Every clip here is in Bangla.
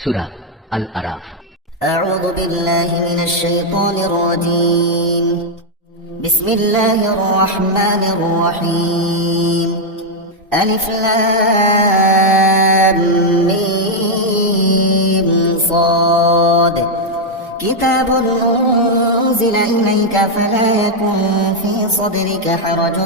সূরা আল আরাফ। أعوذ بالله من الشيطان الرجيم. بسم الله الرحمن الرحيم. ألف لام ميم صاد. كتاب أنزل إليك فلا يكن في صدرك حرج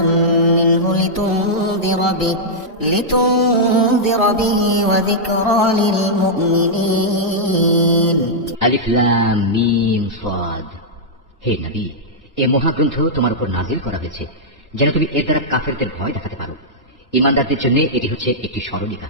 منه لتنذر به وذكرى للمؤمنين. আলিফ লাম মিম সাদ। হে নবী, এ মহাগ্রন্থ তোমার উপর নাজিল করা হয়েছে যেন তুমি এর দ্বারা কাফেরদের ভয় দেখাতে পারো। ঈমানদারদের জন্য এটি হচ্ছে একটি সরলীকা।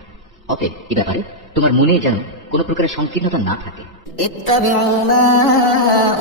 অতএব এ ব্যাপারে তোমার মনে যেন কোনো প্রকারের সংকীর্ণতা না থাকে। اتبعوا ما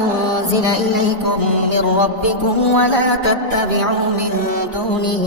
أنزل إليكم من ربكم ولا تتبعوا من دونه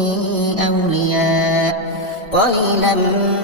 أولياء قليلا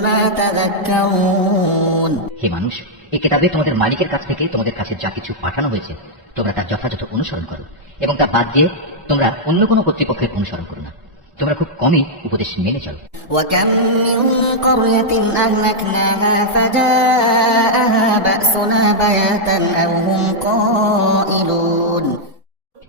ما تذكرون. হে মানুষ, এই কিতাবে তোমাদের মালিকের কাছ থেকে তোমাদের কাছে যা কিছু পাঠানো হয়েছে তোমরা তার যথাযথ অনুসরণ করো এবং তা বাদ দিয়ে তোমরা অন্য কোনো কর্তৃপক্ষের অনুসরণ করো না। তোমরা খুব কমই উপদেশ মেনে চলো। وكم من قرية أهلكناها فجاءها بأسنا بياتا أو هم قائلون.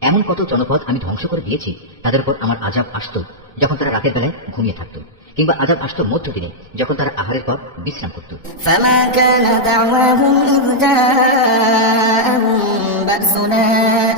এমন কত জনপদ আমি ধ্বংস করে দিয়েছি, তাদের উপর আমার আযাব আসতো যখন তারা রাতের বেলায় ঘুমিয়ে থাকতো, কিংবা আযাব আসতো মধ্য দিনে যখন তারা আহারের পর বিশ্রাম করত। فما كان دعواهم إذ جاءهم بأسنا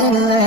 إلا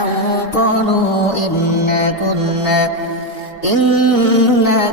أن قالوا إنا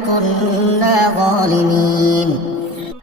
كنا ظالمين.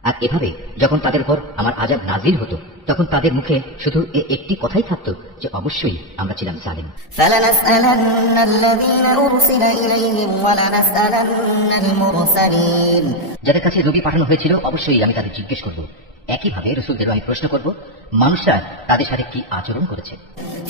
আর এভাবে যখন তাদের উপর আমার আযাব নাজিল হতো তখন তাদের মুখে শুধু একটি কথাই থাকতো যে অবশ্যই আমরা ছিলাম জালিম। فلنسألن الذين أرسل إليهم ولنسألن المرسلين. যাদের কাছে নবী পাঠানো হয়েছিল অবশ্যই আমি তাদের জিজ্ঞেস করব। একইভাবে রাসূলদেরও আমি প্রশ্ন করব মানুষরা তাদের সাথে কি আচরণ করেছে।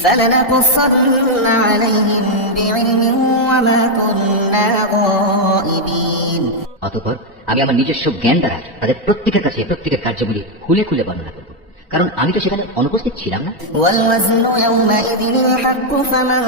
فلنقصن عليهم بعلم وما كنا غائبين. অতঃপর আমি আমার নিজস্ব জ্ঞান দ্বারা তাদের প্রত্যেকের কাছে প্রত্যেকের কার্যগুলি খুলে খুলে বর্ণনা করব, কারণ আমি তো সেখানে অনুপস্থিত ছিলাম না। والوزن يومئذ الحق فمن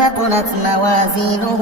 ثقلت موازينه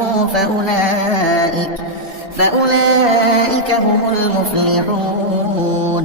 فأولئك هم المفلحون.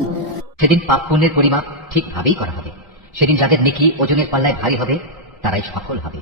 সেদিন পাপ পুণ্যের পরিমাপ ঠিকভাবেই করা হবে। সেদিন যাদের নেকি ওজনের পাল্লায় ভারী হবে তারাই সফল হবে।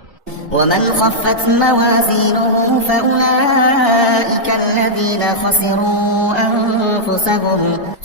ومن خفت موازينه فأولئك الذين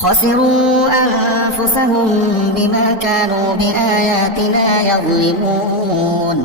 خسروا أنفسهم بما كانوا بآياتنا يظلمون.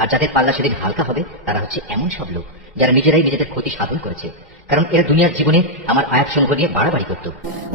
আর যাদের পাল্লা সেদিন হালকা হবে তারা হচ্ছে এমন সব লোক যারা নিজেরাই নিজেদের ক্ষতি সাধন করেছে, কারণ এরা দুনিয়ার জীবনে আমার আয়াত সমূহ নিয়ে বাড়াবাড়ি করত।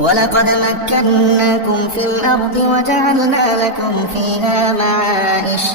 ولقد مكناكم في الأرض وجعلنا لكم فيها معايش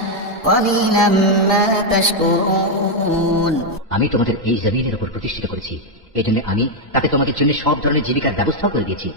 قليلا ما تشكرون. আমি তোমাদের এই জমিনের উপর প্রতিষ্ঠিত করেছি, এই জন্য আমি তাতে তোমাদের জন্য সব ধরনের জীবিকার ব্যবস্থা করে দিয়েছি,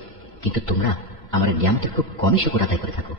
কিন্তু তোমরা আমার নিয়ামতের খুব কমই শুকর আদায় করে থাকো।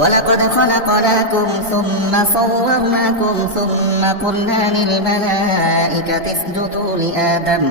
ولقد خلقناكم ثم صورناكم ثم قلنا للملائكة اسجدوا لآدم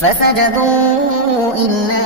فسجدوا إلا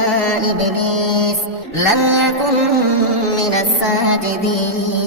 إبليس لم يكن من الساجدين.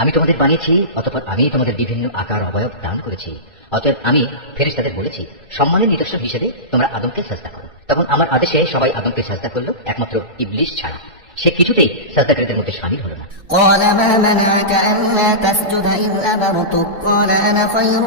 আমি তোমাদের বানিয়েছি, অতঃপর আমি তোমাদের বিভিন্ন আকার অবয়ব দান করেছি। অতএব আমি ফেরেশতাদের বলেছি সম্মানের নিদর্শন হিসেবে তোমরা আদমকে সাজদা করো। তখন আমার আদেশে সবাই আদমকে সাজদা করলো একমাত্র ইবলিস ছাড়া। সে কিছুতেই সাজদাকারীদের মধ্যে শামিল হলো না। قال ما منعك ألا تسجد إذ أمرتك قال أنا خير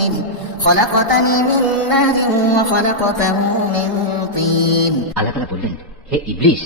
منه خلقتني من نار وخلقته من طين. আল্লাহ তাআলা বললেন, হে ইবলিস,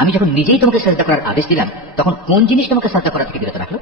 আমি যখন নিজেই তোমাকে সাজদা করার আদেশ দিলাম তখন কোন জিনিস তোমাকে সাজদা করা থেকে বিরত রাখলো?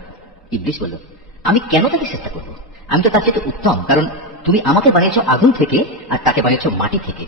ইবলিস বলল, আমি কেন তাকে সাজদা করব? আমি তো তার চেয়ে উত্তম, কারণ তুমি আমাকে বানিয়েছো আগুন থেকে আর তাকে বানিয়েছো মাটি থেকে।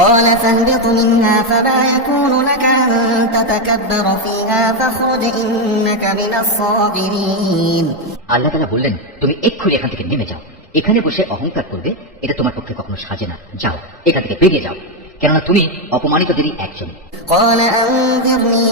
قال فاهبط منها فما يكون لك أن تتكبر فيها فاخرج إنك من الصاغرين. আল্লাহ তাআলা বললেন, তুমি এক্ষুনি এখান থেকে নেমে যাও। এখানে বসে অহংকার করবে এটা তোমার পক্ষে কখনো সাজে না। যাও, এখান থেকে বেরিয়ে যাও, কেননা তুমি অপমানিতদেরই একজন। قال أنظرني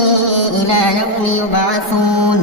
إلى يوم يبعثون.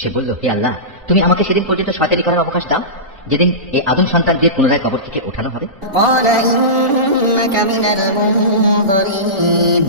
সে বলল, হে আল্লাহ, তুমি আমাকে সেদিন পর্যন্ত শয়তানি করার অবকাশ দাও যেদিন এই আদম সন্তানদের পুনরায় কবর থেকে ওঠানো হবে। قال إنك من المنظرين.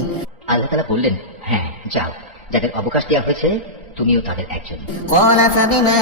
আল্লাহ তাআলা বললেন, হ্যাঁ যাও, যাদের অবকাশ দেওয়া হয়েছে তুমিও তাদের একজন। قال فبما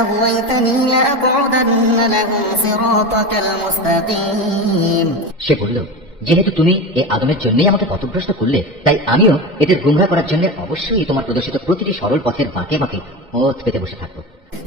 أغويتني لأقعدن لهم صراطك المستقيم. সে বলল, যেহেতু তুমি এই আদমের জন্যই আমাকে পথভ্রষ্ট করলে, তাই আমিও এদের গুমরাহ করার জন্য অবশ্যই তোমার প্রদর্শিত প্রতিটি সরল পথের বাঁকে বাঁকে ওত পেতে বসে থাকবো।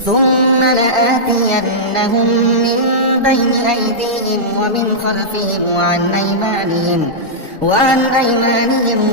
ثم لآتينهم من بين أيديهم ومن خلفهم وعن أيمانهم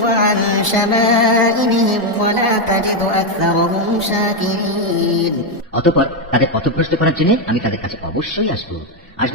وعن شمائلهم ولا تجد أكثرهم شاكرين। অতঃপর তাদের পথভ্রষ্ট করার জন্য আমি তাদের কাছে অবশ্যই আসবো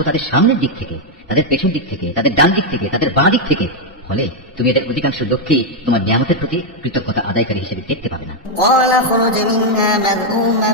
তাদের সামনের দিক থেকে, তাদের পেছন দিক থেকে, তাদের ডান দিক থেকে, তাদের বাঁ দিক থেকে। ফলে তুমি এদের অধিকাংশ লোককেই তোমার নিয়ামতের প্রতি কৃতজ্ঞতা আদায়কারী হিসেবে দেখতে পাবে না। قال اخرج منها مذءوما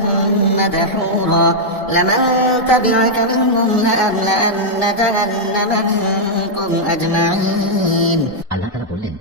مدحورا لمن تبعك منهم لأملأن جهنم منكم أجمعين। আল্লাহ তাআলা বললেন,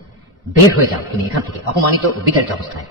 বের হয়ে যাও তুমি এখান থেকে অপমানিত ও বিতাড়িত অবস্থায়।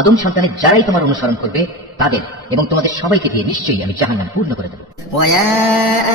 আদম সন্তানের যারাই তোমার অনুসরণ করবে তাদের এবং তোমাদের সবাইকে দিয়ে নিশ্চয়ই আমি জাহান্নাম পূর্ণ করে দেব। ويا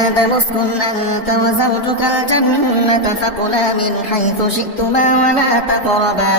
آدم اسكن أنت وزوجك الجنة فكلا من حيث شئتما ولا تقربا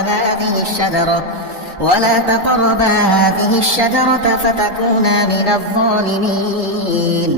هذه الشجرة فتكونا من الظالمين।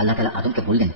আল্লাহ তাআলা আদমকে বললেন,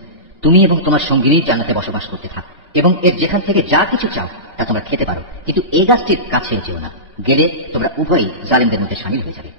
তুমি এবং তোমার সঙ্গিনী জান্নাতে বসবাস করতে থাক এবং এর যেখান থেকে যা কিছু চাও তা তোমরা খেতে পারো, কিন্তু এই গাছটির কাছে যেও না, গেলে তোমরা উভয়ই জালিমদের মধ্যে শামিল হয়ে যাবে।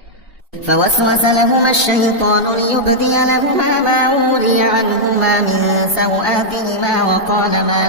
فوسوس لهما الشيطان ليبدي لهما ما وري عنهما من سوآتهما وقال ما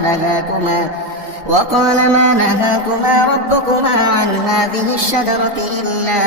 نهاكما ربكما عن هذه الشجرة إلا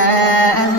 أن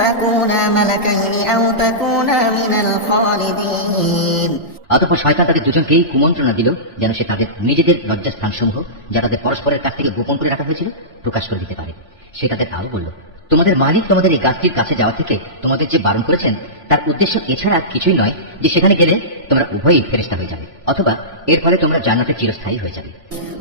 تكونا ملكين أو تكونا من الخالدين। অতঃপর শয়তান তাদের দুজনকেই কুমন্ত্রণা দিল যেন সে তাদের নিজেদের লজ্জাস্থান সমূহ যা তাদের পরস্পরের কাছ থেকে গোপন করে রাখা হয়েছিল প্রকাশ করে দিতে পারে। সে তাদের আরো বলল, তোমাদের মালিক তোমাদের এই গাছটির কাছে যাওয়া থেকে তোমাদের যে বারণ করেছেন তার উদ্দেশ্য এছাড়া কিছুই নয় যে সেখানে গেলে তোমরা উভয়ই ফেরেশতা হয়ে যাবে, অথবা এর ফলে তোমরা জান্নাতে চিরস্থায়ী হয়ে যাবে।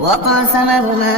وقاسمهما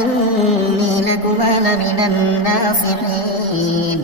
إني لكما لمن الناصحين।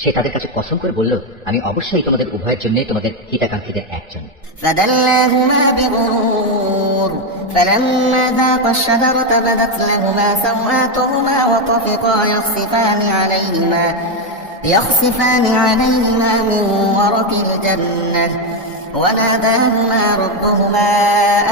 সে তাদের কাছে কসম করে বলল, আমি অবশ্যই তোমাদের উভয়ের জন্য তোমাদের হিতাকাঙ্ক্ষীদের একজন। فدلاهما بغرور فلما ذاقا الشجرة بدت لهما سوآتهما وطفقا يخصفان عليهما من ورق الجنة وناداهما ربهما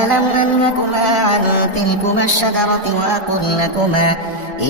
ألم أنهكما عن تلكما الشجرة وأقل لكما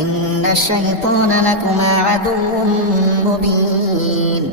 إن الشيطان لكما عدو مبين।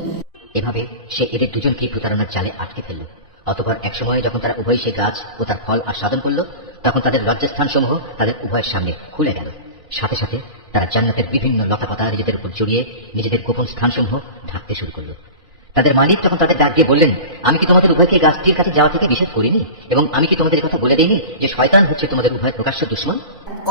এভাবে সে এদের দুজনকে প্রতারণার জালে আটকে ফেলল। অতঃপর এক সময় যখন তারা উভয় সে গাছ ও তার ফল আস্বাদন করল, তখন তাদের লজ্জাস্থান সমূহ তাদের উভয়ের সামনে খুলে গেল। সাথে সাথে তারা জান্নাতের বিভিন্ন লতাপাতা নিজেদের উপর জড়িয়ে নিজেদের গোপন স্থানসমূহ ঢাকতে শুরু করল। তাদের মালিক তখন তাদের ডাক দিয়ে বললেন, আমি কি তোমাদের উভয়কে গাছটির কাছে যাওয়া থেকে নিষেধ করিনি এবং আমি কি তোমাদের কথা বলে দেইনি যে শয়তান হচ্ছে তোমাদের উভয়ের প্রকাশ্য দুশমন?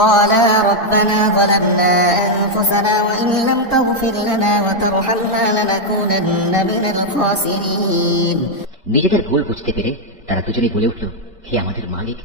قالا ربنا ظلمنا أنفسنا وإن لم تغفر لنا وترحمنا لنكونن من الخاسرين। নিজেদের ভুল বুঝতে পেরে তারা দুজনেই বলে উঠল, হে আমাদের মালিক,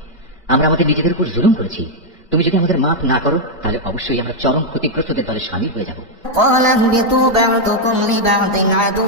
আমরা আমাদের নিজেদের উপর জুলুম করেছি, তুমি যদি আমাদের মাফ না করো তাহলে অবশ্যই আমরা চরম ক্ষতিগ্রস্তদের দলে শামিল হয়ে যাব। قال اهبطوا بعضكم لبعض عدو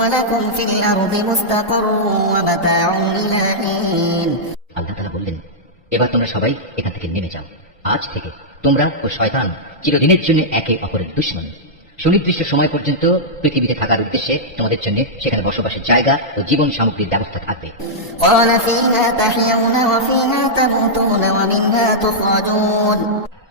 ولكم في الأرض مستقر ومتاع إلى حين। আল্লাহ তাআলা বললেন, এবার তোমরা সবাই এখান থেকে নেমে যাও। আজ থেকে তোমরা ও শয়তান চিরদিনের জন্য একে অপরের দুশমন। সুনির্দিষ্ট সময় পর্যন্ত পৃথিবীতে থাকার উদ্দেশ্যে তোমাদের জন্য সেখানে বসবাসের জায়গা ও জীবন সামগ্রীর ব্যবস্থা থাকবে। قال فيها تحيون وفيها تموتون ومنها تخرجون।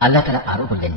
আল্লাহ তাআলা আরো বললেন,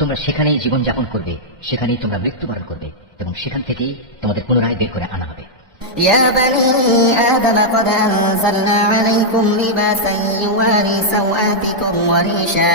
তোমরা সেখানেই জীবন যাপন করবে, সেখানেই তোমরা মৃত্যুবরণ করবে এবং সেখান থেকেই তোমাদের পুনরায় বের করে আনা হবে। يا بني آدم قد أنزلنا عليكم لباسا يواري سوآتكم وريشا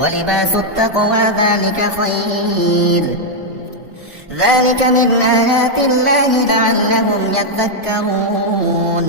ولباس التقوى ذلك من آيات الله لعلهم يذكرون।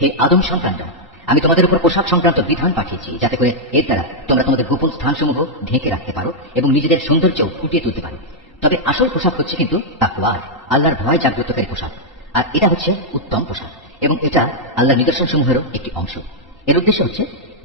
হে আদম সন্তানরা, আমি তোমাদের উপর পোশাক সংক্রান্ত বিধান পাঠিয়েছি যাতে করে এর দ্বারা তোমরা তোমাদের গোপন স্থানসমূহ ঢেকে রাখতে পারো এবং নিজেদের সৌন্দর্য ফুটিয়ে তুলতে পারো। তবে আসল পোশাক হচ্ছে কিন্তু তাকওয়ার, আল্লাহর ভয় জাগ্রতকারী পোশাক, আর এটা হচ্ছে উত্তম পোশাক এবং এটা আল্লাহর নিদর্শন সমূহেরও একটি অংশ। এর উদ্দেশ্য হচ্ছে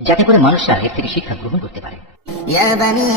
যাতে করে মানুষরা এর থেকে শিক্ষা গ্রহণ করতে পারে। يا بني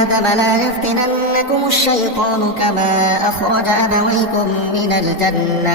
آدم لا يفتننكم الشيطان كما أخرج أبويكم من الجنة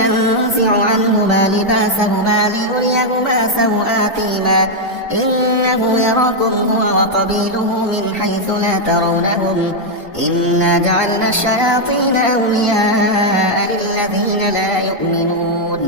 ينزع عنهما لباسهما ليريهما سوآتهما إنه يراكم هو وقبيله من حيث لا ترونهم إنا جعلنا الشياطين أولياء للذين لا يؤمنون।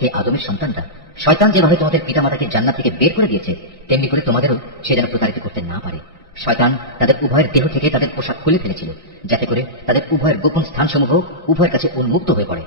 হে আদমের সন্তানরা, শয়তান যেভাবে তোমাদের পিতামাতাকে জান্নাত থেকে বের করে দিয়েছে, তেমনি করে তোমাদেরও সে যেন প্রতারিত করতে না পারে। শয়তান তাদের উভয়ের দেহ থেকে তাদের পোশাক খুলে ফেলেছিল, যাতে করে তাদের উভয়ের গোপন স্থানসমূহ উভয়ের কাছে উন্মুক্ত হয়ে পড়ে।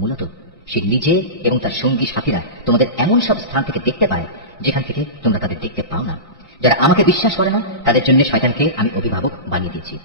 মূলত সে নিজে এবং তার সঙ্গী সাথীরা তোমাদের এমন সব স্থান থেকে দেখতে পায় যেখান থেকে তোমরা তাদের দেখতে পাও না। যারা আমাকে বিশ্বাস করে না তাদের জন্য শয়তানকে আমি অভিভাবক বানিয়ে দিয়েছি।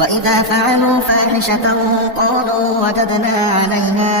وإذا فعلوا فاحشة قالوا وجدنا عليها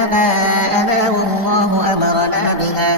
آباءنا والله أمرنا بها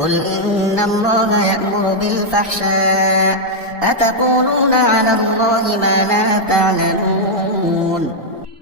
قل إن الله يأمر بالفحشاء أتقولون على الله ما لا تعلمون।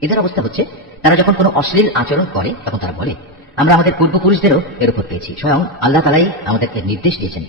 এদের অবস্থা হচ্ছে, তারা যখন কোনো অশ্লীল আচরণ করে তখন তারা বলে, আমরা আমাদের পূর্বপুরুষদেরও এর উপর পেয়েছি, স্বয়ং আল্লাহ তাআলাই আমাদের এর নির্দেশ দিয়েছেন।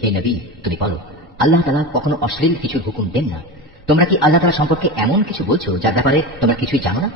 হে নবী, তুমি বলো, আল্লাহ তাআলা কখনো অশ্লীল কিছুর হুকুম দেন না। তোমরা কি আল্লাহ তাআলা সম্পর্কে এমন কিছু বলছো যার ব্যাপারে তোমরা কিছুই জানো না?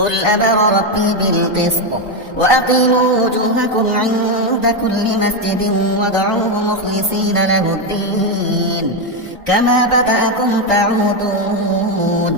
قل أمر ربي بالقسط وأقيموا وجوهكم عند كل مسجد وادعوه مخلصين له الدين كما بدأكم تعودون।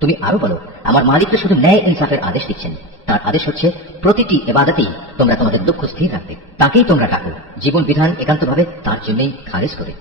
তুমি আরো বলো, আমার মালিক তো শুধু ন্যায় ইনসাফের আদেশ দিচ্ছেন। তার আদেশ হচ্ছে প্রতিটি ইবাদতেই তোমরা তোমাদের লক্ষ্য স্থির রাখবে, তাকেই তোমরা ডাকো, জীবন বিধান একান্তভাবে তার জন্যই খারেজ করে।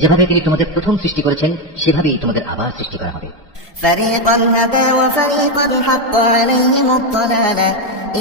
যেভাবে তিনি তোমাদের প্রথম সৃষ্টি করেছেন সেভাবেই তোমাদের আবার সৃষ্টি করা হবে। فريقا هدى وفريقا حق عليهم الضلالة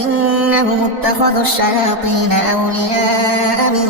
إنهم اتخذوا الشياطين أولياء من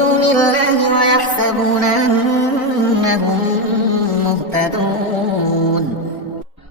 دون الله ويحسبون أنهم مهتدون।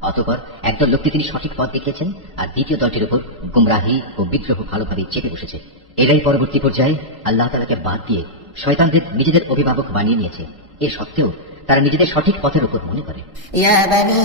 অতঃপর একদল লোককে তিনি সঠিক পথ দেখিয়েছেন, আর দ্বিতীয় দলটির উপর গুমরাহি ও বিদ্রোহ ভালোভাবে চেপে বসেছে। এরাই পরবর্তী পর্যায়ে আল্লাহ তাআলাকে বাদ দিয়ে শয়তানদের নিজেদের অভিভাবক বানিয়ে নিয়েছে। এ সত্ত্বেও তারা নিজেদের সঠিক পথের উপর মনে করে। يا بني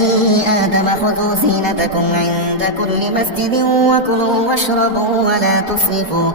آدم خذوا زينتكم عند كل مسجد وكلوا واشربوا ولا تسرفوا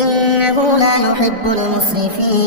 إنه لا يحب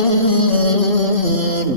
المسرفين।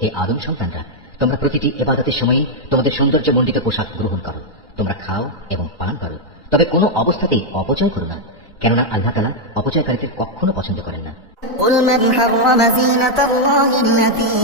হে আদম সন্তানরা, তোমরা প্রতিটি ইবাদতের সময় তোমাদের সৌন্দর্যমণ্ডিত পোশাক গ্রহণ করো, তোমরা খাও এবং পান করো, তবে কোনো অবস্থাতেই অপচয় করো না, কেননা আল্লাহ তাআলা অপচয়কারীদের কখনো পছন্দ করেন না। قل من حرم زينة الله التي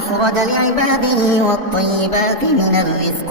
أخرج لعباده والطيبات من الرزق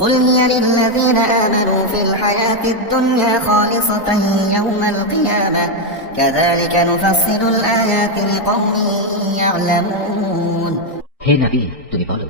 قل هي للذين آمنوا في الحياة الدنيا خالصة يوم القيامة كذلك نفصل الآيات لقوم يعلمون। হে নবী, তুমি বলো,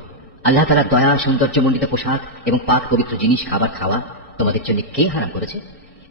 আল্লাহ তাআলার দয়া, সৌন্দর্যমণ্ডিত পোশাক এবং পাক পবিত্র জিনিস খাবার খাওয়া তোমাদের জন্য কে হারাম করেছে?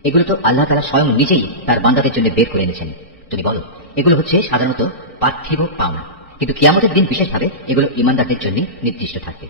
এগুলো তো আল্লাহ তাআলা স্বয়ং নিজেই তার বান্দাদের জন্য বের করে এনেছেন। তুমি বলো, এগুলো হচ্ছে সাধারণত পার্থিব পাওনা, কিন্তু কিয়ামতের দিন বিশেষভাবে এগুলো ঈমানদারদের জন্য নির্দিষ্ট থাকবে।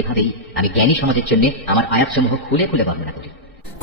এভাবেই আমি জ্ঞানী সমাজের জন্য আমার আয়াতসমূহ খুলে খুলে বর্ণনা করি।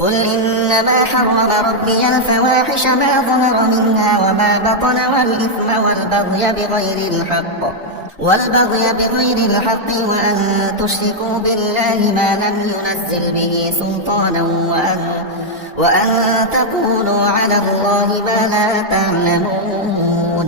قل إنما حرم ربي الفواحش ما ظهر منها وما بطن والإثم والبغي بغير الحق وأن تشركوا بالله ما لم ينزل به سلطانا وأن تقولوا على الله ما لا تعلمون।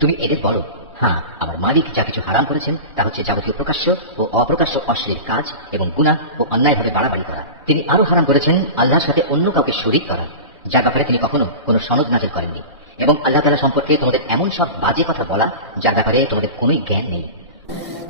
তুমি এদের বলো, হ্যাঁ, আমার মালিক যা কিছু হারাম করেছেন তা হচ্ছে যাবতীয় প্রকাশ্য ও অপ্রকাশ্য অশ্লীল কাজ এবং গুনাহ ও অন্যায়ভাবে বাড়াবাড়ি করা। তিনি আরো হারাম করেছেন আল্লাহর সাথে অন্য কাউকে শরীক করা, যার ব্যাপারে তিনি কখনো কোনো সনদ নাযিল করেননি, এবং আল্লাহ তাআলা সম্পর্কে তোমাদের এমন সব বাজে কথা বলা যার ব্যাপারে তোমাদের কোনোই জ্ঞান নেই।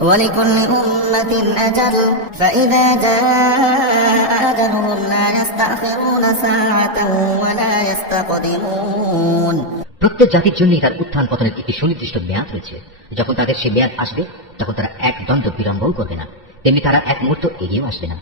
ولكل أمة أجل فإذا جاء أجلهم لا يستأخرون ساعة ولا يستقدمون। প্রত্যেক জাতির জন্যই তার উত্থান পতনের একটি সুনির্দিষ্ট মেয়াদ রয়েছে। যখন তাদের সেই মেয়াদ আসবে তখন তারা এক দণ্ড বিলম্বও করবে না, তেমনি তারা এক মুহূর্ত এগিয়েও আসবে না।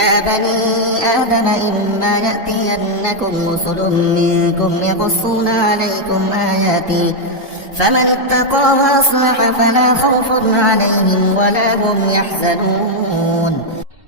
يا بني آدم إما يأتينكم رسل منكم يقصون عليكم آياتي فمن اتقى وأصلح فلا خوف عليهم ولا هم يحزنون।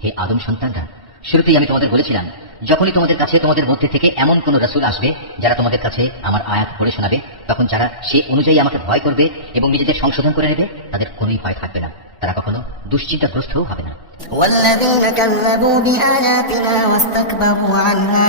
হে আদম সন্তানরা, শুরুতেই আমি তোমাদের বলেছিলাম, যখনই তোমাদের কাছে তোমাদের মধ্যে থেকে এমন কোন রাসূল আসবে যারা তোমাদের কাছে আমার আয়াত পড়ে শোনাবে, তখন যারা সে অনুযায়ী আমাকে ভয় করবে এবং নিজেদের সংশোধন করে নেবে তাদের কোনোই ভয় থাকবে না, তারা কখনো দুশ্চিন্তাগ্রস্তও হবে না। والذين كذبوا بآياتنا واستكبروا عنها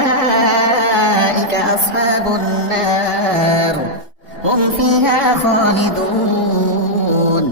أولئك أصحاب النار هم فيها خالدون।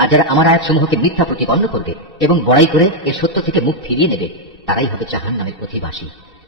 আর যারা আমার আয়াত সমূহকে মিথ্যা প্রতিপন্ন করবে এবং বড়াই করে এর সত্য থেকে মুখ ফিরিয়ে নেবে, তারাই হবে জাহান্নামের অধিবাসী,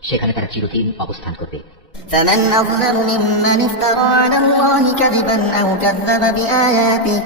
সেখানে তারা চিরদিন অবস্থান করবে। فمن أظلم ممن افترى على الله كذبا أو كذب بآياته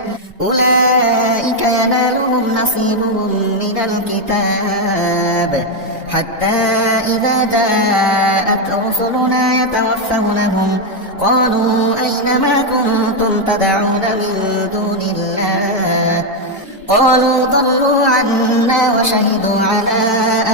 أولئك ينالهم نصيبهم من الكتاب حتى إذا جاءت رسلنا يتوفونهم قالوا أين ما كنتم تدعون من دون الله قالوا ضلوا عنا وشهدوا على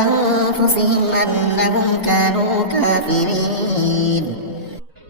أنفسهم أنهم كانوا كافرين।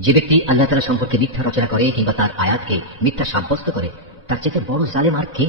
যে ব্যক্তি আল্লাহ তাআলা সম্পর্কে মিথ্যা রচনা করে কিংবা তার আয়াতকে মিথ্যা সাব্যস্ত করে তার চেয়ে বড় জালেম আর কে?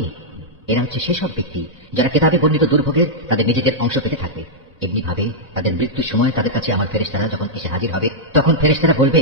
এরা হচ্ছে সেসব ব্যক্তি যারা কিতাবে বর্ণিত দুর্ভোগের তাদের নিজেদের অংশ পেতে থাকবে। এমনি ভাবে তাদের মৃত্যুর সময় তাদের কাছে আমার ফেরেশতারা যখন এসে হাজির হবে তখন ফেরেশতারা বলবে,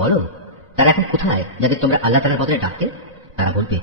বলো তারা এখন কোথায় যাদের তোমরা আল্লাহ তাআলার বদলে ডাকতে? তারা বলবে,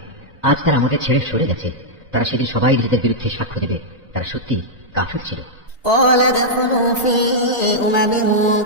আজ তারা আমাদের ছেড়ে সরে গেছে। তারা সেদিন সবাই নিজেদের বিরুদ্ধে সাক্ষ্য দেবে তারা সত্যি কাফির ছিল। قال ادخلوا في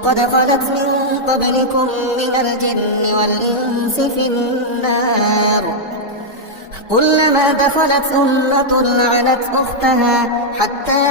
قد خلت من قبلكم من الجن والإنس في النار كلما دخلت أمة لعنت أختها حتى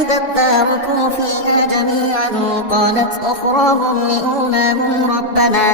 إذا اداركوا فيها جميعا قالت أخراهم لأولاهم ربنا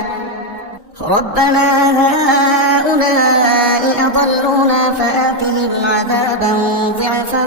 هؤلاء أضلونا فآتهم عذابا ضعفا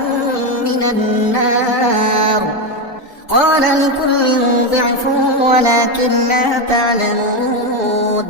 من النار قال لكل ضعف ولكن لا تعلمون।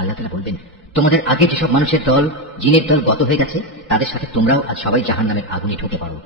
আল্লাহ তাআলা বলবেন, তোমাদের আগে যেসব মানুষের দল জিনের দল গত হয়ে গেছে তাদের সাথে তোমরাও আজ সবাই জাহান্নামের আগুনে ঢুকে পড়ো।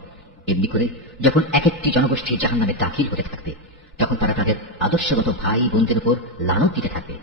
এমনি করে যখন এক একটি জনগোষ্ঠী জাহান্নামে দাখিল হতে থাকবে তখন তারা তাদের আদর্শগত ভাই বোনদের উপর লানত দিতে থাকবে।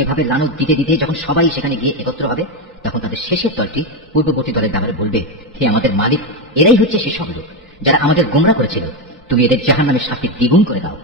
এভাবে লানত দিতে দিতে যখন সবাই সেখানে গিয়ে একত্র হবে তখন তাদের শেষের দলটি পূর্ববর্তী দলের ব্যাপারে বলবে, হে আমাদের মালিক, এরাই হচ্ছে সেসব লোক যারা আমাদের গোমরা করেছিল, তুমি এদের জাহান্নামের শাস্তি দ্বিগুণ করে দাও।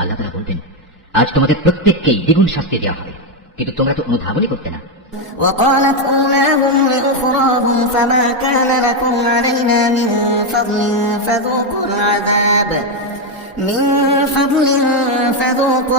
আল্লাহ তাআলা বলবেন, আজ তোমাদের প্রত্যেককেই দ্বিগুণ শাস্তি দেওয়া হবে, কিন্তু তোমরা তো অনুধাবনই করতে না। وقالت أولاهم لأخراهم فما كان لكم علينا من فضل فذوقوا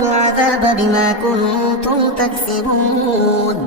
العذاب بما كنتم تكسبون।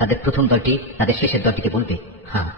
তাদের প্রথম দলটি তাদের শেষের দলটিকে বলবে, হ্যাঁ,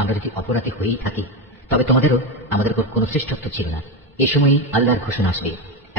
আমরা যদি অপরাধী হয়েই থাকি তবে তোমাদেরও আমাদের উপর কোনো শ্রেষ্ঠত্ব ছিল না। এ সময়ই আল্লাহর ঘোষণা আসবে,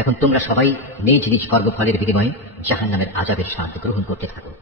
এখন তোমরা সবাই নিজ নিজ কর্মফলের বিনিময়ে জাহান্নামের আযাবের স্বাদ গ্রহণ করতে থাকো।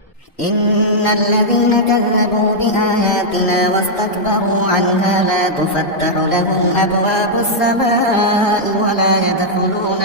إن الذين كذبوا بآياتنا واستكبروا عنها لا تفتح لهم أبواب السماء ولا يدخلون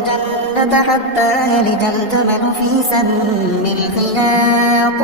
الجنة حتى يلج الجمل في سم الخياط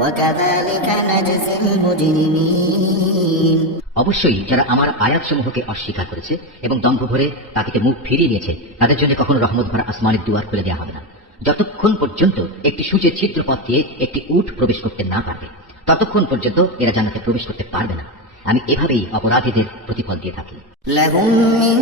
وكذلك نجزي المجرمين। অবশ্যই যারা আমার আয়াতসমূহকে অস্বীকার করেছে এবং দম্ভ ভরে তা থেকে মুখ ফিরিয়ে নিয়েছে তাদের জন্য কখনো রহমত ভরা আসমানের দুয়ার খুলে দেওয়া হবে না, যতক্ষণ পর্যন্ত একটি সূচের ছিদ্র পথ দিয়ে একটি উট প্রবেশ করতে না পারবে ততক্ষণ পর্যন্ত এরা জান্নাতে প্রবেশ করতে পারবে না। আমি এভাবেই অপরাধীদের প্রতিফল দিয়ে থাকি। লাহুম মিন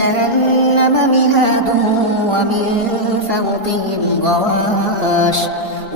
জাহান্নাম মিহাদুন ওয়া মিন ফাওকিহিম গাওয়াশ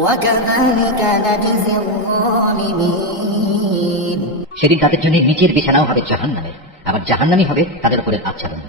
ওয়া কাযালিকা নাজজিল যালিমিন। সেদিন তাদের জন্য নিচের বিছানাও হবে জাহান্নামের, আবার জাহান্নামই হবে তাদের উপরের আচ্ছাদন।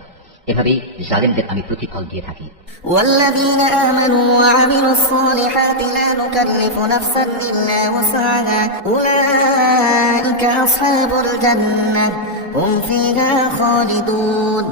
এভাবেই জালেমদের আমি প্রতিফল দিয়ে থাকি। والذين آمنوا وعملوا الصالحات لا نكلف نفسا إلا وسعها أولئك أصحاب الجنة هم فيها خالدون।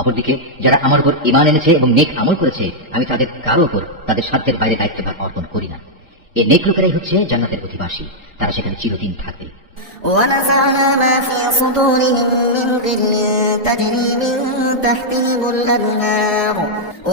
অপরদিকে যারা আমার উপর ঈমান এনেছে এবং নেক আমল করেছে আমি তাদের কারো উপর তাদের সাধ্যের বাইরে দায়িত্বভার অর্পণ করি না। এই নেক লোকেরাই হচ্ছে জান্নাতের অধিবাসী, তারা সেখানে চিরদিন থাকবে। ونزعنا ما في صدورهم من غل تجري من تحتهم الأنهار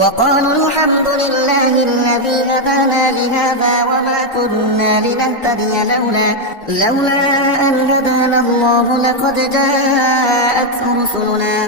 وقالوا الحمد لله الذي هدانا لهذا وما كنا لنهتدي لولا أن هدانا الله لقد جاءت رسلنا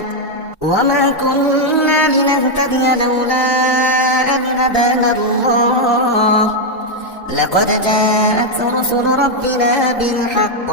وما كنا لنهتدي لولا أن هدانا الله لقد جاءت رسل ربنا بالحق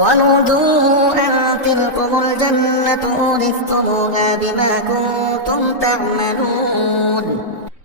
ونودوا أن تلكم الجنة أورثتموها بما كنتم تعملون।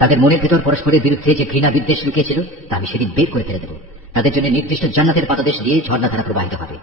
তাদের মনের ভেতর পরস্পরের বিরুদ্ধে যে ঘৃণা বিদ্বেষ লুকিয়েছিল তা আমি সেদিন বের করে ফেলে দেব। তাদের জন্য নির্দিষ্ট জান্নাতের পাদদেশ দিয়ে ঝর্ণাধারা প্রবাহিত হবে।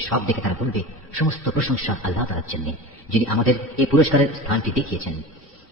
এসব দেখে তারা বলবে, সমস্ত প্রশংসা আল্লাহ তাআলার জন্য, যিনি আমাদের এই পুরস্কারের স্থানটি দেখিয়েছেন।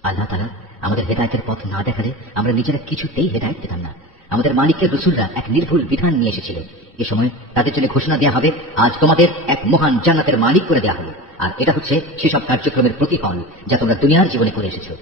আল্লাহ তাআলা আমাদের হেদায়েতের পথ না দেখালে আমরা নিজেরা কিছুতেই হেদায়েত পেতাম না। আমাদের মালিকের রাসূলরা এক নির্ভুল বিধান নিয়ে এসেছিল। এ সময় তাদের জন্য ঘোষণা দেওয়া হবে, আজ তোমাদের এক মহান জান্নাতের মালিক করে দেওয়া হবে, আর এটা হচ্ছে সেসব কার্যক্রমের প্রতিফল যা তোমরা দুনিয়ার জীবনে করে এসেছো।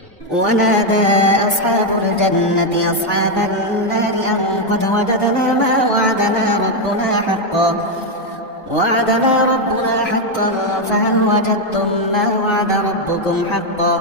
ونادى أصحاب الجنة أصحاب النار أن قد وجدنا ما وعدنا ربنا حقا وعدنا ربنا حقا فهل وجدتم ما وعد ربكم حقا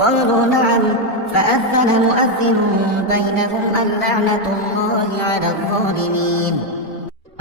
قالوا نعم فأذن مؤذن بينهم اللعنة الله على الظالمين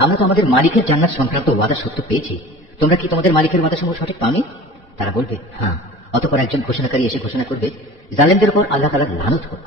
আমরা তো আমাদের মালিকের জান্নাত সংক্রান্ত ওয়াদা সত্য পেয়েছি, তোমরা কি তোমাদের মালিকের ওয়াদা সমূহ সঠিক পাওনি? তারা বলবে হ্যাঁ। অতঃপর একজন ঘোষণাকারী এসে ঘোষণা করবে, জালেমদের উপর আল্লাহ তাআলার লানত হোক।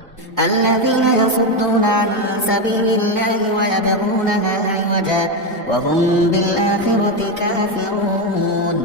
الذين يصدون عن سبيل الله ويبغونها عوجا وهم بالآخرة كافرون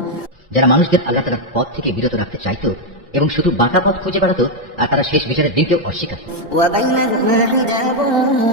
যারা মানুষদের আল্লাহ তাআলার পথ থেকে বিরত রাখতে চাইতো এবং শুধু বাঁকা পথ খুঁজে বেড়াতো, আর তারা শেষ বিচারের দিনকেও অস্বীকার। وبينهما حجاب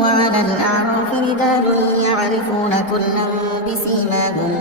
وعلى الأعراف رجال يعرفون كلا بسيماهم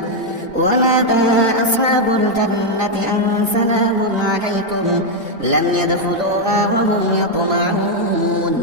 ونادى أصحاب الجنة أن سلام عليكم لم يدخلوها وهم يطمعون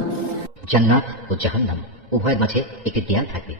জান্নাত ও জাহান্নাম উভয়ের মাঝে একটি দেয়াল থাকবে।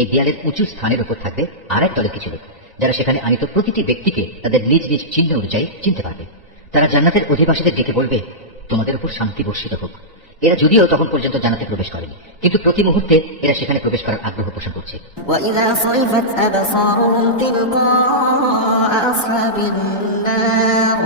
এই দেয়ালের উঁচু স্থানের উপর থাকবে আরেক দলের কিছু লোক, যারা সেখানে আনিত প্রতিটি ব্যক্তিকে তাদের নিজ নিজ চিহ্ন অনুযায়ী চিনতে পারবে। তারা জান্নাতের অধিবাসীদের ডেকে বলবে, তোমাদের উপর শান্তি বর্ষিত হোক। এরা যদিও তখন পর্যন্ত জান্নাতে প্রবেশ করেনি, কিন্তু প্রতি মুহূর্তে এরা সেখানে প্রবেশ করার আগ্রহ পোষণ করছে। وإذا صرفت أبصارهم تلقاء أصحاب النار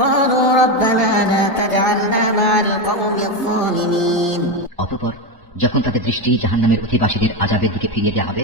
قالوا ربنا لا تجعلنا مع القوم الظالمين অতঃপর যখন তাদের দৃষ্টি জাহান্নামের অধিবাসীদের আযাবের দিকে ফিরিয়ে দেওয়া হবে,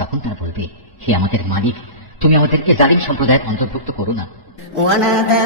তখন তারা বলবে, হে আমাদের মালিক, তুমি আমাদেরকে জালিম সম্প্রদায়ের অন্তর্ভুক্ত করো না। ونادى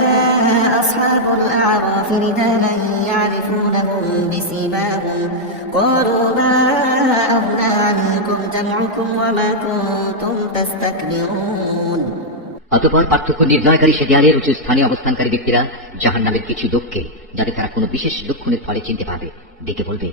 أصحاب الأعراف رجالا يعرفونهم بسيماهم قالوا ما أغنى عنكم جمعكم وما كنتم تستكبرون অতঃপর পার্থক্য নির্ণয়কারী সে দেয়ালের উঁচু স্থানে অবস্থানকারী ব্যক্তিরা জাহান্নামের কিছু লোককে, যাদের তারা কোনো বিশেষ লক্ষণের ফলে চিনতে পারবে, ডেকে বলবে,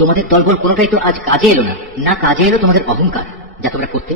তোমাদের দলবল কোনোটাই তো আজ কাজে এলো না, না কাজে এলো তোমাদের অহংকার যা তোমরা করতে।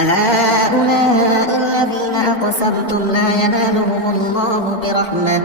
أهؤلاء الذين أقسمتم لا ينالهم الله برحمة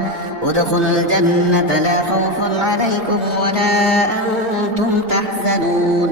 ادخلوا الجنة لا خوف عليكم ولا أنتم تحزنون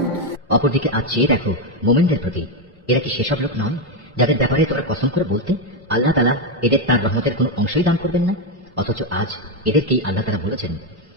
অপরদিকে আজ চেয়ে দেখো মুমিনদের প্রতি, এরা কি সেসব লোক নয় যাদের ব্যাপারে তোমরা কসম করে বলতে আল্লাহ তাআলা এদের তার রহমতের কোনো অংশই দান করবেন না, অথচ আজ এদেরকেই আল্লাহ তাআলা বলেছেন,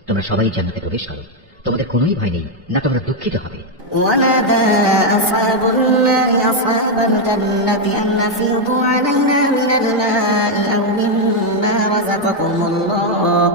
তোমরা সবাই জান্নাতে প্রবেশ করো, তোমাদের কোনোই ভয় নেই, না তোমরা দুঃখিত হবে। ونادى أصحاب النار أصحاب الجنة أن أفيضوا علينا من الماء أو مما رزقكم الله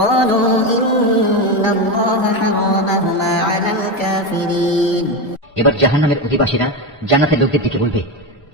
قالوا إن الله حرمهما على الكافرين এবার জাহান্নামের অধিবাসীরা জান্নাতের লোকদের দিকে বলবে,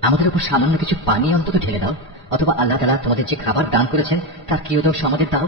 আমাদের উপর সামান্য কিছু পানি অন্তত ঢেলে দাও, অথবা আল্লাহ তাআলা তোমাদের যে খাবার দান করেছেন তার কিয়দংশ আমাদের দাও।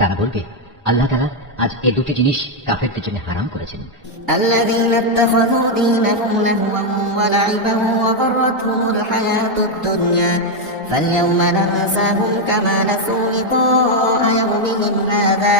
তারা বলবে, আল্লাহ তাআলা আজ এই দুটি জিনিস কাফেরদের জন্য হারাম করেছেন। الذين اتخذوا دينهم لهوا ولعبا وغرتهم الحياة الدنيا فاليوم ننساهم كما نسوا لقاء يومهم هذا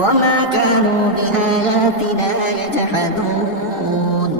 وما كانوا بآياتنا يجحدون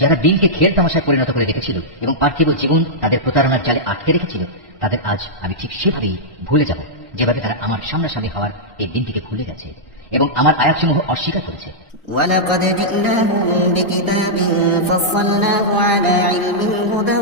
যারা দিনকে খেল তামাশায় পরিণত করে রেখেছিল এবং পার্থিব জীবন তাদের প্রতারণার জালে আটকে রেখেছিল, তাদের আজ আমি ঠিক সেভাবেই ভুলে যাব যেভাবে তারা আমার সামনাসামনি হওয়ার এই দিনটিকে ভুলে গেছে এবং আমার আয়াতসমূহ অস্বীকার করেছে। ولقد جئناهم بكتاب فصلناه على علم هدى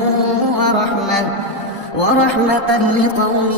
ورحمة لقوم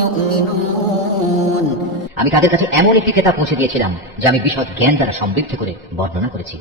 يؤمنون আমি তাদের কাছে এমন একটি কিতাব পৌঁছে দিয়েছিলাম যা আমি বিশদ জ্ঞান দ্বারা সমৃদ্ধ করে বর্ণনা করেছি।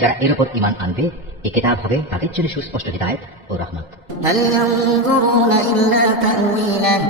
যারা এর উপর ঈমান আনবে, এই কিতাব হবে তাদের জন্য সুস্পষ্ট হিদায়াত ও রহমত। هل ينظرون إلا تأويله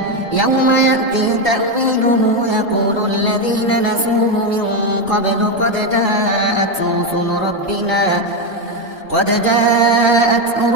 يوم يأتي تأويله يقول الذين نسوه من قبل قد جاءت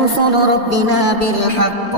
رسل ربنا بالحق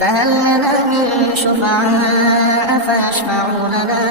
فهل لنا من شفعاء فيشفعوا لنا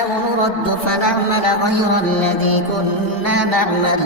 أو نرد فنعمل غير الذي كنا نعمل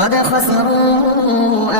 قد خسروا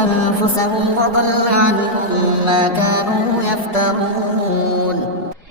أنفسهم وضل عنهم ما كانوا يفترون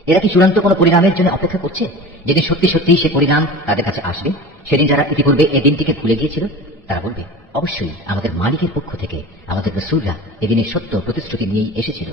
এরা কি চূড়ান্ত কোনো পরিণামের জন্য অপেক্ষা করছে, যেদিন সত্যি সত্যি সে পরিণাম তাদের কাছে আসবে? সেদিন যারা ইতিপূর্বে এই দিনটিকে ভুলে গিয়েছিল তারা বলবে, অবশ্যই আমাদের মালিকের পক্ষ থেকে আমাদের রাসূলরা এদিনের সত্য প্রতিশ্রুতি নিয়েই এসেছিল।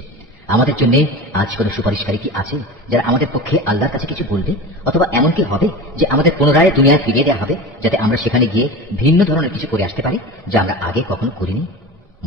আমাদের জন্য আজ কোনো সুপারিশকারী কি আছে যারা আমাদের পক্ষে আল্লাহর কাছে কিছু বলবে? অথবা এমন কি হবে যে আমাদের পুনরায় দুনিয়ায় ফিরিয়ে দেওয়া হবে, যাতে আমরা সেখানে গিয়ে ভিন্ন ধরনের কিছু করে আসতে পারি যা আমরা আগে কখনো করিনি?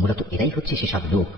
মূলত এরাই হচ্ছে সেসব লোক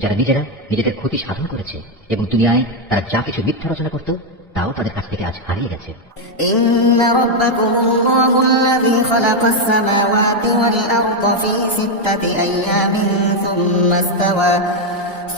যারা নিজেরা নিজেদের ক্ষতি সাধন করেছে এবং দুনিয়ায় তারা যা কিছু মিথ্যা রচনা করত তাও তাদের কাছ থেকে আজ হারিয়ে গেছে। إن ربكم الله الذي خلق السماوات والأرض في 6 أيام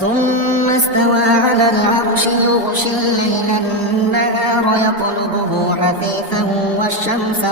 ثم استوى على العرش يغشي الليل النهار يطلبه حثيثا والشمس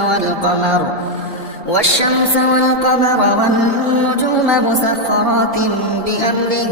والقمر والنجوم مسخرات بأمره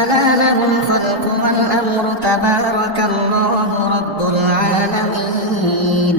ألا له الخلق والأمر تبارك الله رب العالمين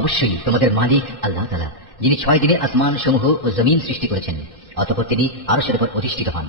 অবশ্যই তোমাদের মালিক আল্লাহ তাআলা, যিনি 6 দিনে আসমান সমূহ ও জমিন সৃষ্টি করেছেন, অতঃপর তিনি আরশের উপর অধিষ্ঠিত হন।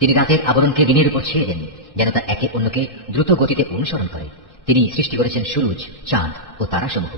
তিনি রাতের আবরণকে দিনের উপর ছেড়ে দেন, যেন তা একে অন্যকে দ্রুত গতিতে অনুসরণ করে। তিনি সৃষ্টি করেছেন সূরজ, চাঁদ ও তারাসমূহ।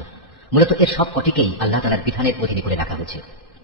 মূলত এর সব কটিকেই আল্লাহ তাআলার বিধানের অধীনে করে রাখা হয়েছে।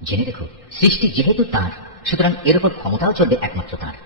জেনে দেখো, সৃষ্টি যেহেতু তাঁর, সুতরাং এর উপর ক্ষমতাও চলবে একমাত্র তাঁর।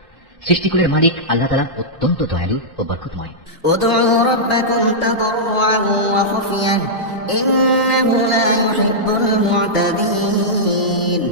সৃষ্টিকুলের মালিক আল্লাহ তাআলা অত্যন্ত দয়ালু ও বরকতময়। ادعوا ربكم تضرعا وخفيا إنه لا يحب المعتدين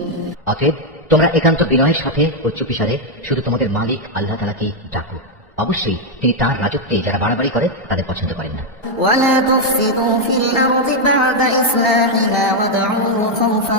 অতএব তোমরা একান্ত বিনয়ের সাথে ও চুপিসারে শুধু তোমাদের মালিক আল্লাহ তাআলাকে ডাকো। অবশ্যই তিনি তাঁর রাজত্বে যারা বাড়াবাড়ি করে তাদের পছন্দ করেন না। ولا تفسدوا في الأرض بعد إصلاحها وادعوه خوفا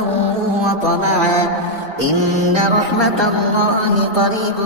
وطمعا إن رحمة الله قريب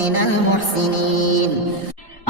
من المحسنين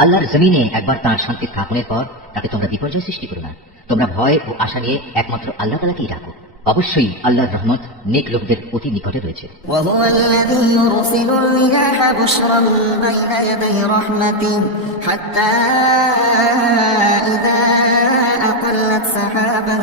আল্লাহর জমিনে একবার তাঁর শান্তি স্থাপনের পর তাতে তোমরা বিপর্যয় সৃষ্টি করো না। তোমরা ভয় ও আশা নিয়ে একমাত্র আল্লাহ তাআলাকেই ডাকো। অবশ্যই আল্লাহর রহমত নেক লোকদের অতি নিকটে রয়েছে। وهو الذي يرسل الرياح بشرا بين يدي رحمته حتى إذا أقلت سحابا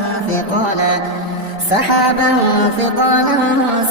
ثقالا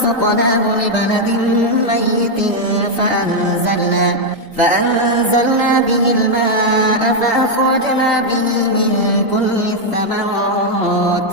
سقناه لبلد ميت فأنزلنا به الماء فأخرجنا به من كل الثمرات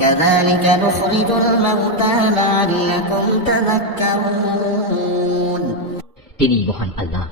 كذلك نخرج الموتى لعلكم تذكرون তিনি মহান আল্লাহ,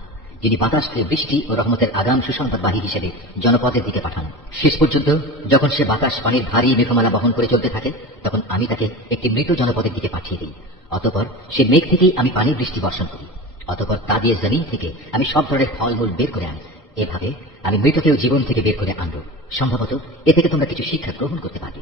যিনি বাতাসকে বৃষ্টি ও রহমতের আগাম সুসংবাদবাহী হিসেবে জনপদের দিকে পাঠান। শেষ পর্যন্ত যখন সে বাতাস পানির ভারী মেঘমালা বহন করে চলতে থাকে, তখন আমি তাকে একটি মৃত জনপদের দিকে পাঠিয়ে দিই। অতঃপর সে মেঘ থেকেই আমি পানির বৃষ্টি বর্ষণ করি। অতঃপর তা দিয়ে জমিন থেকে আমি সব ধরনের ফলমূল বের করে আনি। এভাবে আমি মৃতকেও জীবন থেকে বের করে আনব। সম্ভবত এ থেকে তোমরা কিছু শিক্ষা গ্রহণ করতে পারবে।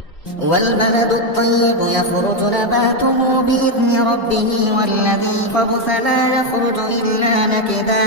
والبلد الطيب يخرج نباته بإذن ربه والذي خبث لا يخرج إلا نكدا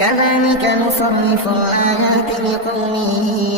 كذلك نصرف الآيات لقوم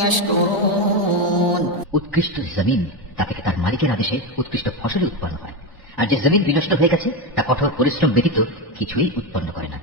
يشكرون উৎকৃষ্ট জমিন তা থেকে তার মালিকের আদেশে উৎকৃষ্ট ফসলই উৎপন্ন হয়, আর যে জমিন বিনষ্ট হয়ে গেছে তা কঠোর পরিশ্রম ব্যতীত কিছুই উৎপন্ন করে না।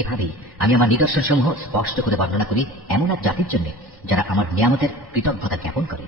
এভাবেই আমি আমার নিদর্শন সমূহ স্পষ্ট করে বর্ণনা করি এমন এক জাতির জন্য যারা আমার নিয়ামতের কৃতজ্ঞতা জ্ঞাপন করে।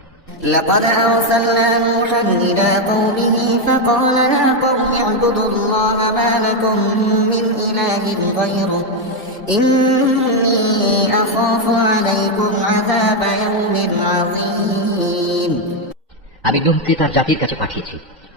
لقد أرسلنا نوحا إلى قومه فقال يا قوم اعبدوا الله ما لكم من إله غيره إني أخاف عليكم عذاب يوم عظيم আমি নূহকে তার জাতির কাছে পাঠিয়েছি।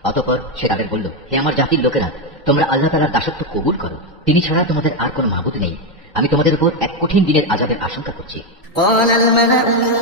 অতঃপর সে তাদের বলল, হে আমার জাতির লোকেরা, তোমরা আল্লাহ তাআলার দাসত্ব কবুল করো। তিনি ছাড়া তোমাদের আর কোনো মাবুদ নেই। আমি তোমাদের উপর এক কঠিন দিনের আযাবের আশঙ্কা করছি। قال الملأ من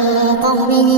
قومه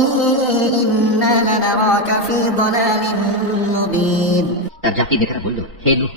إنا لنراك في ضلال مبين তার জাতির নেতারা বলল, হে নূহ,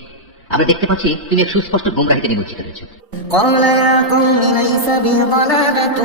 আমরা দেখতে পাচ্ছি তুমি এক সুস্পষ্ট গোমরাহিতে নিমজ্জিত রয়েছ। قال يا قوم ليس بي ضلالة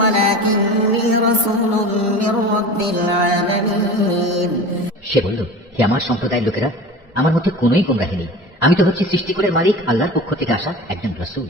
ولكني رسول من رب العالمين সে বলল, হে আমার সম্প্রদায়ের লোকেরা, আমার মধ্যে কোনোই গোমরাহি নেই। আমি তো হচ্ছি সৃষ্টিকুলের মালিক আল্লাহর পক্ষ থেকে আসা একজন রাসূল।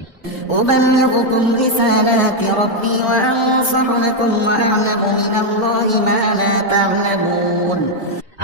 أبلغكم رسالات ربي وأنصح لكم وأعلم من الله ما لا تعلمون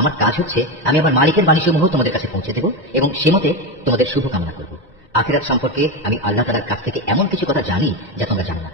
আমার কাজ হচ্ছে আমি আমার মালিকের বাণীসমূহ তোমাদের কাছে পৌঁছে দেব এবং সে মতে তোমাদের শুভ কামনা করব। আখিরাত সম্পর্কে আমি আল্লাহ তাআলার কাছ থেকে এমন কিছু কথা জানি যা তোমরা জানো না।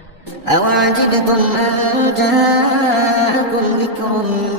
أوعجبتم أن جاءكم ذكر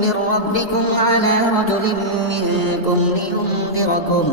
من ربكم على رجل منكم لينذركم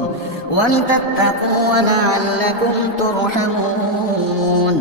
ولتتقوا ولعلكم ترحمون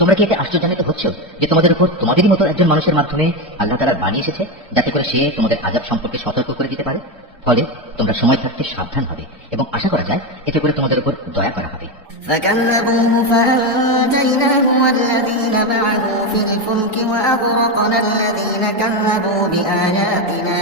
তোমরা কি এতে আশ্চর্যান্বিত হচ্ছ যে তোমাদের উপর তোমাদেরই মতো একজন মানুষের মাধ্যমে আল্লাহ তাআলা বাণী এসেছে, যাতে করে সে তোমাদের আযাব সম্পর্কে সতর্ক করে দিতে পারে? ফলে তোমরা সময় থাকতে সাবধান হবে এবং আশা করা যায় এতে করে তোমাদের উপর দয়া করা হবে। فكذبوه فأنجيناه والذين معه في الفلك وأغرقنا الذين كذبوا بآياتنا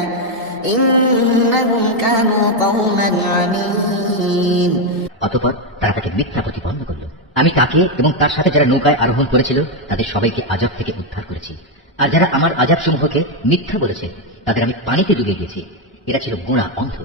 إنهم كانوا قوما عمين অতঃপর তারা তাকে মিথ্যা প্রতিপন্ন করল। আমি তাকে এবং তার সাথে যারা নৌকায় আরোহণ করেছিল তাদের সবাইকে আযাব থেকে উদ্ধার করেছি। আর যারা আমার আযাব সমূহকে মিথ্যা বলেছে তাদের আমি পানিতে ডুবিয়ে দিয়েছি। এরা ছিল গোঁড়া অন্ধ।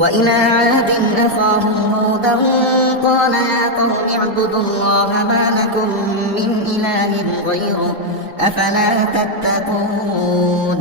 وإلى عاد أخاهم هودا جنودا قال يا قوم اعبدوا الله ما لكم من إله غيره أفلا تتقون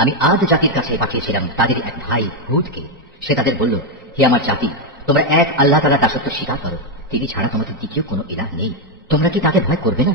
আমি আদ জাতির কাছে পাঠিয়েছিলাম তাদের এক ভাই হুদকে। সে তাদের বলল, হে আমার জাতি, তোমরা এক আল্লাহ তাআলার দাসত্ব স্বীকার করো, তিনি ছাড়া তোমাদের দ্বিতীয় কোনো ইলাহ নেই। তোমরা কি তাকে ভয় করবে না?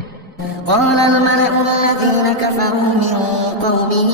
قال الملأ الذين كفروا من قومه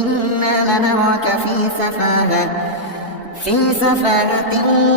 إنا لنراك في سفاهة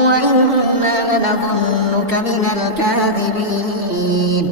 وإنا لنظنك من الكاذبين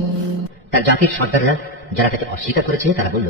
তার জাতির সর্দাররা যারা তাকে অস্বীকার করেছে তারা বলল,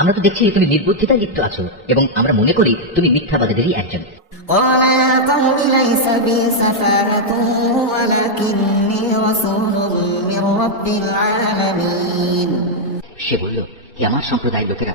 আমরা তো দেখছি তুমি নির্বুদ্ধিতায় লিপ্ত আছো এবং আমরা মনে করি তুমি মিথ্যাবাদীদেরই একজন। قال يا قوم ليس بي سفاهة ولكني رسول من رب العالمين সে বলল, হে আমার সম্প্রদায়ের লোকেরা,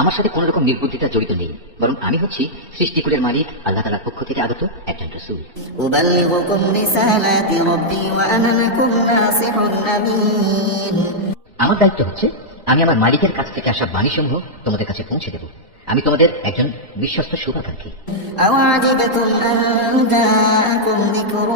আমার সাথে কোন রকম নির্বুদ্ধিতা জড়িত নেই, বরং আমি হচ্ছি সৃষ্টিকুলের মালিক আল্লাহ তাআলার পক্ষ থেকে আগত একজন রাসূল। أبلغكم رسالات ربي وأنا لكم ناصح أمين আমার দায়িত্ব হচ্ছে আমি আমার মালিকের কাছ থেকে আসা বাণীসমূহ তোমাদের কাছে পৌঁছে দেব। আমি তোমাদের একজন বিশ্বস্ত শুভাকাঙ্ক্ষী। أوعجبتم أن جاءكم ذكر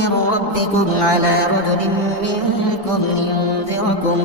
من ربكم على رجل منكم لينذركم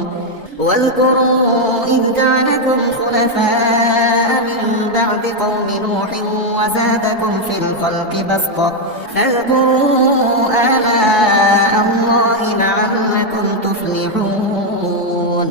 واذكروا إذ جعلكم خلفاء من بعد قوم نوح وزادكم في الخلق بسطة فاذكروا آلاء الله لعلكم تفلحون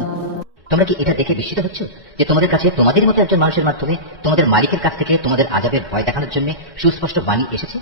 তোমরা কি এটা দেখে বিস্মিত হচ্ছ যে তোমাদের কাছে তোমাদের মতো একজন মানুষের মাধ্যমে তোমাদের মালিকের কাছ থেকে তোমাদের আযাবের ভয় দেখানোর জন্য সুস্পষ্ট বাণী এসেছে?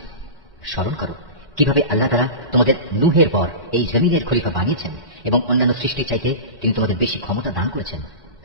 স্মরণ করো কিভাবে আল্লাহ তাআলা তোমাদের নূহের পর এই জমিনের খলিফা বানিয়েছেন এবং অন্যান্য সৃষ্টির চাইতে তিনি তোমাদের বেশি ক্ষমতা দান করেছেন।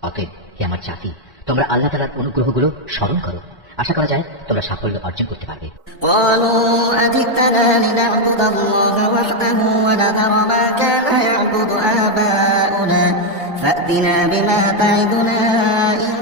অতএব হে আমার জাতি, তোমরা আল্লাহ তাআলার অনুগ্রহগুলো স্মরণ করো। আশা করা যায় তোমরা সাফল্য অর্জন করতে পারবে। قالوا أجئتنا لنعبد الله وحده ونذر ما كان يعبد آباؤنا فأتنا بما تعدنا إن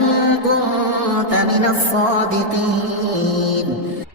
كنت من الصادقين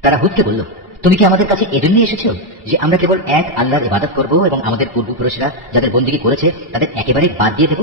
তারা হুদকে বলল, তুমি কি আমাদের কাছে এজন্য এসেছো যে আমরা কেবল এক আল্লাহর ইবাদত করব এবং আমাদের পূর্বপুরুষরা যাদের বন্দেগী করেছে তাদের একেবারে বাদ দিয়ে দেব?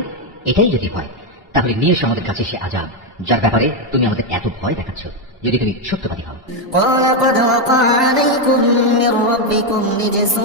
এটাই যদি হয় তাহলে নিয়ে এসো আমাদের কাছে সে আযাব যার ব্যাপারে তুমি আমাদের এত ভয় দেখাচ্ছ, যদি তুমি সত্যবাদী হও। قال قد وقع عليكم من ربكم رجس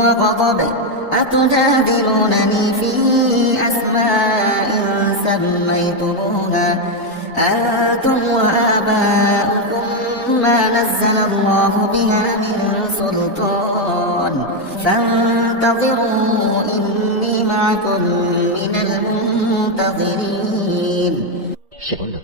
وغضب أتجادلونني في أسماء سميتموها أنتم وآباؤكم ما نزل الله بها من سلطان فانتظروا إني معكم من المنتظرين সে বলল,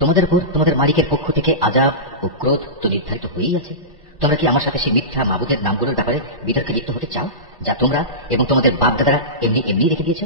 তোমাদের উপর তোমাদের মালিকের পক্ষ থেকে আযাব ও ক্রোধ তো নির্ধারিত হয়েই আছে। তোমরা কি আমার সাথে সেই মিথ্যা মাবুদের নামগুলোর ব্যাপারে বিতর্কে লিপ্ত হতে চাও যা তোমরা এবং তোমাদের বাপ দাদারা এমনি এমনি রেখে দিয়েছ,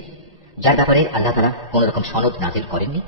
যার ব্যাপারে আল্লাহ তাআলা কোন রকম সনদ নাজিল করেননি?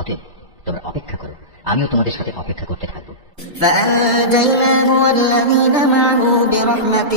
অতএব তোমরা অপেক্ষা করো, আমিও তোমাদের সাথে অপেক্ষা করতে থাকবো। فأنجيناه والذين معه برحمة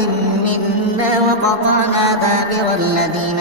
منا وقطعنا دابر الذين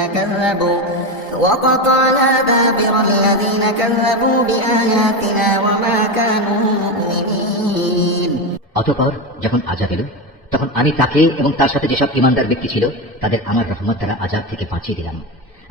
كذبوا بآياتنا وما كانوا مؤمنين অতঃপর যখন আযাব এলো তখন আমি তাকে এবং তার সাথে যেসব ঈমানদার ব্যক্তি ছিল তাদের আমার রহমত দ্বারা আযাব থেকে বাঁচিয়ে দিলাম,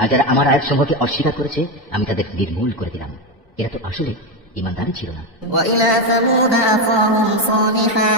আর যারা আমার আয়াতসমূহকে অস্বীকার করেছে আমি তাদের নির্মূল করে দিলাম। এরা তো আসলে ঈমানদারই ছিল না। وإلى ثمود أخاهم صالحا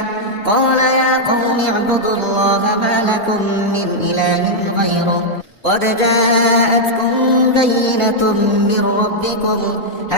قال يا قوم اعبدوا الله ما لكم من إله غيره قد جاءتكم بينة من ربكم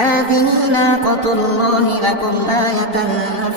هذه ناقة الله لكم آية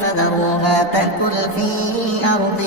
فذروها تأكل في أرض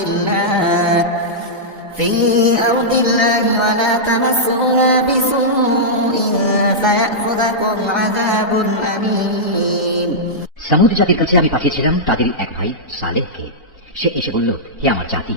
الله ولا تمسوها بسوء فيأخذكم عذاب أليم সামুদ জাতির কাছে আমি পাঠিয়েছিলাম তাদেরই এক ভাই সালেহকে। সে এসে বলল, হে আমার জাতি,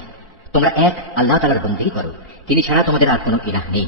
তোমরা এক আল্লাহ তাআলার বন্দেগী করো, তিনি ছাড়া তোমাদের আর কোনো ইলাহ নেই।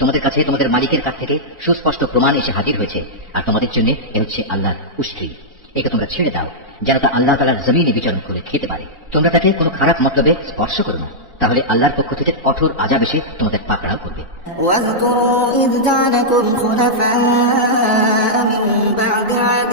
তোমাদের কাছে তোমাদের মালিকের কাছ থেকে সুস্পষ্ট প্রমাণ এসে হাজির হয়েছে, আর তোমাদের জন্য এ হচ্ছে আল্লাহর উষ্ট্রি। একে তোমরা ছেড়ে দাও যেন তা আল্লাহ তাআলার জমিনে বিচরণ করে খেতে পারে। তোমরা তাকে কোনো খারাপ মতলবে স্পর্শ করো না, তাহলে আল্লাহর পক্ষ থেকে কঠোর আযাব এসে তোমাদের পাকড়াও করবে। واذكروا إذ جعلكم خلفاء من بعد عاد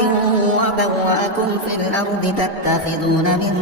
وبوأكم في الأرض تتخذون من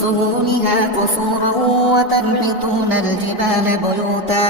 سهولها قصورا وتنحتون الجبال بيوتا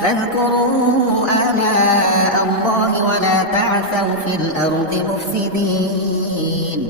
فاذكروا آلاء الله ولا تعثوا في الأرض مفسدين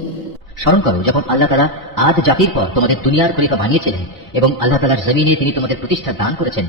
স্মরণ করো যখন আল্লাহ তাআলা আদ জাতির পর তোমাদের দুনিয়ার খলিফা বানিয়েছিলেন এবং আল্লাহ তাআলার জমিনে তিনি তোমাদের প্রতিষ্ঠা দান করেছেন,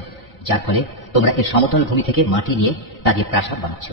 যার ফলে তোমরা এর সমতল ভূমি থেকে মাটি নিয়ে তা দিয়ে প্রাসাদ বানাচ্ছ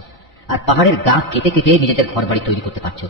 আর পাহাড়ের গা কেটে কেটে নিজেদের ঘরবাড়ি তৈরি করতে পারছো।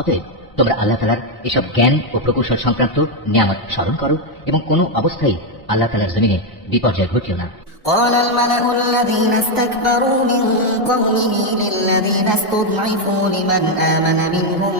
অতএব তোমরা আল্লাহ তাআলার এসব জ্ঞান ও প্রকৌশল সংক্রান্ত নিয়ামত স্মরণ করো এবং কোনো অবস্থায় আল্লাহ তাআলার জমিনে বিপর্যয় ঘটিও না। قال الملأ الذين استكبروا من قومه للذين استضعفوا لمن آمن منهم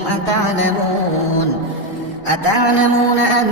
أتعلمون أن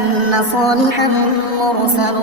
صالحا مرسل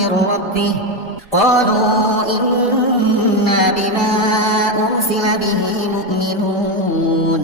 من ربه قالوا إنا بما أرسل به مؤمنون।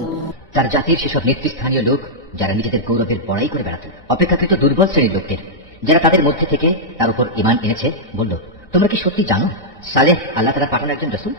তার জাতির সেসব নেতৃস্থানীয় লোক যারা নিজেদের গৌরবের বড়াই করে বেড়াত, অপেক্ষাকৃত দুর্বল শ্রেণীর লোকদের যারা তাদের মধ্যে থেকে তার উপর ঈমান এনেছে, বলল, তোমরা কি সত্যি জানো সালেহ আল্লাহ তাআলা পাঠানো একজন রাসূল?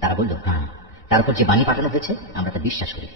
তারা বলল, হ্যাঁ, তার উপর যে বাণী পাঠানো হয়েছে আমরা তা বিশ্বাস করি।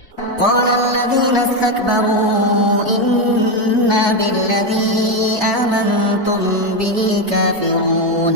قال الذين استكبروا إنا بالذي آمنتم به كافرون।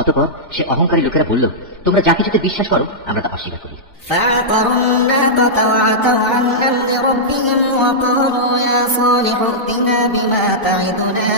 অতঃপর সে অহংকারী লোকেরা বলল, তোমরা যা কিছুতে বিশ্বাস করো আমরা তা অস্বীকার করি। فعقروا الناقة وعتوا عن أمر ربهم وقالوا يا صالح ائتنا بما تعدنا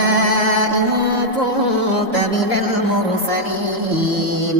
إن كنت من المرسلين।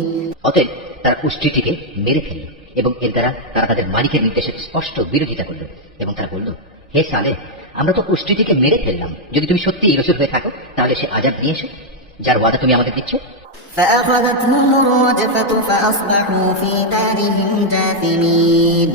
অতএব তার উষ্ট্রীটিকে মেরে ফেলল এবং এর দ্বারা তারা তাদের মালিকের নির্দেশের স্পষ্ট বিরোধিতা করল এবং তারা বলল, হে সালেহ, আমরা তো উষ্ট্রীটিকে মেরে ফেললাম, যদি তুমি সত্যি রাসূল হয়ে থাকো তাহলে সে আযাব নিয়ে এসো যার ওয়াদা তুমি আমাদের দিচ্ছ। فأخذتهم الرجفة فأصبحوا في دارهم جاثمين।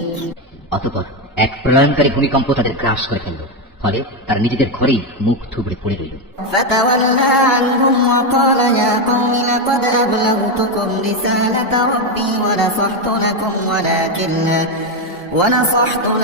অতঃপর এক প্রলয়ঙ্কারী ভূমিকম্প তাদের গ্রাস করে ফেলল, ফলে তারা নিজেদের ঘরেই মুখ থুবড়ে পড়ে রইল। فتولى عنهم وقال يا قوم لقد أبلغتكم رسالة ربي ونصحت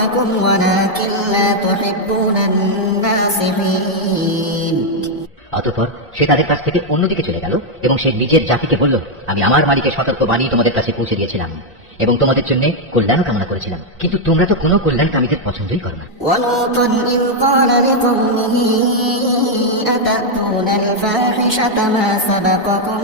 لكم ولكن لا تحبون الناصحين। অতঃপর সে তাদের কাছ থেকে অন্যদিকে চলে গেল এবং সে নিজের জাতিকে বলল, আমি আমার মালিকের সতর্ক বাণী তোমাদের কাছে পৌঁছে দিয়েছিলাম এবং তোমাদের জন্য কল্যাণ কামনা করেছিলাম, কিন্তু তোমরা তো কোনো কল্যাণকামীদের পছন্দই করো না। ولوطا إذ قال لقومه أتأتون الفاحشة ما سبقكم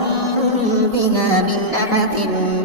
بها من أحد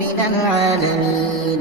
من العالمين।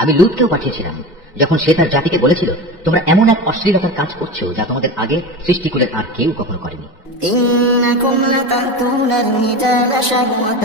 আমি লূতকেও পাঠিয়েছিলাম যখন সে তার জাতিকে বলেছিল, তোমরা এমন এক অশ্লীলতার কাজ করছো যা তোমাদের আগে সৃষ্টিকুলের আর কেউ কখনো করেনি। إنكم لتأتون الرجال شهوة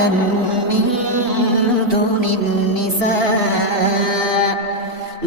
من دون النساء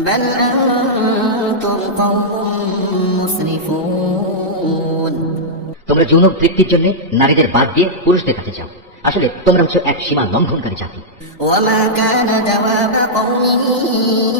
بل أنتم قوم مسرفون। তোমরা যৌন তৃপ্তির জন্য নারীদের বাদ দিয়ে পুরুষদের কাছে যাও, আসলে তোমরা হচ্ছে এক সীমা লঙ্ঘনকারী জাতি। وما كان جواب قومه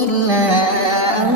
إلا أن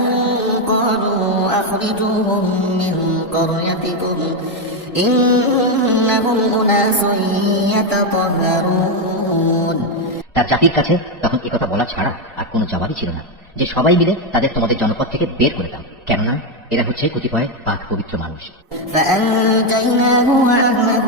قالوا أخرجوهم من قريتكم إنهم أناس يتطهرون। তার জাতির কাছে তখন একথা বলা ছাড়া আর কোনো জবাবই ছিল না যে সবাই মিলে তাদের তোমাদের জনপদ থেকে বের করে দাও, কেননা এরা হচ্ছে কতিপয় পাক পবিত্র মানুষ। فأنجيناه وأهله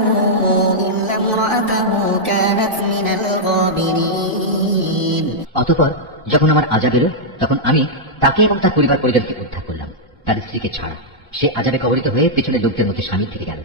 إلا امرأته كانت من الغابرين। অতঃপর যখন আমার আযাব এলো তখন আমি তাকে এবং তার পরিবার পরিজনকে উদ্ধার করলাম, তার স্ত্রীকে ছাড়া। সে আযাবে কবলিত হয়ে পেছনের লোকদের মধ্যে শামিল থেকে গেল।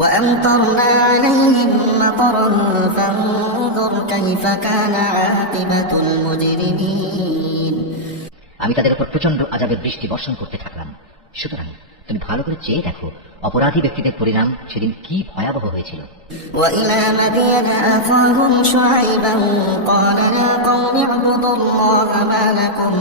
وأمطرنا عليهم مطرا فانظر كيف كان عاقبة المجرمين। আমি তাদের উপর প্রচন্ড আযাবের বৃষ্টি বর্ষণ করতে থাকলাম, সুতরাং তুমি ভালো করে চেয়ে দেখো অপরাধী ব্যক্তিদের পরিণাম সেদিন কি ভয়াবহ হয়েছিল। وإلى مدين أخاهم شعيبا قال يا قوم اعبدوا الله ما لكم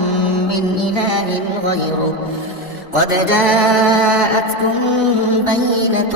من إله غيره قد جاءتكم بينة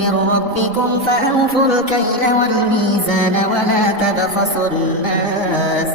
من ربكم فأوفوا الكيل والميزان ولا تبخسوا الناس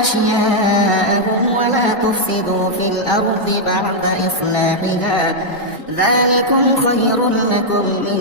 أشياءهم ولا تفسدوا في الأرض بعد إصلاحها ذلكم خير لكم إن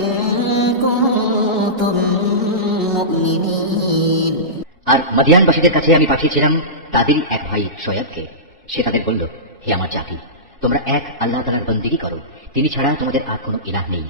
كنتم مؤمنين। আর মাদিয়ানবাসীদের কাছে আমি পাঠিয়েছিলাম তাদেরই এক ভাই শোয়েবকে। সে তাদের বলল, হে আমার জাতি, তোমরা এক আল্লাহ তাআলার বন্দেগী করো, তিনি ছাড়া তোমাদের আর কোনো ইলাহ নেই।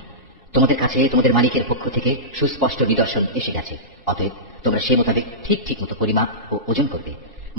তোমাদের কাছে তোমাদের মালিকের পক্ষ থেকে সুস্পষ্ট নিদর্শন এসে গেছে, অতএব তোমরা সে মোতাবেক ঠিক মতো পরিমাপ ও ওজন করবে।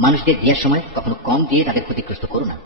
মানুষদের দেওয়ার সময় কখনো কম দিয়ে তাদের ক্ষতিগ্রস্ত করো না।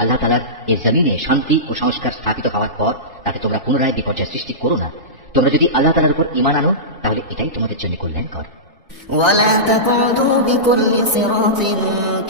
আল্লাহ তাআলার এ জমিনে শান্তি ও সংস্কার স্থাপিত হওয়ার পর তাতে তোমরা পুনরায় বিপর্যয় সৃষ্টি করো না। তোমরা যদি আল্লাহ তাআলার উপর ঈমান আনো তাহলে এটাই তোমাদের জন্য কল্যাণকর। ولا تقعدوا بكل صراط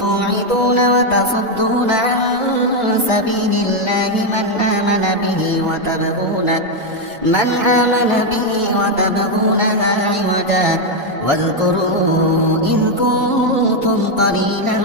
توعدون وتصدون عن سبيل الله من آمن به وتبغونها عوجا واذكروا إذ كنتم قليلا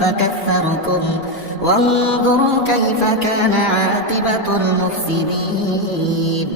فكثركم وانظروا كيف كان عاقبة المفسدين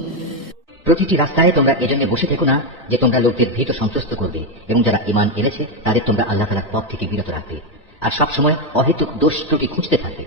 প্রতিটি রাস্তায় তোমরা এজন্য বসে থেকো না যে তোমরা লোকদের ভীত সন্ত্রস্ত করবে এবং যারা ঈমান এনেছে তাদের তোমরা আল্লাহ তাআলার পথ থেকে বিরত রাখবে আর সবসময় অহেতুক দোষ ত্রুটি খুঁজতে থাকবে।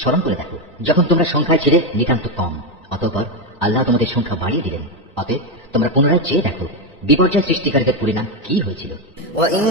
স্মরণ করে দেখো, যখন তোমরা সংখ্যায় ছিলে নিতান্ত কম, অতঃপর আল্লাহ তোমাদের সংখ্যা বাড়িয়ে দিলেন। অতএব তোমরা পুনরায় চেয়ে দেখো বিপর্যয় সৃষ্টিকারীদের পরিণাম কি হয়েছিল। وإن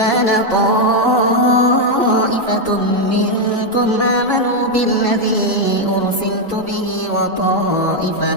كان طائفة منكم آمنوا بالذي أرسلت به وطائفة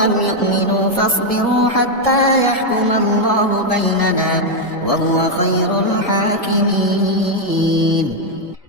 لم يؤمنوا فاصبروا حتى يحكم الله بيننا وهو خير الحاكمين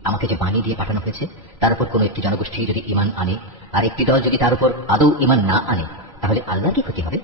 আমাকে যে বাণী দিয়ে পাঠানো হয়েছে তার উপর কোন একটি জনগোষ্ঠী যদি ঈমান আনে আর একটি দল যদি তার উপর আদৌ ঈমান না আনে, তাহলে আল্লাহ কি ক্ষতি হবে?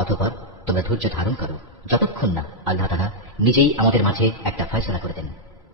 অতঃপর তোমরা ধৈর্য ধারণ করো যতক্ষণ না আল্লাহ তাআলা নিজেই আমাদের মাঝে একটা ফয়সালা করে দেন।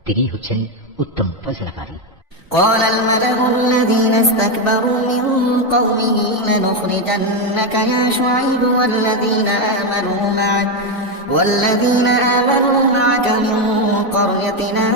তিনিই হচ্ছেন উত্তম ফয়সালাকারী। قال الملأ الذين استكبروا من قومه لنخرجنك يا شعيب والذين آمنوا معك من قريتنا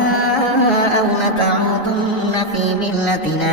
أو لتعودن في ملتنا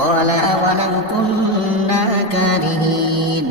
قال أولم كنا كارهين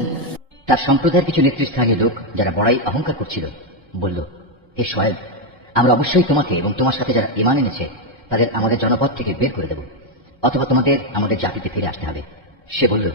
তার সম্প্রদায়ের কিছু নেতৃস্থানীয় লোক যারা বড়াই অহংকার করছিল বলল, হে শুআয়ব, আমরা অবশ্যই তোমাকে এবং তোমার সাথে যারা ঈমান এনেছে তাদের আমাদের জনপদ থেকে বের করে দেব, অথবা তোমাদের আমাদের জাতিতে ফিরে আসতে হবে। সে বলল,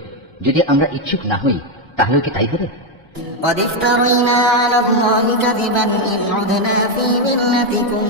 যদি আমরা ইচ্ছুক না হই তাহলেও কি তাই হবে? قد افترينا على الله كذبا إن عدنا في ملتكم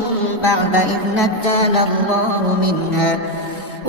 بعد إذ نجانا الله منها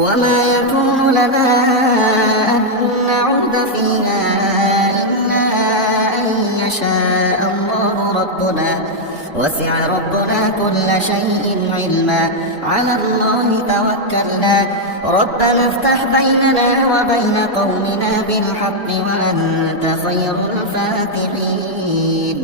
وما يكون لنا أن نعود فيها إلا أن يشاء الله ربنا وسع ربنا كل شيء علما على الله توكلنا ربنا افتح بيننا وبين قومنا بالحق وأنت خير الفاتحين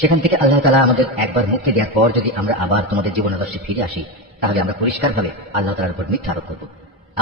সেখান থেকে আল্লাহ তাআলা আমাদের একবার মুক্তি দেওয়ার পর যদি আমরা আবার তোমাদের জীবনাদর্শে ফিরে আসি, তাহলে আমরা পরিষ্কারভাবে আল্লাহ তাআলার উপর মিথ্যা আরোপ করব।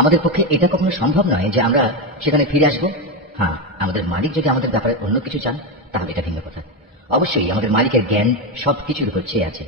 আমাদের পক্ষে এটা কখনো সম্ভব নয় যে আমরা সেখানে ফিরে আসব। হ্যাঁ, আমাদের মালিক যদি আমাদের ব্যাপারে অন্য কিছু চান তাহলে এটা ভিন্ন কথা। অবশ্যই আমাদের মালিকের জ্ঞান সবকিছুর উপর চেয়ে আছে।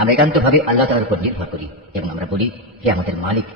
আমরা একান্তভাবে আল্লাহ তাআলার উপর নির্ভর করি এবং আমরা বলি, হে আমাদের মালিক,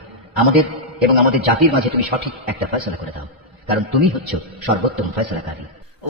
আমাদের এবং আমাদের জাতির মাঝে তুমি সঠিক একটা ফয়সালা করে দাও, কারণ তুমি হচ্ছ সর্বোত্তম ফয়সালাকারী।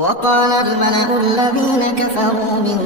وقال الملأ الذين كفروا من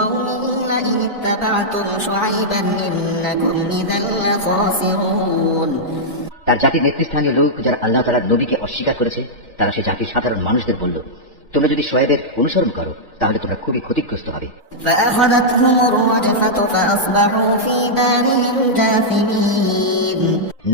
قومه لئن اتبعتم شعيبا إنكم إذا لخاسرون তার জাতির নেতৃস্থানীয় লোক যারা আল্লাহ তাআলার নবীকে অস্বীকার করেছে তারা সে জাতির সাধারণ মানুষদের বলল, তোমরা যদি শুআয়বের অনুসরণ করো তাহলে তোমরা খুবই ক্ষতিগ্রস্ত হবে। فأخذتهم الرجفة فأصبحوا في دارهم جاثمين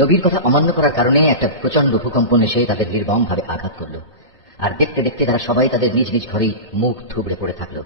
নবীর কথা অমান্য করার কারণে একটা প্রচন্ড ভূকম্পন এসে তাদের নির্মম ভাবে আঘাত করলো, আর দেখতে দেখতে তারা সবাই তাদের নিজ নিজ ঘরেই মুখ থুবড়ে পড়ে থাকলো।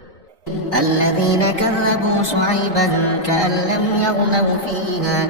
الذين كذبوا شعيبا كأن لم يغنوا فيها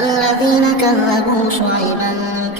الذين كذبوا شعيبا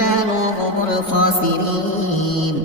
كانوا هم الخاسرين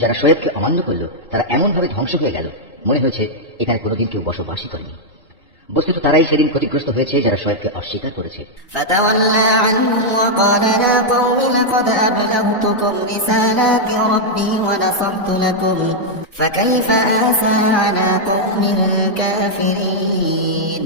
যারা শুআয়বকে অমান্য করলো তারা এমন ভাবে ধ্বংস হয়ে গেল, মনে হয়েছে এখানে কোনোদিন কেউ বসবাসই করেনি। বস্তুত তারাই সেদিন ক্ষতিগ্রস্ত হয়েছে যারা শুআয়বকে অস্বীকার করেছে। فتولى عنهم وقال يا قوم لقد أبلغتكم رسالات ربي ونصحت لكم فكيف آسى على قوم كافرين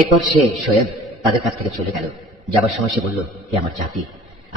এরপর সে শুআয়ব তাদের কাছ থেকে চলে গেল। যাবার সময় সে বলল, হে আমার জাতি,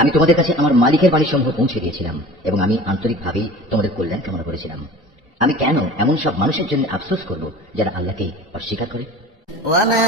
আমি তোমাদের কাছে আমার মালিকের বাণীসমূহ পৌঁছে দিয়েছিলাম এবং আমি আন্তরিকভাবেই তোমাদের কল্যাণ কামনা করেছিলাম। আমি কেন এমন সব মানুষের জন্য আফসোস করব যারা আল্লাহকে অস্বীকার করে? وما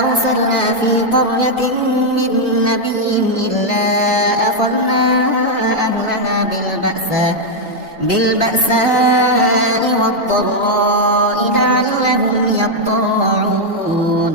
أرسلنا في قرية من نبي إلا أخذنا أهلها بالبأساء والضراء لعلهم يضرعون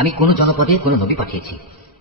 আমি কোন জনপদে কোন নবী পাঠিয়েছি,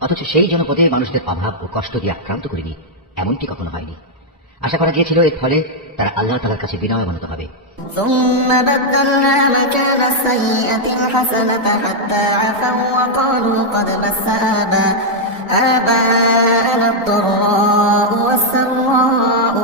অথচ সেই জনপদে মানুষদের অভাব ও কষ্ট দিয়ে আক্রান্ত করিনি, এমনটি কখনো হয়নি। আশা করা গিয়েছিল এর ফলে তারা আল্লাহ তাআলার কাছে বিনয় অবনত হবে। ثم بدلنا مكان السيئة الحسنة حتى عفوا وقالوا قد مس آباءنا الضراء والسراء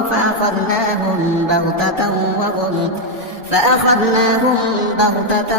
فأخذناهم بغتة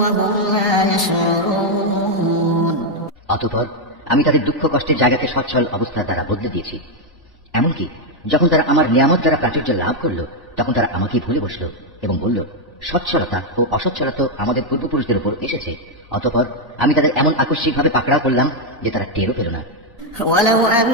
وهم لا يشعرون অতঃপর আমি তাদের দুঃখ কষ্টের জায়গাকে সচ্ছল অবস্থার দ্বারা বদলে দিয়েছি। এমনকি যখন তারা আমার নিয়ামত দ্বারা প্রাচুর্য লাভ করলো, তখন তারা আমাকে ভুলে বসলো এবং বলল, সচ্ছলতা ও অসচ্ছলতা তো আমাদের পূর্বপুরুষদের উপর এসেছে। অতঃপর আমি তাদের এমন আকস্মিকভাবে পাকড়াও করলাম যে তারা টেরও পেল না। ولو أن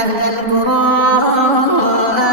أهل القرى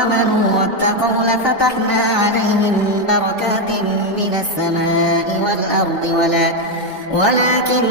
آمنوا واتقوا لفتحنا عليهم بركات من السماء والأرض ولكن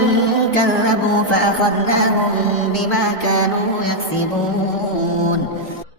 كذبوا فأخذناهم بما كانوا يكسبون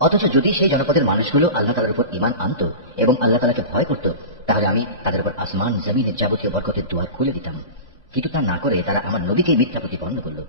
অথচ যদি সেই জনপদের মানুষগুলো আল্লাহ তাআলার উপর ঈমান আনত এবং আল্লাহ তাআলাকে ভয় করত, তাহলে আমি তাদের উপর আসমান জমিনের যাবতীয় বরকতের দুয়ার খুলে দিতাম। কিন্তু তা না করে তারা আমার নবীকে মিথ্যা প্রতিপন্ন করল।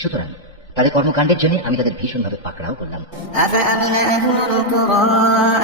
সুতরাং তাদের কর্মকাণ্ডের জন্য আমি তাদের ভীষণভাবে পাকড়াও করলাম। أفأمن أهل القرى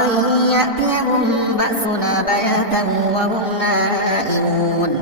أن يأتيهم بأسنا بياتا وهم نائمون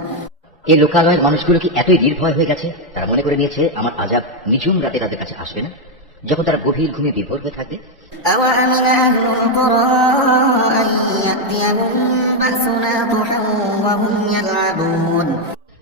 এই লোকালয়ের মানুষগুলো কি এতই নির্ভয় হয়ে গেছে, তারা মনে করে নিয়েছে আমার আযাব নিঝুম রাতে তাদের কাছে আসবে না, যখন তারা গভীর ঘুমে বিভোর হয়ে থাকবে? أوأمن أهل القرى أن يأتيهم بأسنا ضحى وهم يلعبون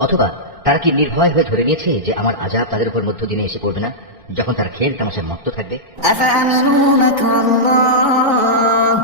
অথবা তারা কি নির্ভয় হয়ে ধরে নিয়েছে যে আমার আযাব তাদের উপর মধ্যদিনে এসে পড়বে না, যখন তারা খেল তামাশায় মত্ত থাকবে? أفأمنوا مكر الله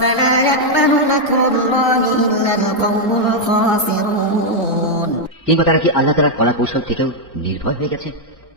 فلا يأمن مكر الله إلا القوم الخاسرون কিংবা তারা কি আল্লাহ তাআলার কলা কৌশল থেকেও নির্ভয় হয়ে গেছে?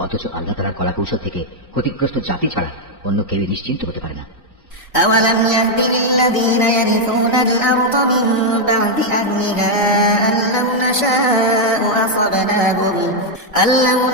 অথচ আল্লাহ তাআলার কলা কৌশল থেকে ক্ষতিগ্রস্ত জাতি ছাড়া অন্য কেউ নিশ্চিন্ত হতে পারে না। أولم يهد للذين يرثون الأرض من بعد أهلها أن لو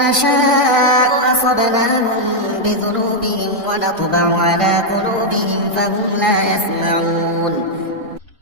نشاء أصبناهم بذنوبهم ونطبع على قلوبهم فهم لا يسمعون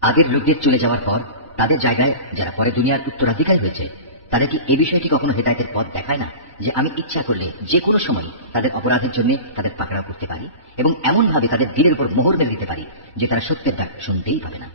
আগের লোকদের চলে যাওয়ার পর তাদের জায়গায় যারা পরে দুনিয়ার উত্তরাধিকারী হয়েছে, তাদের কি এই বিষয়টি কখনো হেদায়েতের পথ দেখায় না যে আমি ইচ্ছা করলে যে কোনো সময় তাদের অপরাধের জন্য তাদের পাকড়াও করতে পারি এবং এমন ভাবে তাদের দিলের উপর মোহর মেরে দিতে পারি যে তারা সত্যের ডাক শুনতেই পাবে না।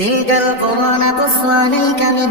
تلك القرى نقص عليك من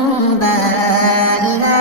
أنبائها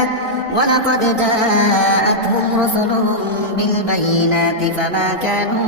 ولقد جاءتهم رسلهم بالبينات فما كانوا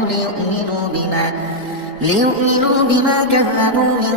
ليؤمنوا بما كذبوا من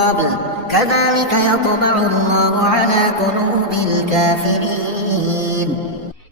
قبل كذلك يطبع الله على قلوب الكافرين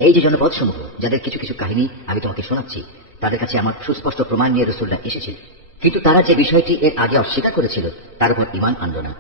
এই যে জনপদসমূহ যাদের কিছু কিছু কাহিনী আমি তোমাকে শোনাচ্ছি, তাদের কাছে আমার সুস্পষ্ট প্রমাণ নিয়ে রাসূলরা এসেছিল, কিন্তু তারা যে বিষয়টি এর আগে অস্বীকার করেছিল তার উপর ঈমান আনল না।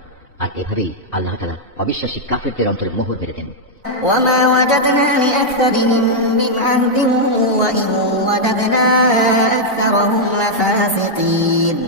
আর এভাবেই আল্লাহ তাআলা অবিশ্বাসী কাফেরদের অন্তরে মোহর মেরে দেন। وما وجدنا لأكثرهم من عهد وإن وجدنا أكثرهم لفاسقين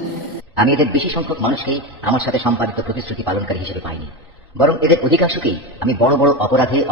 আমি এদের বেশি সংখ্যক মানুষকেই আমার সাথে সম্পাদিত প্রতিশ্রুতি পালনকারী হিসেবে পাইনি, বরং এদের অধিকাংশকেই আমি বড় বড়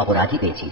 অপরাধী পেয়েছি।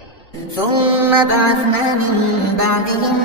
ثم بعثنا من بعدهم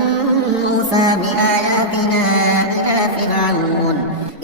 موسى بآياتنا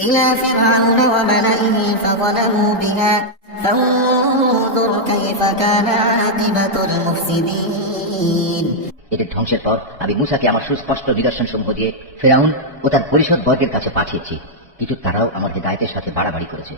إلى فرعون وملئه فظلموا بها فانظر كيف كان عاقبة المفسدين এদের ধ্বংসের পর আমি মূসাকে আমার সুস্পষ্ট নিদর্শন সমূহ দিয়ে ফেরাউন ও তার পরিষদ বর্গের কাছে পাঠিয়েছি, কিন্তু তারাও আমার হিদায়াতের সাথে বাড়াবাড়ি করেছে।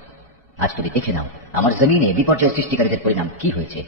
আজ তুমি দেখে নাও আমার জমিনে বিপর্যয় সৃষ্টিকারীদের পরিণাম কি হয়েছে।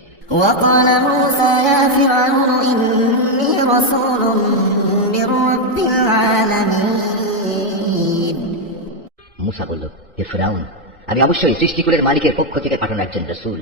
وقال موسى يا فرعون إني رسول من رب العالمين মূসা বলল, হে ফেরাউন, আমি অবশ্যই সৃষ্টিকুলের মালিকের পক্ষ থেকে পাঠানো একজন রাসূল।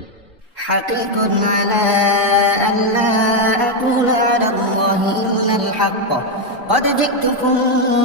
حقيق على أن لا أقول على الله إلا الحق قد جئتكم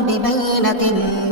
ببينة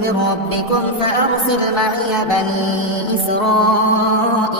من ربكم فأرسل معي بني إسرائيل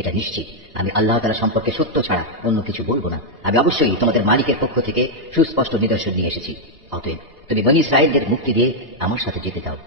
এটা নিশ্চিত আমি আল্লাহ তাআলা সম্পর্কে সত্য ছাড়া অন্য কিছু বলবো না। আমি অবশ্যই তোমাদের মালিকের পক্ষ থেকে সুস্পষ্ট নিদর্শন নিয়ে এসেছি। অতএব তুমি বনী ইসরাঈলদের মুক্তি দিয়ে আমার সাথে যেতে দাও।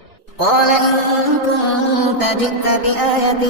قال إن كنت جئت بآية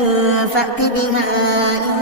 فأت بها إن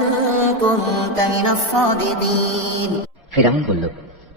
كنت من الصادقين ফেরাউন বলল,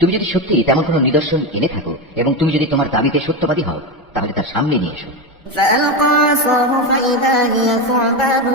তুমি যদি সত্যি তেমন কোনো নিদর্শন এনে থাকো এবং তুমি যদি তোমার দাবিতে সত্যবাদী হও, তাহলে তার সামনে নিয়ে এসো। فألقى عصاه فإذا هي ثعبان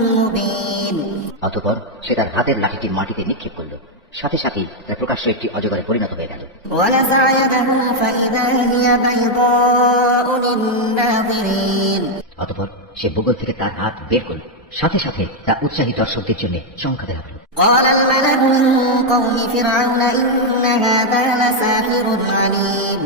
مبين অতঃপর সে তার হাতের লাঠিটি মাটিতে নিক্ষেপ করল, সাথে সাথেই তার প্রকাশ্য একটি অজগরে পরিণত হয়ে গেল। ونزع يده فإذا هي بيضاء للناظرين অতঃপর সে বুগল থেকে তার হাত বের করল, সাথে সাথে তা উৎসাহী দর্শকদের জন্য সংখ্যা দেওয়া হল। قال الملأ من قوم فرعون إن هذا لساحر عليم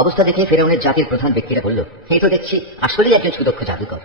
অবস্থা দেখে ফেরাউনের জাতির প্রধান ব্যক্তিরা বলল, এই তো দেখছি আসলেই একজন সুদক্ষ জাদুকর।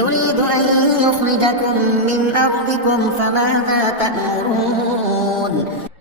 يريد أن يخرجكم من أرضكم فماذا تأمرون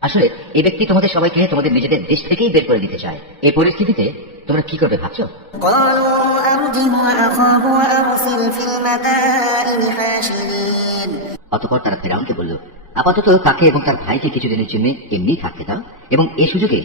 আসলে এই ব্যক্তি তোমাদের সবাইকে তোমাদের নিজেদের দেশ থেকেই বের করে দিতে চায়। এই পরিস্থিতিতে তোমরা কি করবে ভাবছো? قالوا أرجه وأخاه وأرسل في المدائن حاشرين অতঃপর তারা ফেরাউনকে বলল, আপাতত তাকে এবং তার ভাইকে কিছুদিনের জন্য এমনি থাকতে দাও এবং এই সুযোগে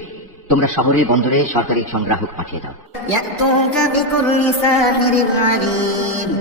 তোমরা শহরে বন্দরে সরকারি সংগ্রাহক পাঠিয়ে দাও, يأتوك بكل ساحر عليم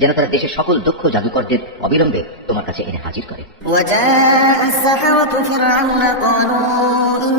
যেন তারা দেশের সকল দক্ষ জাদুকরদের অবিলম্বে তোমার কাছে এনে হাজির করে। وجاء السحرة فرعون قالوا إن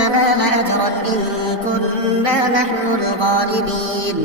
لنا لأجرا إن كنا نحن الغالبين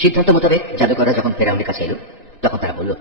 সিদ্ধান্ত মোতাবেক জাদুকররা যখন ফেরাউনের কাছে এলো তখন তারা বলল,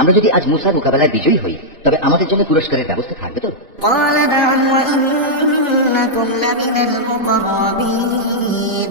আমরা যদি আজ মুসার মোকাবেলায় বিজয়ী হই তবে আমাদের জন্য পুরস্কারের ব্যবস্থা থাকবে তো? قال نعم وإنكم لمن المقربين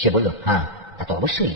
সে বলল, হ্যাঁ তা তো অবশ্যই,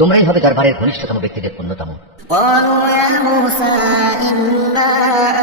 তোমরাই হবে দরবারের ঘনিষ্ঠতম ব্যক্তিদের অন্যতম। قالوا يا موسى إما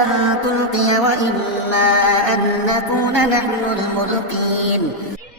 أن تلقي وإما أن نكون نحن الملقين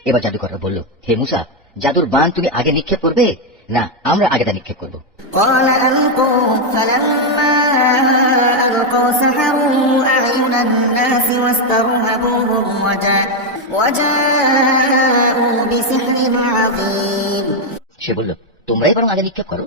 এবার জাদুকররা বলল, হে মুসা, জাদুর বান তুমি আগে নিক্ষেপ করবে না আমরা আগে তা নিক্ষেপ করব? قال ألقوا فلما ألقوا سحروا أعين الناس واسترهبوهم وجاءوا بسحر عظيم সে বলল, তোমরাই বরং আগে নিক্ষেপ করো।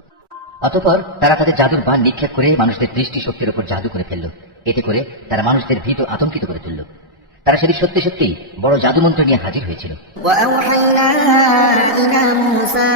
অতঃপর তারা তাদের জাদুর বান নিক্ষেপ করে মানুষদের দৃষ্টি শক্তির উপর জাদু করে ফেলল। এতে করে তারা মানুষদের ভীত আতঙ্কিত করে তুলল। তারা সেদিন সত্যি সত্যি বড় জাদুমন্ত্র নিয়ে হাজির হয়েছিল। وأوحينا إلى موسى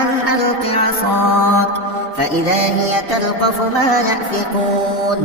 أن ألق عصاك فإذا هي تلقف ما يأفكون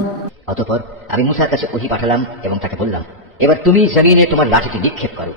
অতঃপর আমি মুসার কাছে ওহী পাঠালাম এবং তাকে বললাম, এবার তুমি জমিনে তোমার লাঠিটি নিক্ষেপ করো।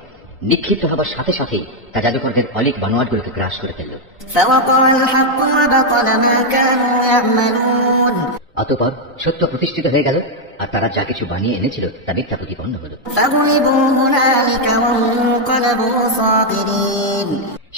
নিক্ষিপ্ত হবার সাথে সাথেই তা জাদুকরদের অলিক বানোয়াটগুলোকে গ্রাস করে ফেলল। فوقع الحق وبطل ما كانوا يعملون অতঃপর সত্য প্রতিষ্ঠিত হয়ে গেল আর তারা যা কিছু বানিয়ে এনেছিল তা মিথ্যা প্রতিপন্ন হল। فغلبوا هنالك وانقلبوا صاغرين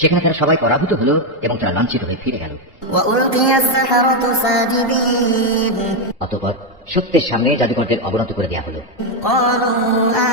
সেখানে তারা সবাই পরাভূত হলো এবং তারা লাঞ্ছিত হয়ে ফিরে গেল। وألقي السحرة ساجدين অতঃপর সত্যের সামনে জাদুকরদের অবনত করে দেওয়া হলো। قالوا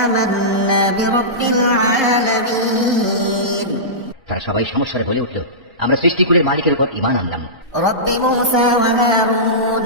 آمنا برب العالمين তারা সবাই সমস্যারে বলে উঠল, আমরা সৃষ্টিকুলের মালিকের উপর ঈমান আনলাম, رب موسى وهارون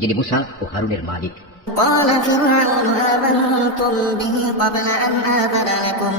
যিনি মুসা ও হারুনের মালিক। قال فرعون آمنتم به قبل أن آذن لكم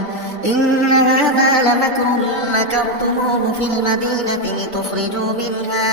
إن هذا لمكر مكرتموه في المدينة لتخرجوا منها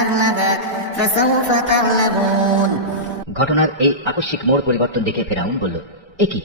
أهلها فسوف تعلمون ঘটনার এই আকস্মিক মোড় পরিবর্তন দেখে ফেরাউন বলল, এ কি,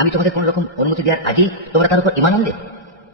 আমি তোমাদের কোন রকম অনুমতি দেওয়ার আগেই তোমরা তার উপর ঈমান আনলে?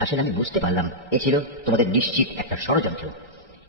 আসলে আমি বুঝতে পারলাম এ ছিল তোমাদের নিশ্চিত একটা ষড়যন্ত্র।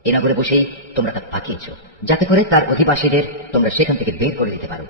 এ নগরে বসেই তোমরা তা পাকিয়েছ, যাতে করে তার অধিবাসীদের তোমরা সেখান থেকে বের করে দিতে পারো।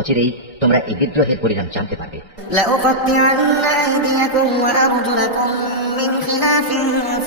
অচিরেই তোমরা এই বিদ্রোহের পরিণাম জানতে পারবে। لأقطعن أيديكم وأرجلكم من خلاف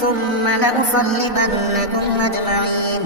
ثم لأصلبنكم أجمعين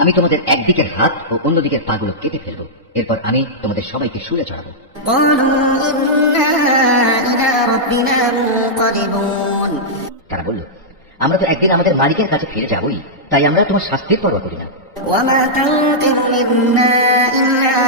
আমি তোমাদের একদিকের হাত ও অন্যদিকের পাগুলো কেটে ফেলবো, এরপর আমি তোমাদের সবাইকে শুলে চড়াবো। قالوا إنا إلى ربنا منقلبون তারা বলল, আমরা তো একদিন আমাদের মালিকের কাছে ফিরে যাবই, তাই আমরা তোমার শাস্তির পরোয়া করি না। وما تنقم منا إلا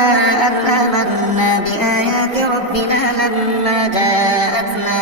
أن آمنا بآيات ربنا لما جاءتنا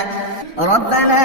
ربنا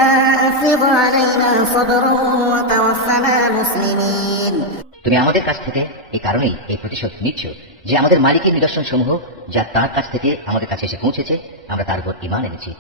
أفرغ علينا صبرا وتوفنا مسلمين তুমি আমাদের কাছ থেকে এই কারণেই এই প্রতিশোধ নিচ্ছ যে আমাদের মালিকের নিদর্শন সমূহ যা তার কাছ থেকে আমাদের কাছে এসে পৌঁছেছে আমরা তার উপর ঈমান এনেছি।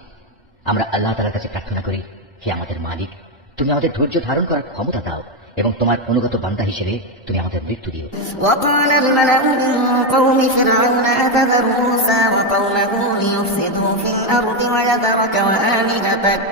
আমরা আল্লাহ তাআলার কাছে প্রার্থনা করি, হে আমাদের মালিক, তুমি আমাদের ধৈর্য ধারণ করার ক্ষমতা দাও এবং তোমার অনুগত বান্দা হিসেবে তুমি আমাদের মৃত্যু দিও। وقال الملأ من قوم فرعون أتذر موسى وقومه ليفسدوا في الأرض ويذرك وآلهتك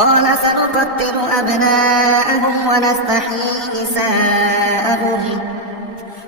قال سنقتل أبناءهم ونستحيي نساءهم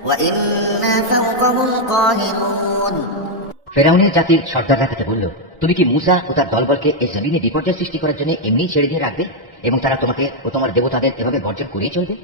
وإنا فوقهم قاهرون ফেরাউনের জাতির সর্দাররা তাকে বলল, তুমি কি মুসা ও তার দলবলকে এই জমিনে বিপর্যয় সৃষ্টি করার জন্য এমনি ছেড়ে দিয়ে রাখবে এবং তারা তোমাকে ও তোমার দেবতাদের এভাবে বর্জন করিয়ে চলবে?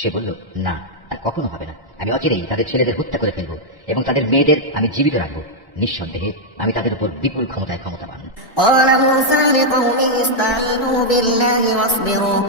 সে বলল, না, তা কখনো হবে না। আমি অচিরেই তাদের ছেলেদের হত্যা করে ফেলবো এবং তাদের মেয়েদের আমি জীবিত রাখবো। নিঃসন্দেহে আমি তাদের উপর বিপুল ক্ষমতায় ক্ষমতাবান। قال موسى لقومه استعينوا بالله واصبروا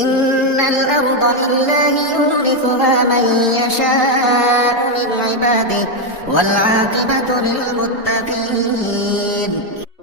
إن الأرض لله يورثها من يشاء من عباده والعاقبة للمتقين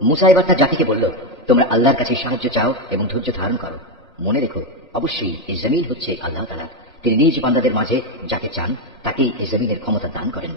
মুসা এবার তার জাতিকে বলল, তোমরা আল্লাহর কাছে সাহায্য চাও এবং ধৈর্য ধারণ করো। মনে রেখো, অবশ্যই এই জমিন হচ্ছে আল্লাহ তাআলা। তিনি নিজ বান্দাদের মাঝে যাকে চান তাকে এই জমিনের ক্ষমতা দান করেন।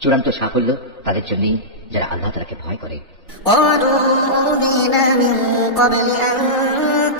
চূড়ান্ত সাফল্য তাদের জন্যই যারা আল্লাহ তাআলাকে ভয় করে। قالوا أوذينا من قبل أن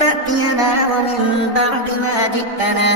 تأتينا ومن بعد ما جئتنا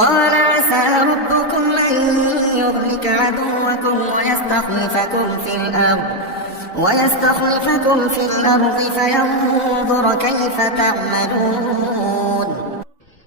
قال عسى ربكم أن يهلك عدوكم ويستخلفكم في الأرض فينظر كيف تعملون।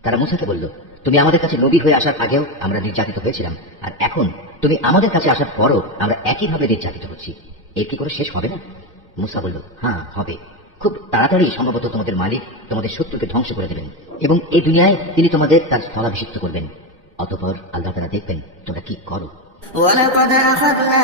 তারা মূসাকে বলল, তুমি আমাদের কাছে নবী হয়ে আসার আগেও আমরা নির্যাতিত হয়েছিলাম, আর এখন তুমি আমাদের কাছে আসার পরও আমরা একইভাবে নির্যাতিত হচ্ছি। এর কি করে শেষ হবে না? মূসা বলল, হ্যাঁ হবে। খুব তাড়াতাড়ি সম্ভবত তোমাদের মালিক তোমাদের শত্রুকে ধ্বংস করে দেবেন এবং এই দুনিয়ায় তিনি তোমাদের তার স্থলাভিষিক্ত করবেন। অতঃপর আল্লাহ তাআলা দেখবেন তোমরা কি করো। ولقد أخذنا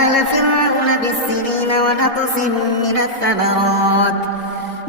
آل فرعون بالسنين ونقص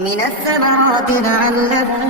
من الثمرات لعلهم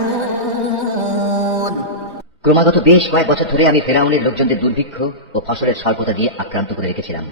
يذكرون। ক্রমাগত বেশ কয়েক বছর ধরে আমি ফেরাউনের লোকজনদের দুর্ভিক্ষ ও ফসলের স্বল্পতা দিয়ে আক্রান্ত করে রেখেছিলাম।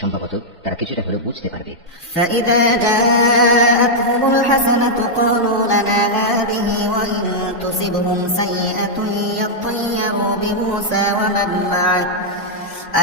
সম্ভবত তারা কিছুটা হলেও বুঝতে পারবে। فإذا جاءتهم الحسنة قالوا لنا هذه وإن تصبهم سيئة يطيروا بموسى ومن معه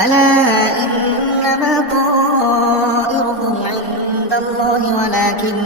ألا إنما طائرهم عند الله ولكن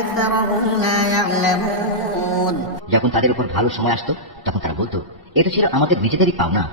أكثرهم لا يعلمون। যখন তাদের উপর ভালো সময় আসতো তখন তারা বলতো, এ তো ছিল আমাদের নিজেদেরই পাওনা।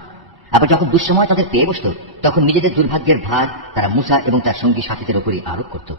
আবার যখন দুঃসময় তাদের পেয়ে বসত তখন নিজেদের দুর্ভাগ্যের ভার তারা মূসা এবং তার সঙ্গী সাথীদের উপরই আরোপ করত।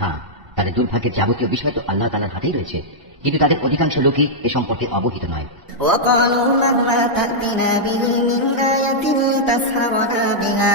হ্যাঁ, তাদের দুর্ভাগ্যের যাবতীয় বিষয় তো আল্লাহ তাআলার হাতেই রয়েছে, কিন্তু তাদের অধিকাংশ লোকই এ সম্পর্কে অবহিত নয়। وقالوا مهما تأتنا به من آية لتسحرنا بها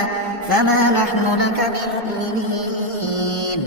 فما نحن لك بمؤمنين।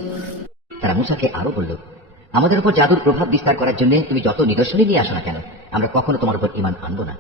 তারা মূসাকে আরো বলল, আমাদের উপর জাদুর প্রভাব বিস্তার করার জন্য তুমি যত নিদর্শনই নিয়ে আসো না কেন, আমরা কখনো তোমার উপর ঈমান আনবো না।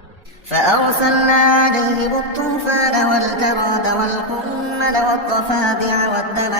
فأرسلنا عليهم الطوفان والجراد والقمل والضفادع والدم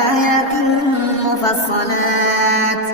آيات مفصلات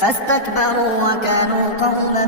فاستكبروا وكانوا قوما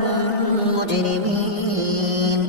مجرمين।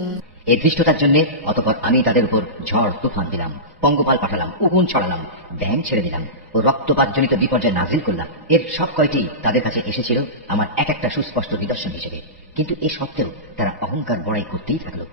এই ধৃষ্টতার জন্য অতঃপর আমি তাদের উপর ঝড় তুফান দিলাম, পঙ্গপাল পাঠালাম, উকুন ছড়ালাম, ব্যাঙ ছেড়ে দিলাম ও রক্তপাতজনিত বিপর্যয় নাজিল করলাম। এর সব কয়টি তাদের কাছে এসেছিল আমার এক একটা সুস্পষ্ট নিদর্শন হিসেবে, কিন্তু এ সত্ত্বেও তারা অহংকার বড়াই করতেই থাকলো।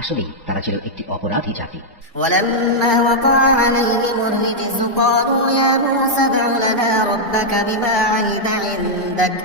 আসলেই তারা ছিল একটি অপরাধী জাতি। ولما وقع عليهم الرجز قالوا يا موسى ادع لنا ربك بما عهد عندك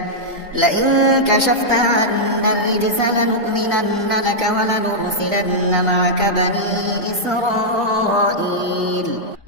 لئن كشفت عنا الرجز لنؤمنن لك ولنرسلن معك بني إسرائيل।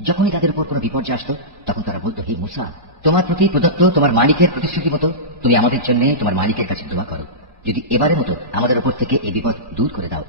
যখনই তাদের উপর কোনো বিপর্যয় আসতো তখন তারা বলতো, হে মূসা, তোমার প্রতি প্রদত্ত তোমার মালিকের প্রতিশ্রুতি মতো তুমি আমাদের জন্য তোমার মালিকের কাছে দোয়া করো। যদি এবারের মতো আমাদের উপর থেকে এই বিপদ দূর করে দাও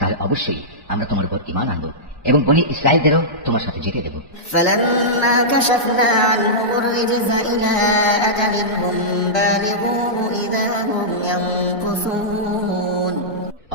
তাহলে অবশ্যই আমরা তোমার উপর ঈমান আনবো এবং বনি ইসরায়েলদেরও তোমার সাথে যেতে দেব। فلما كشفنا عنهم الرجز إلى أجل هم بالغوه إذا هم ينكثون।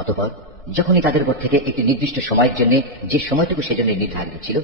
অতঃপর যখনই তাদের উপর থেকে একটি নির্দিষ্ট সময়ের জন্য যে সময়টুকু সেজন্য নির্ধারিত ছিল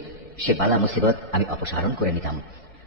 সে বালা মুসিবত আমি অপসারণ করে নিতাম,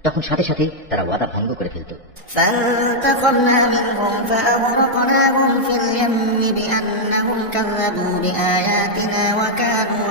তখন সাথে সাথে তারা ওয়াদা ভঙ্গ করে ফেলত। فانتقمنا منهم فأغرقناهم في اليم بأنهم كذبوا بآياتنا وكانوا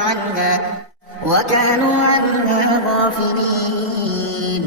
عنها غافلين।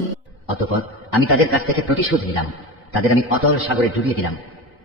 অতঃপর আমি তাদের কাছ থেকে প্রতিশোধ নিলাম, তাদের আমি অতল সাগরে ডুবিয়ে দিলাম,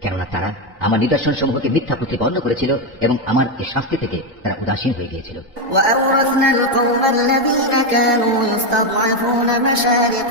কেননা তারা আমার নিদর্শন সমূহকে মিথ্যা প্রতিপন্ন করেছিল এবং আমার এই শাস্তি থেকে তারা উদাসীন হয়ে গিয়েছিল। وأورثنا القوم الذين كانوا يستضعفون مشارق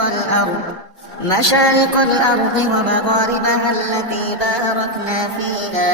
الأرض ومغاربها التي باركنا فيها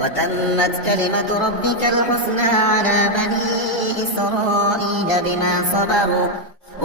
وتمت كلمة ربك الحسنى على بني إسرائيل بما صبروا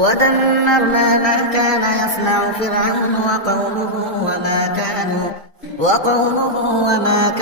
ودمرنا ما كان يصنع فرعون وقومه وما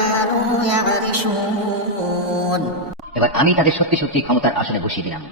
كانوا يعرشون। এবার আমি তাদের সত্যি সত্যি ক্ষমতার আসনে বসিয়ে দিলাম।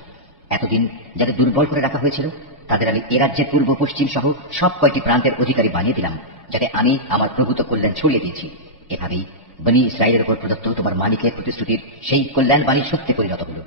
এতদিন যাদের দুর্বল করে রাখা হয়েছিল তাদের আমি এ রাজ্যের পূর্ব পশ্চিম সহ সব কয়টি প্রান্তের অধিকারী বানিয়ে দিলাম, যাতে আমি আমার প্রভূত কল্যাণ ছড়িয়ে দিয়েছি। এভাবেই বনি ইসরায়েলের উপর প্রদত্ত তোমার মালিকের প্রতিশ্রুতির সেই কল্যাণ বাণী সত্যি পরিণত হল,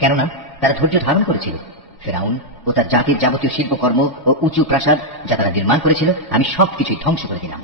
কেননা তারা ধৈর্য ধারণ করেছিল। ফেরাউন ও তার জাতির যাবতীয় শিল্পকর্ম ও উঁচু প্রাসাদ যা তারা নির্মাণ করেছিল আমি সবকিছুই ধ্বংস করে দিলাম।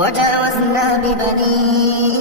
وجاوزنا ببني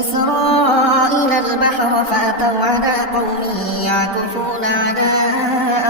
إسرائيل البحر فأتوا على قوم يعكفون على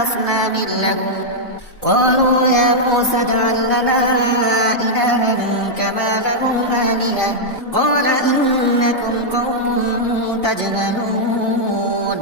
أصنام لهم قالوا يا موسى موسى اجعل لنا إلها كما لهم آلهة قال إنكم قوم تجهلون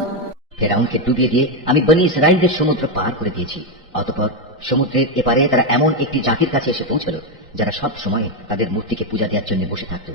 ফেরাউনকে ডুবিয়ে দিয়ে আমি বনী ইসরাইলদের সমুদ্র পার করে দিয়েছি। অতঃপর সমুদ্রের এপারে তারা এমন একটি জাতির কাছে এসে পৌঁছল যারা সব সময় তাদের মূর্তিকে পূজা দেওয়ার জন্য বসে থাকত।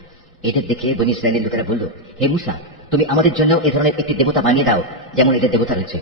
এদের দেখে বনী ইসরাইলের লোকেরা বলল, হে মুসা, তুমি আমাদের জন্য এ ধরনের একটি দেবতা বানিয়ে দাও যেমন এদের দেবতা রয়েছে।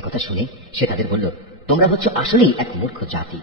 একথা শুনে সে তাদের বলল, তোমরা হচ্ছ আসলেই এক মূর্খ জাতি।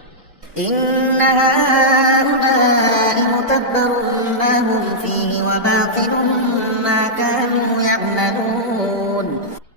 إن هؤلاء متبر ما هم فيه وباطل ما كانوا يعملون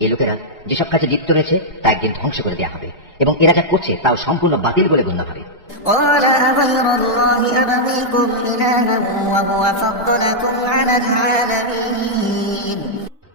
এই লোকেরা যেসব কাজে লিপ্ত রয়েছে তা একদিন ধ্বংস করে দেওয়া হবে এবং এরা যা করছে তাও সম্পূর্ণ বাতিল বলে গণ্য হবে। قال أغير الله أبغيكم إلها وهو فضلكم على العالمين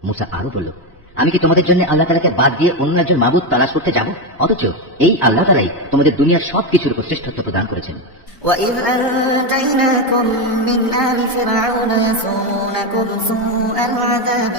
মুসা আরো বলল, আমি কি তোমাদের জন্য আল্লাহ তাআলাকে বাদ দিয়ে অন্য একজন মাবুদ তালাশ করতে যাব? অথচ এই আল্লাহ তাআলাই তোমাদের দুনিয়ার সবকিছুর উপর শ্রেষ্ঠত্ব প্রদান করেছেন। وإذ أنجيناكم من آل فرعون يسومونكم سوء العذاب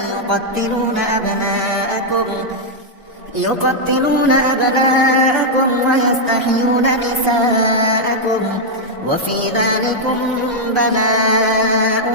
يقتلون أبناءكم ويستحيون نساءكم وفي ذلكم بلاء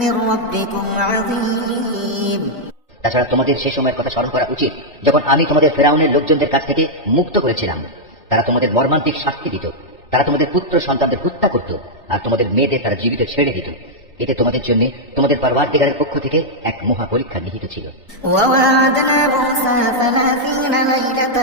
من ربكم عظيم তাছাড়া তোমাদের সে সময়ের কথা স্মরণ করা উচিত যখন আমি তোমাদের ফেরাউনের লোকজনদের কাছ থেকে মুক্ত করেছিলাম। তারা তোমাদের মর্মান্তিক শাস্তি দিত, তারা তোমাদের পুত্র সন্তানদের হত্যা করত আর তোমাদের মেয়েদের তারা জীবিত ছেড়ে দিত। এতে তোমাদের জন্য তোমাদের পরওয়ারদিগারের পক্ষ থেকে এক মহা পরীক্ষা নিহিত ছিল। ووعدنا موسى 30 ليلة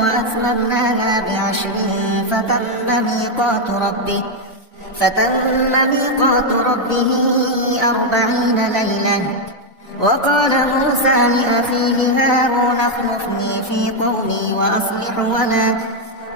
وأتممناها ب10 فتم ميقات ربه 40 ليلة وقال موسى لأخيه هارون اخلفني في قومي وأصلح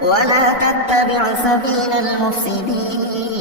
ولا تتبع سبيل المفسدين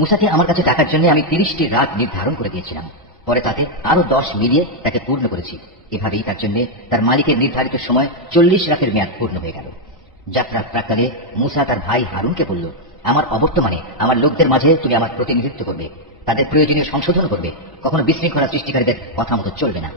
মুসাকে আমার কাছে টাকার জন্য আমি 30টি রাত নির্ধারণ করে দিয়েছিলাম। পরে তাতে আরো 10 মিলিয়ে তাকে পূর্ণ করেছি। এভাবেই তার জন্য তার মালিকের নির্ধারিত সময় 40 রাতের মেয়াদ পূর্ণ হয়ে গেল। যাত্রার প্রাক্কালে মুসা তার ভাই হারুনকে বলল, আমার অবর্তমানে আমার লোকদের মাঝে তুমি আমার প্রতিনিধিত্ব করবে, তাদের প্রয়োজনীয় সংশোধন করবে, কখনো বিশৃঙ্খলা সৃষ্টিকারীদের কথা মতো চলবে না।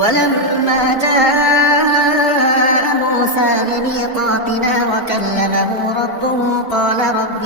ولما جاء موسى لميقاتنا وكلمه ربه قال رب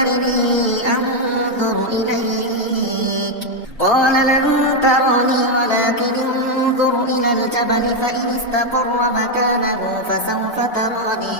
أرني أنظر إليك قال لن تراني ولكن انظر إلى الجبل فإن استقر مكانه فسوف تراني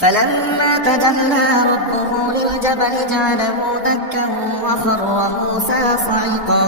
فلما تجلى ربه للجبل جعله دكا وخر موسى صعقا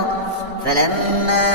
فلما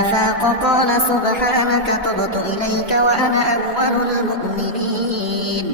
أفاق قال سبحانك تبت إليك وأنا أول المؤمنين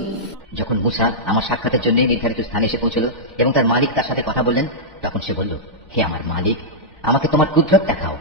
যখন মুসা আমার সাক্ষাতের জন্য নির্ধারিত স্থানে এসে পৌঁছল এবং তার মালিক তার সাথে কথা বললেন, তখন সে বলল, হে আমার মালিক, আমাকে তোমার কুদরত দেখাও,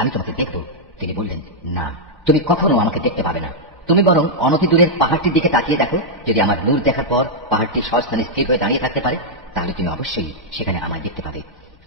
আমি তোমাকে দেখব। তিনি বললেন, না, তুমি কখনো আমাকে দেখতে পাবে না। তুমি বরং অনতি দূরের পাহাড়টির দিকে তাকিয়ে দেখো, যদি আমার নূর দেখার পর পাহাড়টি স্বস্থানে স্থির হয়ে দাঁড়িয়ে থাকতে পারে তাহলে তুমি অবশ্যই সেখানে আমায় দেখতে পাবে।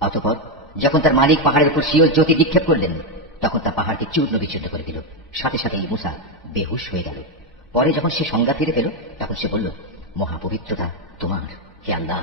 অতঃপর যখন তার মালিক পাহাড়ের উপর স্বীয় জ্যোতি নিক্ষেপ করলেন, তখন তার পাহাড়টি চূর্ণ বিচ্ছিন্ন করে দিল। সাথে সাথেই মুসা বেহুশ হয়ে গেল। পরে যখন সে সংজ্ঞা ফিরে পেল, তখন সে বলল, মহাপবিত্রতা তোমার, হে আল্লাহ,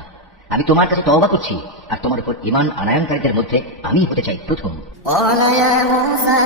আমি তোমার কাছে তওবা করছি আর তোমার উপর ঈমান আনয়নকারীদের মধ্যে আমি হতে চাই প্রথম। قال يا موسى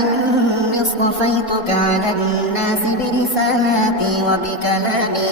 إني اصطفيتك على الناس برسالاتي وبكلامي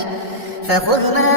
فخذ ما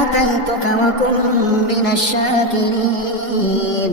آتيتك وكن من الشاكرين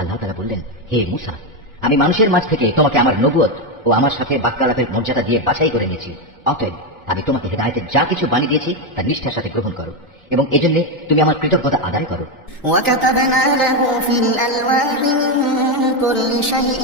আল্লাহ তাআলা বললেন, হে মুসা, আমি মানুষের মাঝ থেকে তোমাকে আমার নবুয়ত ও আমার সাথে বাক্যালাপের মর্যাদা দিয়ে বাছাই করে নিয়েছি। অতএব আমি তোমাকে হেদায়েতের যা কিছু বানিয়ে দিয়েছি তা নিষ্ঠার সাথে গ্রহণ করো এবং এজন্য তুমি আমার কৃতজ্ঞতা আদায় করো। وكتبنا له في الألواح من كل شيء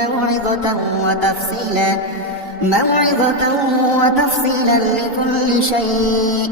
موعظة وتفصيلا لكل شيء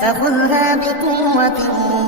فخذها بقوة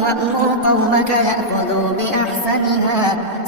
وأمر قومك يأخذوا بأحسنها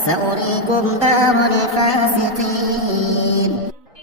سأريكم دار الفاسقين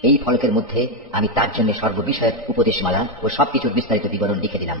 এই ফলকের মধ্যে আমি তার জন্য সর্ববিষয়ক উপদেশমালা ও সবকিছুর বিস্তারিত বিবরণ লিখে দিলাম।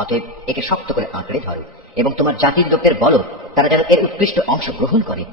অতএব একে শক্ত করে আঁকড়ে ধরো এবং তোমার জাতির লোকদের বলো তারা যেন এর উৎকৃষ্ট অংশ গ্রহণ করে।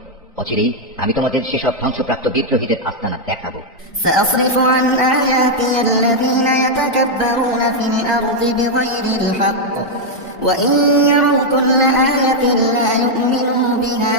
অচিরেই আমি তোমাদের সেসব ধ্বংসপ্রাপ্ত বিদ্রোহীদের আস্তানা দেখাবো। سأصرف عن آياتي الذين يتكبرون في الأرض بغير الحق وإن يروا كل آية لا يؤمنوا بها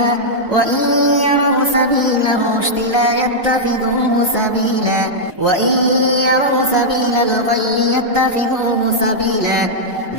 وإن يروا سبيل الرشد لا يتخذوه سبيلا وإن يروا سبيل الغي يتخذوه سبيلا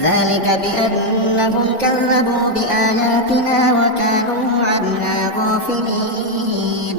ذلك بأنهم كذبوا بآياتنا وكانوا عنها غافلين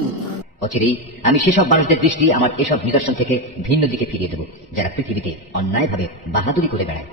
অচিরেই আমি সেসব মানুষদের দৃষ্টি আমার এসব নিদর্শন থেকে ভিন্ন দিকে ফিরিয়ে দেব যারা পৃথিবীতে অন্যায়ভাবে বাহাদুরি করে বেড়ায়।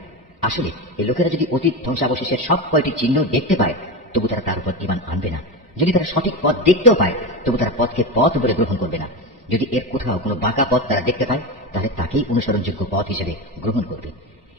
আসলে এই লোকেরা যদি অতীত ধ্বংসাবশেষের সব কয়টি চিহ্ন দেখতে পায় তবু তারা তার উপর ঈমান আনবে না। যদি তারা সঠিক পথ দেখতেও পায় তবু তারা পথকে পথ বলে গ্রহণ করবে না। যদি এর কোথাও কোনো বাঁকা পথ তারা দেখতে পায় তাহলে তাকেই অনুসরণযোগ্য পথ হিসেবে গ্রহণ করবে।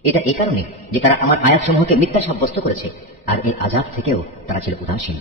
এটা এ কারণে যে তারা আমার আয়াতসমূহকে মিথ্যা সাব্যস্ত করেছে আর এই আযাব থেকেও তারা ছিল উদাসীন।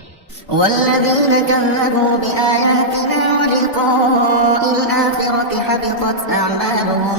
والذين كذبوا بآياتنا ولقاء الآخرة حبطت أعمالهم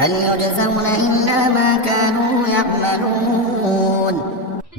هل يجزون إلا ما كانوا يعملون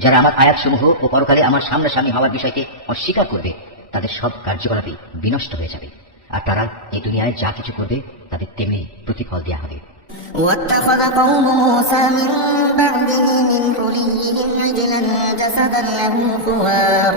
যারা আমার আয়াতসমূহ ও পরকালে আমার সামনাসামনি হওয়ার বিষয়কে অস্বীকার করবে তাদের সব কার্যকলাপই বিনষ্ট হয়ে যাবে আর তারা এই দুনিয়ায় যা কিছু করবে তাদের তেমনি প্রতিফল দেওয়া হবে। واتخذ قوم موسى من بعده من حليهم عجلا جسدا له خوار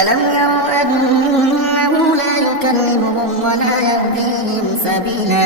ألم يروا أنه لا يكلمهم ولا يهديهم سبيلا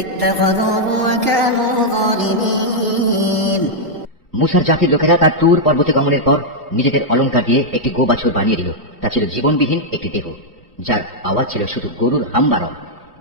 اتخذوه وكانوا ظالمين মুসার জাতির লোকেরা তার তুর পর্বতে গমনের পর নিজেদের অলংকার দিয়ে একটি গো বাছুর বানিয়ে দিল। তা ছিল জীবনবিহীন একটি দেহ যার আওয়াজ ছিল শুধু গরুর হাম্বারম।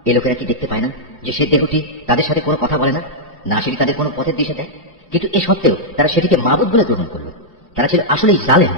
এ লোকেরা কি দেখতে পায় না যে সে দেহটি তাদের সাথে কোনো কথা বলে না, না সেটি তাদের কোনো পথের দিশা দেয়? কিন্তু এ সত্ত্বেও তারা সেটিকে মাবুদ বলে গ্রহণ করল। তারা ছিল আসলেই জালেম।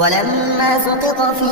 ولما سقط في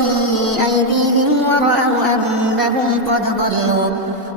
أيديهم ورأوا أنهم قد ضلوا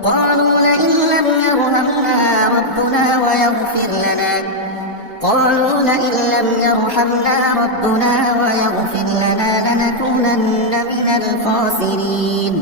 قالوا لئن لم يرحمنا ربنا ويغفر لنا لنكونن من الخاسرين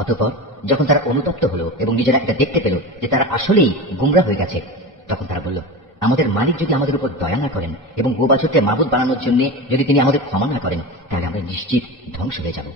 অতঃপর যখন তারা অনুতপ্ত হলো এবং নিজেরা এটা দেখতে পেল যে তারা আসলেই গুমরাহ হয়ে গেছে, তখন তারা বলল, আমাদের মালিক যদি আমাদের উপর দয়া না করেন এবং গোবাছরকে মাবুদ বানানোর জন্য যদি তিনি আমাদের ক্ষমা না করেন তাহলে আমরা নিশ্চিত ধ্বংস হয়ে যাব।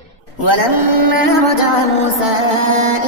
ولما رجع موسى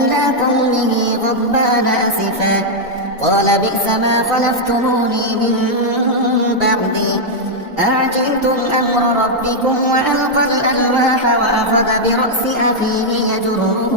إلى قومه غضبان آسفا قال بئس ما خلفتموني من بعدي أعجلتم أمر ربكم وألقى الألواح وأخذ برأس أخيه يجره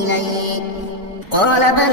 إليه قال بل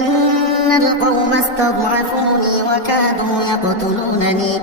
إن القوم استضعفوني وكادوا يقتلونني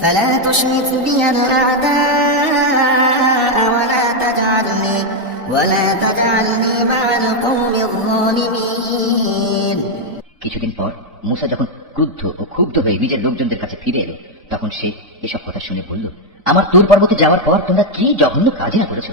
فلا تشمت بي الأعداء ولا تجعلني مع القوم الظالمين কিছুদিন পর মুসা যখন ক্রুদ্ধ ও ক্ষুব্ধ হয়ে নিজের লোকজনদের কাছে ফিরে এলো তখন সে এসব কথা শুনে বলল, আমার তুর পর্বতে যাওয়ার পর তোমরা কি জঘন্য কাজ না করেছো?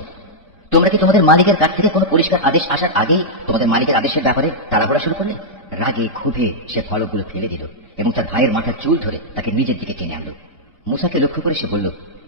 তোমরা কি তোমাদের মালিকের কাছ থেকে কোনো পরিষ্কার আদেশ আসার আগেই তোমাদের মালিকের আদেশের ব্যাপারে তাড়াহুড়া শুরু করলে? রাগে ক্ষোভে সে ফলকগুলো ফেলে দিল এবং তার ভাইয়ের মাথার চুল ধরে তাকে নিজের দিকে টেনে আনলো। মুসাকে লক্ষ্য করে সে বলল,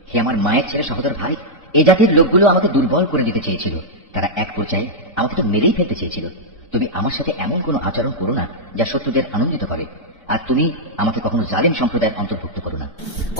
হে আমার মায়ের ছেলে সহোদর ভাই, এ জাতির লোকগুলো আমাকে দুর্বল করে দিতে চেয়েছিল। তারা এক পর্যায়ে আমাকে তো মেরেই ফেলতে চেয়েছিল। তুমি আমার সাথে এমন কোনো আচরণ করো না যা শত্রুদের আনন্দিত করে, আর তুমি আমাকে কখনো জালিম সম্প্রদায়ের অন্তর্ভুক্ত করো না।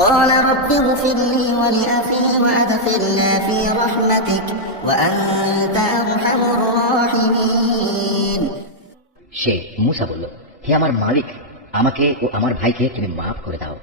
قال رب اغفر لي ولأخي وأدخلنا في رحمتك وأنت أرحم الراحمين সে মুসা বলল, হে আমার মালিক, আমাকে ও আমার ভাইকে তুমি মাফ করে দাও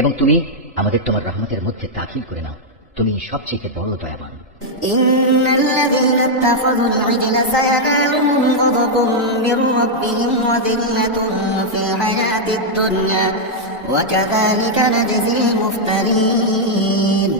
এবং তুমি আমাদের তোমার রহমতের মধ্যে দাখিল করে নাও। তুমি সবচেয়ে বড় দয়াবান। إن الذين اتخذوا العجل سينالهم غضب من ربهم وذلة في الحياة الدنيا وكذلك نجزي المفترين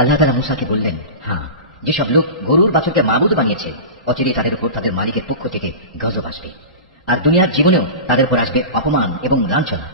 আল্লাহ তাআলা মুসাকে বললেন, হ্যাঁ, যেসব লোক গরুর বাছুরকে মাবুদ বানিয়েছে অচিরেই তাদের উপর তাদের মালিকের পক্ষ থেকে গজব আসবে, আর দুনিয়ার জীবনেও তাদের উপর আসবে অপমান এবং লাঞ্ছনা।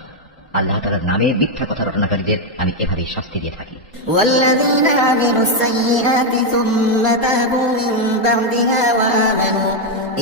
আল্লাহ তাআলার নামে মিথ্যা কথা রটনাকারীদের আমি এভাবেই শাস্তি দিয়ে থাকি। والذين عملوا السيئات ثم تابوا من بعدها وآمنوا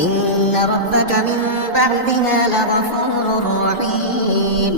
إن ربك من بعدها لغفور رحيم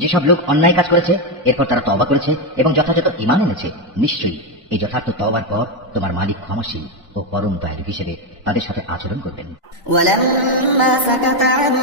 যেসব লোক অন্যায় কাজ করেছে এরপর তারা তওবা করেছে এবং যথাযথ ঈমান এনেছে, নিশ্চয়ই এই যথার্থ তওবার পর তোমার মালিক ক্ষমাশীল ও পরম দয়ালু হিসেবে তাদের সাথে আচরণ করবেন। ولما سكت عن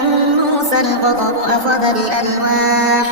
موسى الغضب أخذ الألواح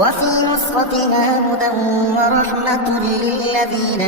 وفي نسختها هدى ورحمة للذين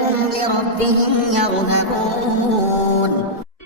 هم لربهم يرهبون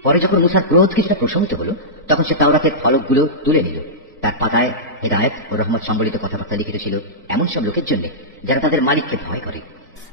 পরে যখন মুসার ক্রোধ কিছুটা প্রশমিত হলো তখন সে তাওরাতের ফলকগুলো তুলে নিল। তার পাতায় হেদায়েত ও রহমত সম্বলিত কথাবার্তা লিখিত ছিল এমন সব লোকের জন্য যারা তাদের মালিককে ভয় করে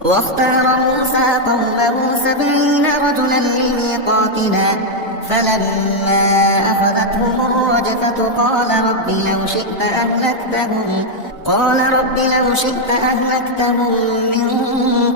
واختار موسى قومه 70 رجلا لميقاتنا فلما أخذتهم الرجفة قال رب لو شئت أهلكتهم من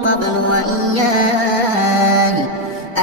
قبل وإياي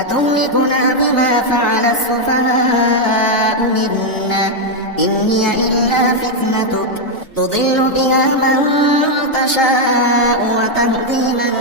أتهلكنا بما فعل السفهاء منا إن هي إلا فتنتك تضل بها من تشاء وتهدي من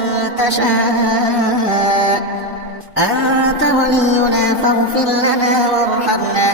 تشاء أنت ولينا فاغفر لنا وارحمنا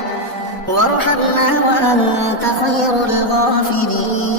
وأنت خير الغافرين।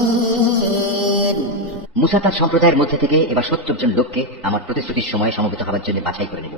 মুসা তার সম্প্রদায়ের মধ্যে থেকে এবার 70 জন লোককে আমার প্রতিশ্রুতির সময় সমবেত হওয়ার জন্য বাছাই করে নিল।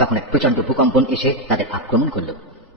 তখন এক প্রচন্ড ভূকম্পন এসে তাদের আক্রমণ করল।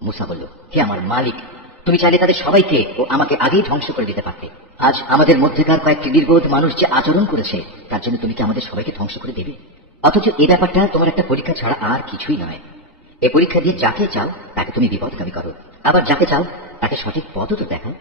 মুসা বলল, হে আমার মালিক, তুমি চাইলে তাদের সবাইকে ও আমাকে আগেই ধ্বংস করে দিতে পারতে। আজ আমাদের মধ্যেকার কয়েকটি নির্বোধ মানুষ যে আচরণ করেছে তার জন্য তুমি কি আমাদের সবাইকে ধ্বংস করে দেবে? অথচ এই ব্যাপারটা তোমার একটা পরীক্ষা ছাড়া আর কিছুই নয়। এই পরীক্ষা দিয়ে যাকে চাও তাকে তুমি বিপদগামী করো, আবার যাকে চাও তাকে সঠিক পথও তো দেখাও।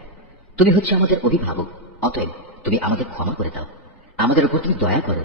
তুমি হচ্ছে আমাদের অভিভাবক, অতএব তুমি আমাদের ক্ষমা করে দাও, আমাদের উপর তুমি দয়া করো,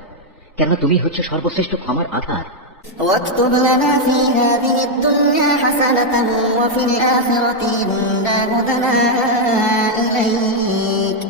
কেননা তুমি হচ্ছে সর্বশ্রেষ্ঠ ক্ষমার আধার। واكتب لنا في هذه الدنيا حسنة وفي الآخرة إنا هدنا إليك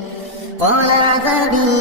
قال عذابي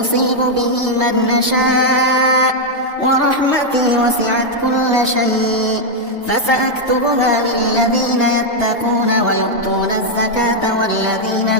أصيب به من نشاء ورحمتي وسعت كل شيء فسأكتبها للذين يتقون ويؤتون الزكاة والذين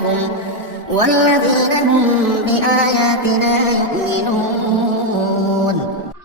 هم بآياتنا يؤمنون।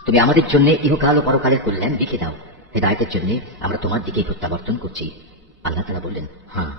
তুমি আমাদের জন্য ইহকাল ও পরকালের কল্যাণ লিখে দাও। হেদায়েতের জন্য আমরা তোমার দিকেই প্রত্যাবর্তন করছি। আল্লাহ তাআলা বললেন, হ্যাঁ,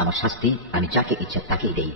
আমার শাস্তি আমি যাকে ইচ্ছা তাকেই দেই,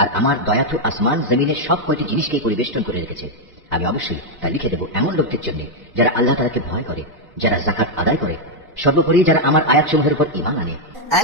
আর আমার দয়া তো আসমান জমিনের সব কয়টি জিনিসকেই পরিবেষ্টন করে রেখেছে। আমি অবশ্যই তা লিখে দেব এমন লোকদের জন্য যারা আল্লাহ তাআলাকে ভয় করে, যারা যাকাত আদায় করে, সর্বোপরি যারা আমার আয়াতসমূহের উপর ঈমান আনে।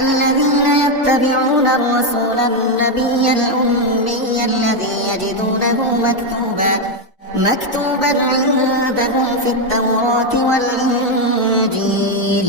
الذين يتبعون الرسول النبي الأمي الذي يجدونه مكتوبا عندهم في التوراة والإنجيل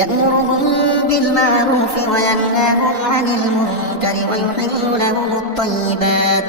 يأمرهم بالمعروف وينهاهم عن المنكر ويحل لهم الطيبات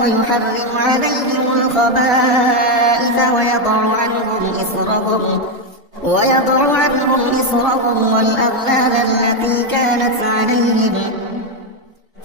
ويحرم عليهم الخبائث ويضع عنهم إصرهم والأغلال التي كانت عليهم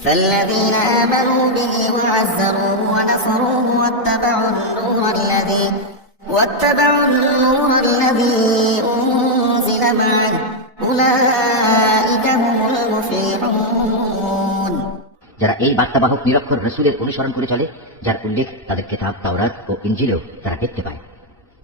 فالذين آمنوا به وعزروه ونصروه واتبعوا النور الذي أنزل معه أولئك هم المفلحون। যারা এই বার্তাবাহক নিরক্ষর রাসূলের অনুসরণ করে চলে, যার উল্লেখ তাদের কিতাব তাওরাত ও ইনজিলেও তারা দেখতে পায়,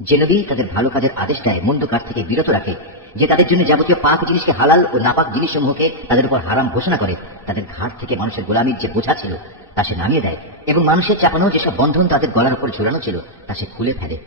যে নবী তাদের ভালো কাজের আদেশ দেয়, মন্দ কাজ থেকে বিরত রাখে, যে তাদের জন্য যাবতীয় পাক জিনিসকে হালাল ও নাপাক জিনিসসমূহকে তাদের উপর হারাম ঘোষণা করে, তাদের ঘাট থেকে মানুষের গোলামির যে বোঝা ছিল তা সে নামিয়ে দেয়, এবং মানুষের চাপানো যেসব বন্ধন তাদের গলার উপর ঝুলানো ছিল তা সে খুলে ফেলে।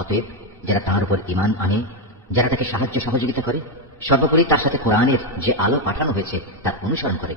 অতএব যারা তাঁর উপর ঈমান আনে, যারা তাকে সাহায্য সহযোগিতা করে, সর্বোপরি তার সাথে কোরআনের যে আলো পাঠানো হয়েছে তার অনুসরণ করে,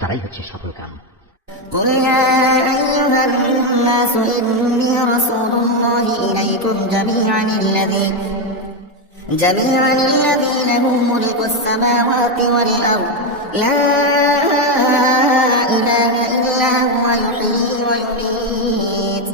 তারাই হচ্ছে সফল কাম। قل يا أيها الناس إني رسول الله إليكم جميعا الذي له ملك السماوات والأرض لا إله إلا هو يحيي ويميت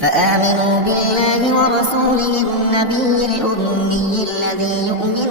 فآمنوا بالله ورسوله النبي الأمي الذي يؤمن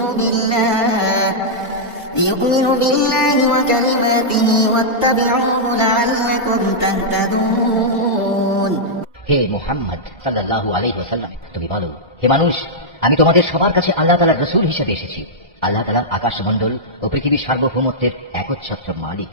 بالله وكلماته واتبعوه لعلكم تهتدون। হে মুহাম্মদ সাল্লাল্লাহু আলাইহি ওয়াসাল্লাম, তুমি বলো, হে মানুষ, আমি তোমাদের সবার কাছে আল্লাহ তাআলার রাসূল হিসেবে এসেছি। আল্লাহ তাআলা আকাশমণ্ডল ও পৃথিবীর সার্বভৌমত্বের একচ্ছত্র মালিক।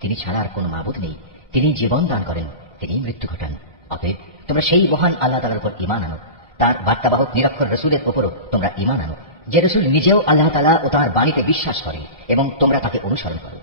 তিনি ছাড়া আর কোনো মাবুদ নেই। তিনি জীবন দান করেন, তিনি মৃত্যু ঘটান। অতএব তোমরা সেই মহান আল্লাহ তাআলার উপর ঈমান আনো, তার বার্তাবাহক নিরক্ষর রাসূলের উপরও তোমরা ঈমান আনো, যে রাসূল নিজেও আল্লাহ তাআলা ও তাঁর বাণীতে বিশ্বাস করে, এবং তোমরা তাকে অনুসরণ করো।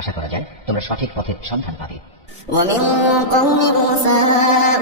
আশা করা যায় তোমরা সঠিক পথের সন্ধান পাবে। ومن قوم موسى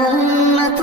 أمة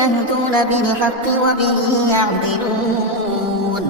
يهدون بالحق وبه يعدلون।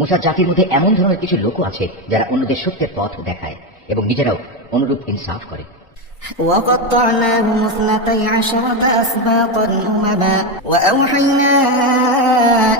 মুসা জাতির মধ্যে এমন ধরনের কিছু লোক আছে যারা অন্যদের সত্যের পথ দেখায় এবং নিজেরাও অনুরূপ ইনসাফ করে। وقطعناهم 12 أسباطا أمما وأوحينا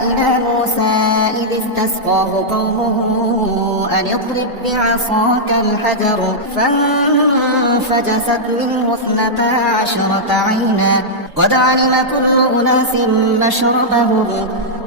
إلى موسى إذ استسقاه قومه أن اضرب بعصاك الحجر فانفجست منه 12 عينا قد علم كل أناس مشربهم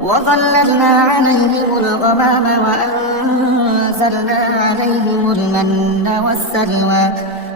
وظللنا عليهم الغمام وأنزلنا عليهم المن والسلوى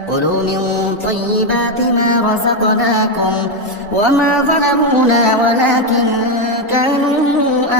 كلوا من طيبات ما رزقناكم وما ظلمونا ولكن كانوا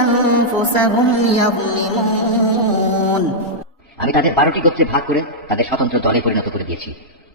أنفسهم يظلمون আমি তাদের 12টি গোত্রে ভাগ করে তাদের স্বতন্ত্র দলে পরিণত করে দিয়েছি।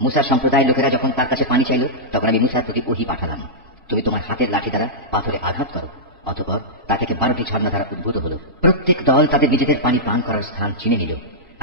মুসার সম্প্রদায়ের লোকেরা যখন তার কাছে পানি চাইল, তখন আমি মুসার প্রতি ওহী পাঠালাম, তুমি তোমার হাতের লাঠি দ্বারা পাথরে আঘাত করো। অতঃপর তা থেকে 12টি ঝর্ণা দ্বারা উদ্ভূত হল। প্রত্যেক দল তাদের নিজেদের পানি পান করার স্থান চিনে নিল।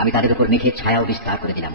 আমি তাদের উপর মেঘের ছায়াও বিস্তার করে দিলাম।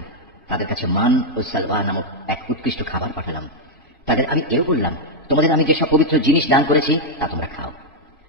তাদের কাছে মান ও সালওয়া নামক এক উৎকৃষ্ট খাবার পাঠালাম। তাদের আমি এও বললাম, তোমাদের আমি যেসব পবিত্র জিনিস দান করেছি তা তোমরা খাও।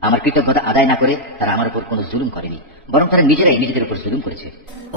আমার কৃতজ্ঞতা আদায় না করে তারা আমার উপর কোনো জুলুম করেনি, বরং তারা নিজেরাই নিজেদের উপর জুলুম করেছে।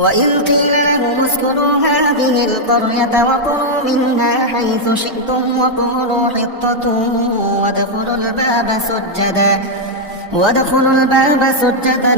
وإذ قيل لهم اسكنوا هذه القرية وكلوا منها حيث شئتم وقولوا حطة وادخلوا الباب سجدا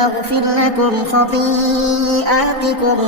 نغفر لكم خطيئاتكم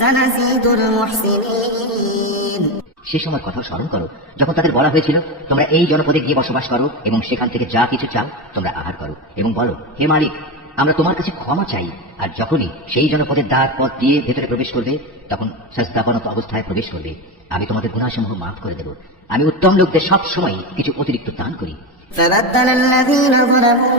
سنزيد المحسنين সে সময় কথা স্মরণ করো যখন তাদের বলা হয়েছিল, তোমরা এই জনপদে গিয়ে বসবাস করো এবং সেখান থেকে যা কিছু চাও তোমরা আহার করো এবং বলো, হে মালিক, আমরা তোমার কাছে ক্ষমা চাই। আর যখনই সেই জনপদের দ্বার পথ দিয়ে ভেতরে প্রবেশ করবে, তখন সাজদাবনত অবস্থায় প্রবেশ করবে। আমি তোমাদের গুনাহসমূহ মাফ করে দেব। আমি উত্তম লোকদের সব সময় কিছু অতিরিক্ত দান করি। فبدل الذين ظلموا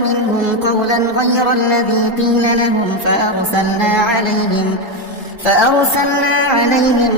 منهم قولا غير الذي قيل لهم فأرسلنا عليهم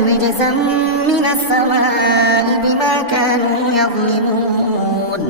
رجزا من السماء بما كانوا يظلمون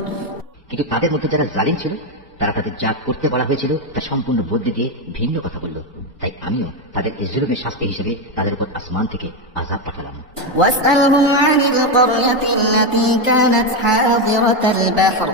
কিন্তু তাদের মধ্যে যারা জালিম ছিল, তারা তাদের যা করতে বলা হয়েছিল তা সম্পূর্ণ বদলে দিয়ে ভিন্ন কথা বলল। তাই আমিও তাদের এই জুলুমের শাস্তি হিসেবে তাদের উপর আসমান থেকে আযাব পাঠালাম। واسألهم عن القرية التي كانت حاضرة البحر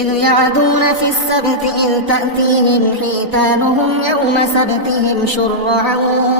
إذ يعدون في السبت إذ تأتيهم حيتانهم يوم سبتهم شرعا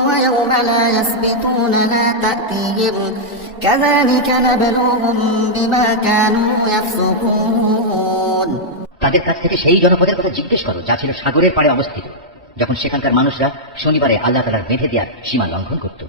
ويوم لا يسبتون لا تأتيهم كذلك نبلوهم بما كانوا يفسقون তাদের কাছ থেকে সেই জনপদের কথা জিজ্ঞেস করো যা ছিল সাগরের পাড়ে অবস্থিত, যখন সেখানকার মানুষরা শনিবারে আল্লাহ তাআলার বেঁধে দেওয়ার সীমা লঙ্ঘন করত।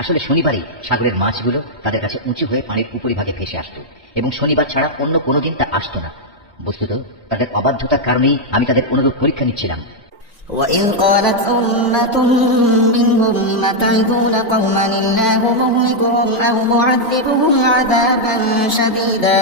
আসলে শনিবারই সাগরের মাছগুলো তাদের কাছে উঁচু হয়ে পানির উপরিভাগে ভেসে আসত এবং শনিবার ছাড়া অন্য কোনো দিন তা আসত না। বস্তুত তাদের অবাধ্যতার কারণেই আমি তাদের অনুরূপ পরীক্ষা নিচ্ছিলাম। وإذ قالت أمة منهم لم تعظون قوما الله مهلكهم أو معذبهم عذابا شديدا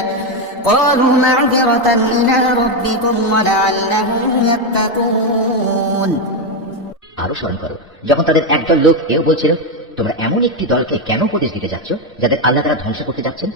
قالوا معذرة إلى ربكم ولعلهم يتقون আরো স্মরণ করো যখন তাদের একদল লোক এও বলছিল, তোমরা এমন একটি দলকে কেন উপদেশ দিতে যাচ্ছ যাদের আল্লাহ তাআলা ধ্বংস করতে যাচ্ছেন,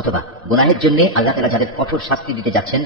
অথবা গুনাহের জন্য আল্লাহ তাআলা যাদের কঠোর শাস্তি দিতে যাচ্ছেন।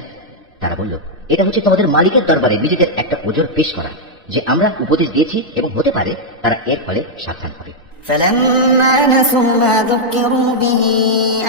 তারা বলল, এটা হচ্ছে তোমাদের মালিকের দরবারে নিজেদের একটা ওজর পেশ করা যে আমরা উপদেশ দিয়েছি এবং হতে পারে তারা এর ফলে সাবধান হবে। فلما نسوا ما ذكروا به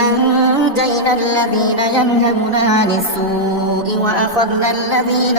أنجينا الذين ينهون عن السوء وأخذنا الذين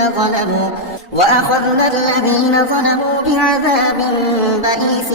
ظلموا بعذاب بئيس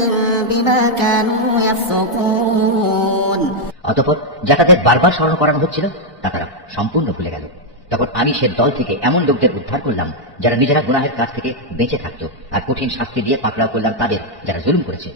بما كانوا يفسقون অতঃপর যা তাদের বারবার স্মরণ করানো হচ্ছিল তা তারা সম্পূর্ণ ভুলে গেল। তখন আমি সে দল থেকে এমন লোকদের উদ্ধার করলাম যারা নিজেরা গুনাহের কাজ থেকে বেঁচে থাকত, আর কঠিন শাস্তি দিয়ে পাকড়াও করলাম তাদের যারা জুলুম করেছে।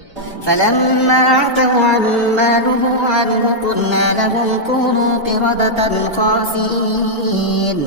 فلما عتوا عما نهوا عنه قلنا لهم كونوا قردة خاسئين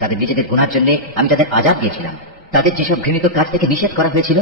তাদের নিজেদের গুনার জন্য আমি তাদের আযাব দিয়েছিলাম। তাদের যেসব ঘৃণিত কাজ থেকে নিষেধ করা হয়েছিল,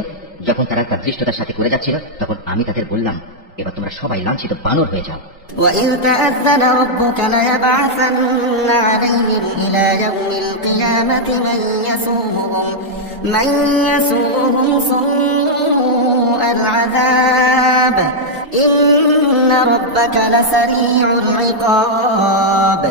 যখন তারা তার দৃষ্টতার সাথে করে যাচ্ছিল, তখন আমি তাদের বললাম, এবার তোমরা সবাই লাঞ্ছিত বানর হয়ে যাও। وإذ تأذن ربك ليبعثن عليهم إلى يوم القيامة من يسومهم سوء العذاب إن ربك لسريع العقاب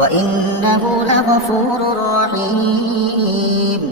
وإنه لغفور رحيم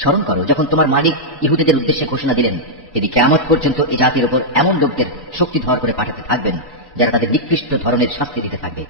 স্মরণ করো যখন তোমার মালিক ইহুদিদের উদ্দেশ্যে ঘোষণা দিলেন, তিনি কিয়ামত পর্যন্ত এই জাতির উপর এমন লোকদের শক্তিধর করে পাঠাতে থাকবেন যারা তাদের নিকৃষ্ট ধরনের শাস্তি দিতে থাকবে।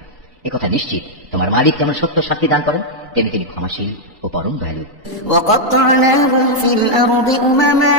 একথা নিশ্চিত, তোমার মালিক যেমন সত্য শাস্তি দান করেন, তেমনি তিনি ক্ষমাশীল ও পরম দয়ালু। وقطعناهم في الأرض أمما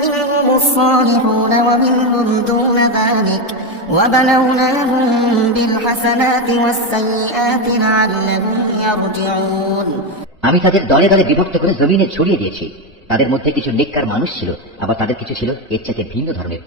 منهم الصالحون ومنهم دون ذلك وبلوناهم بالحسنات والسيئات لعلهم يرجعون আমি তাদের দলে দলে বিভক্ত করে জমিনে ছড়িয়ে দিয়েছি। তাদের মধ্যে কিছু নেককার মানুষ ছিল, আবার তাদের কিছু ছিল এর চাইতে ভিন্ন ধরনের।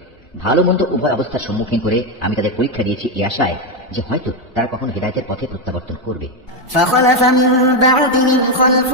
ভালো মন্দ উভয় অবস্থার সম্মুখীন করে আমি তাদের পরীক্ষা দিয়েছি এই আশায় যে হয়তো তারা কখনো হেদায়েতের পথে প্রত্যাবর্তন করবে। فخلف من بعدهم خلف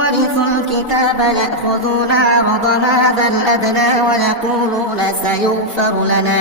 ورثوا الكتاب يأخذون عرض هذا الأدنى ويقولون سيغفر لنا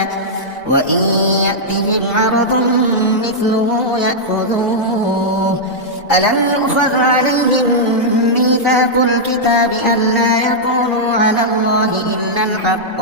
وإن يأتهم عرض مثله يأخذوه ألم يؤخذ عليهم ميثاق الكتاب ألا يقولوا على الله إلا الحق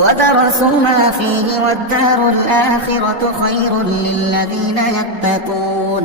ودرسوا ما فيه والدار الآخرة خير للذين يتقون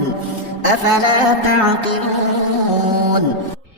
أفلا تعقلون।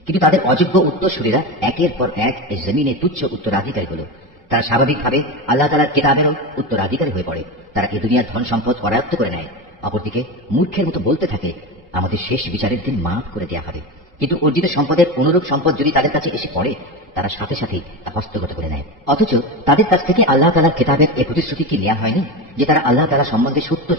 কিন্তু তাদের অযোগ্য উত্তরসূরীরা একের পর এক এই জমিনে তুচ্ছ উত্তরাধিকারী হল। তারা স্বাভাবিকভাবে আল্লাহ তাআলার কিতাবেরও উত্তরাধিকারী হয়ে পড়ে। তারা এই দুনিয়ার ধন সম্পদ করায়ত্ত করে নেয়। অপরদিকে মূর্খের মতো বলতে থাকে আমাদের শেষ বিচারের দিন মাফ করে দেয়া হবে। কিন্তু অর্জিত সম্পদের অনুরূপ সম্পদ যদি তাদের কাছে এসে পড়ে তারা সাথে সাথেই তা হস্তগত করে নেয়। অথচ তাদের কাছ থেকে আল্লাহ তাআলার কিতাবের এই প্রতিশ্রুতি কি নেওয়া হয়নি যে তারা আল্লাহ তাআলা সম্বন্ধে সত্য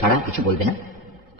ছাড়া কিছু বলবে না?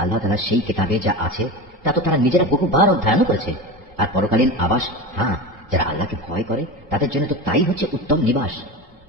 আল্লাহ তাআলার সেই কিতাবে যা আছে তা তো তারা নিজেরা বহুবার অধ্যয়ন করেছে। আর পরকালীন আবাস, হ্যাঁ, যারা আল্লাহকে ভয় করে তাদের জন্য তো তাই হচ্ছে উত্তম নিবাস।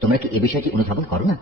তোমরা কি এই বিষয়টি অনুধাবন করো না?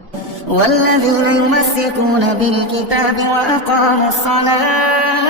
والذين يمسكون بالكتاب وأقاموا الصلاة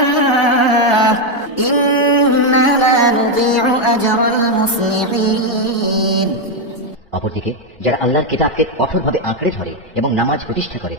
إنا لا نضيع أجر المصلحين। অপরদিকে যারা আল্লাহর কিতাবকে কঠোরভাবে আঁকড়ে ধরে এবং নামাজ প্রতিষ্ঠা করে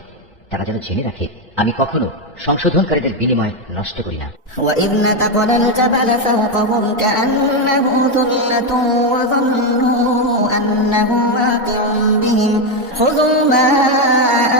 তারা যেন জেনে রাখে আমি কখনো সংশোধনকারীদের বিনিময় নষ্ট করি না। وإذ نتقنا الجبل فوقهم كأنه ظلة وظنوا أنه واقع بهم خذوا ما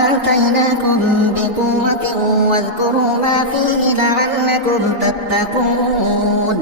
آتيناكم بقوة واذكروا ما فيه لعلكم تتقون।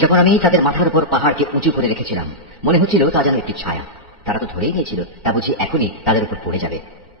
যখন আমি তাদের মাথার উপর পাহাড়কে উঁচু করে রেখেছিলাম মনে হচ্ছিল তা যেন একটি ছায়া। তারা তো ধরেই নিয়েছিল তা বুঝি এখনই তাদের উপর পড়ে যাবে।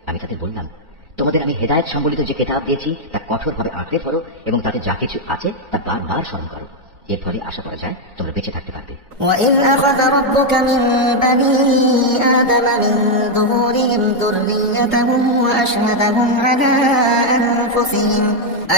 আমি তাদের বললাম তোমাদের আমি হেদায়েত সম্বলিত যে কিতাব দিয়েছি তা কঠোরভাবে আঁকড়ে ধরো এবং তাতে যা কিছু আছে তা বারবার স্মরণ করো। এর ফলে আশা করা যায় তোমরা বেঁচে থাকতে পারবে। وإذ أخذ ربك من بني آدم من ظهورهم ذريتهم وأشهدهم على أنفسهم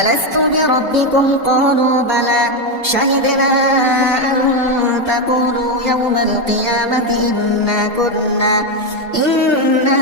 ألست بربكم قالوا بلى شهدنا أن تقولوا يوم القيامة إنا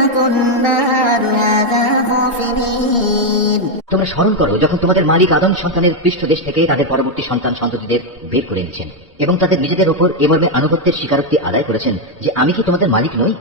كنا عن هذا غافلين। তোমরা স্মরণ করো যখন তোমাদের মালিক আদম সন্তানের পৃষ্ঠদেশ থেকে তাদের পরবর্তী সন্তান সন্ততিদের বের করে এনেছেন এবং তাদের নিজেদের ওপর এ মর্মে আনুগত্যের স্বীকারোক্তি আদায় করেছেন যে আমি কি তোমাদের মালিক নই?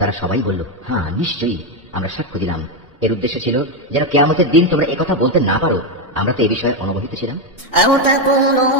তারা সবাই বলল হ্যাঁ নিশ্চয়ই, আমরা সাক্ষ্য দিলাম। এর উদ্দেশ্য ছিল যেন কিয়ামতের দিন তোমরা একথা বলতে না পারো আমরা তো এ বিষয়ে অনুমোদিত ছিলাম। أو تقولوا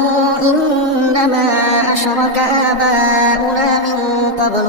إنما أشرك آباؤنا من قبل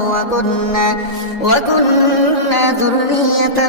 وكنا ذرية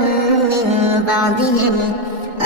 من بعدهم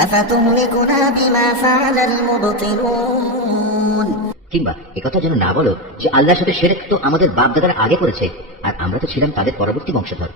أفتهلكنا بما فعل المبطلون। কিংবা একথা যেন না বলো যে আল্লাহর সাথে শিরক তো আমাদের বাপ দাদারা আগে করেছে আর আমরা তো ছিলাম তাদের পরবর্তী বংশধর।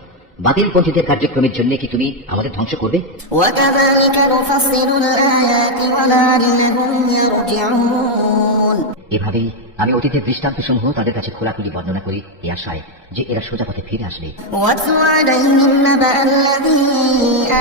বাতিলপন্থীদের কার্যক্রমের জন্য কি তুমি আমাদের ধ্বংস করবে? وكذلك نفصل الآيات ولعلهم يرجعون। এভাবেই আমি অতীতের দৃষ্টান্তসমূহ তাদের কাছে খোলাখুলি বর্ণনা করি এই আশায় যে এরা সোজা পথে ফিরে আসবে। واتل عليهم نبأ الذي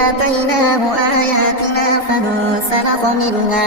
آتيناه آياتنا فانسلخ منها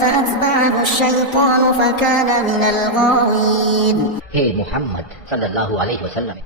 فأتبعه الشيطان فكان من الغاوين। হে মুহাম্মদ সাল্লাল্লাহু আলাইহি ওয়াসাল্লাম,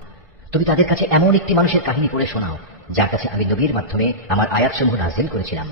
তুমি তাদের কাছে এমন একটি মানুষের কাহিনী পড়ে শোনাও যার কাছে আমি নবীর মাধ্যমে আমার আয়াতসমূহ নাযিল করেছিলাম,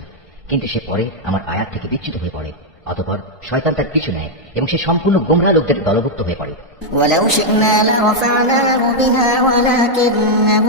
কিন্তু সে পরে আমার আয়াত থেকে বিচ্যুত হয়ে পড়ে। অতঃপর শয়তান তার পিছু নেয় এবং সে সম্পূর্ণ গোমরাহ লোকদের দলভুক্ত হয়ে পড়ে। ولو شئنا لرفعناه بها ولكنه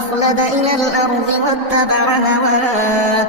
أخلد إلى الأرض واتبع هواه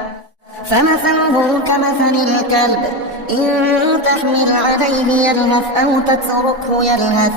فمثله كمثل الكلب إن تحمل عليه يلهث أو تتركه يلهث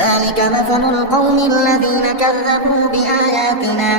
ذلك مثل القوم الذين كذبوا بآياتنا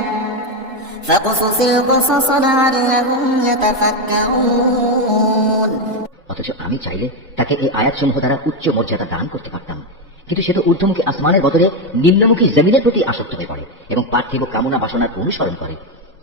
فاقصص القصص لعلهم يتفكرون। অথচ আমি চাইলে তাকে এই আয়াতসমূহ দ্বারা উচ্চ মর্যাদা দান করতে পারতাম, কিন্তু সে তো ঊর্ধ্বমুখী আসমানের বদলে নিম্নমুখী জমিনের প্রতি আসক্ত হয়ে পড়ে এবং পার্থিব কামনা বাসনার অনুসরণ করে।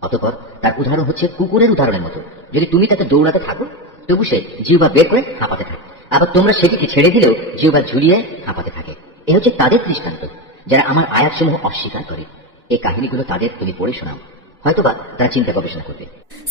অতঃপর তার উদাহরণ হচ্ছে কুকুরের উদাহরণের মতো। যদি তুমি তাকে দৌড়াতে থাকো তবু সে জিহ্বা বের করে হাঁপাতে থাকে, আবার তোমরা সেটিকে ছেড়ে দিলেও জিহ্বা ঝুলিয়ে হাঁপাতে থাকে। এ হচ্ছে তাদের দৃষ্টান্ত যারা আমার আয়াতসমূহ অস্বীকার করে। এই কাহিনীগুলো তাদের তুমি পড়ে শোনাও, হয়তোবা তারা চিন্তা গবেষণা করবে।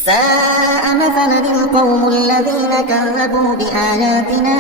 ساء مثلا القوم الذين كذبوا بآياتنا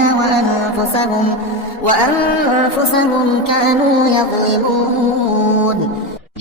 وأنفسهم كانوا يظلمون।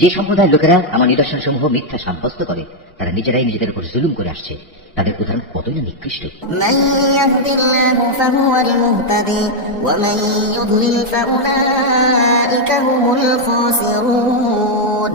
যে সম্প্রদায়ের লোকেরা আমার নিদর্শন সমূহ মিথ্যা সাব্যস্ত করে তারা নিজেরাই নিজেদের উপর জুলুম করে আসছে, তাদের উদাহরণ কতই না নিকৃষ্ট। من يهد الله فهو المهتدي ومن يضلل فأولئك هم الخاسرون।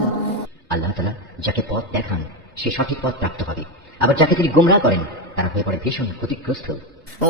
আল্লাহ তাআলা যাকে পথ দেখান সে সঠিক পথ প্রাপ্ত হবে, আবার যাকে তিনি গোমরাহ করেন তারা হয়ে পড়ে ভীষণ ক্ষতিগ্রস্ত।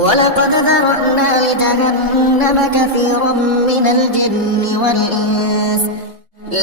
ولقد ذرأنا لجهنم كثيرا من الجن والإنس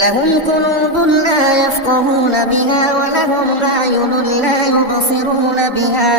لهم قلوب لا يفقهون بها ولهم أعين لا يبصرون بها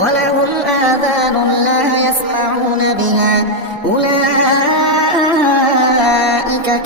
ولهم آذان لا يسمعون بها أولئك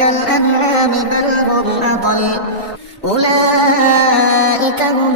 كالأنعام بل هم أضل أولئك هم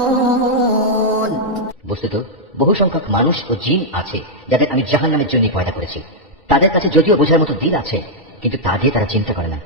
الغافلون। বস্তুত বহু সংখ্যক মানুষ ও জিন আছে যাদের আমি জাহান্নামের জন্য পয়দা করেছি। তাদের কাছে যদিও বোঝার মতো দিল আছে, কিন্তু তা দিয়ে তারা চিন্তা করে না।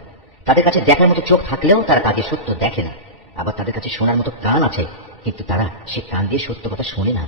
তাদের কাছে দেখার মতো চোখ থাকলেও তারা তা দিয়ে সত্য দেখে না। আবার তাদের কাছে শোনার মতো কান আছে, কিন্তু তারা সে কান দিয়ে সত্য কথা শোনে না।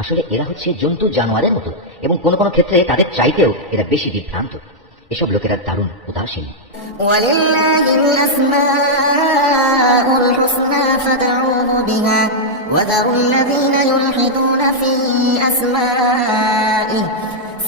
আসলে এরা হচ্ছে জন্তু জানোয়ারের মতো, এবং কোন কোন ক্ষেত্রে তাদের চাইতেও এরা বেশি বিভ্রান্ত। এসব লোকেরা দারুণ উদাসীন। ولله الأسماء الحسنى فادعوه بها وذروا الذين يلحدون في أسمائه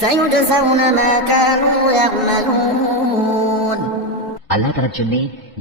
سيجزون ما كانوا يعملون। আল্লাহ তাআলার জন্য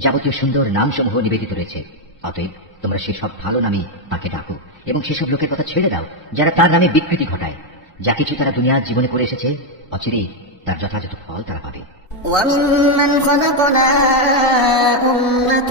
যাবতীয় সুন্দর নামসমূহ নিবেদিত রয়েছে, অতএব তোমরা সেসব ভালো নামে তাকে ডাকো এবং সেসব লোকের কথা ছেড়ে দাও যারা তার নামে বিকৃতি ঘটায়। যা কিছু তারা দুনিয়ার জীবনে করে এসেছে অচিরেই তার যথাযথ ফল তারা পাবে। وممن خلقنا أمة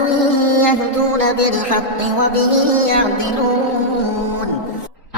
يهدون بالحق وبه يعدلون।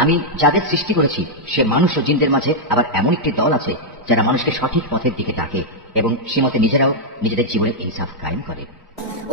আমি যাদের সৃষ্টি করেছি সে মানুষ ও জিনদের মাঝে আবার এমন একটি দল আছে যারা মানুষকে সঠিক পথের দিকে ডাকে এবং সে মতে নিজেরাও নিজেদের জীবনে ইনসাফ কায়েম করে।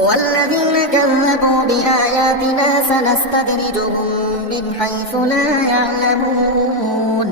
والذين كذبوا بآياتنا سنستدرجهم من حيث لا يعلمون।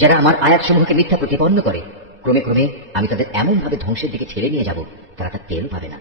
যারা আমার আয়াতসমূহকে মিথ্যা প্রতিপন্ন করে ক্রমে ক্রমে আমি তাদের এমন ভাবে ধ্বংসের দিকে ঠেলে নিয়ে যাব তারা তা টেরও পাবে না।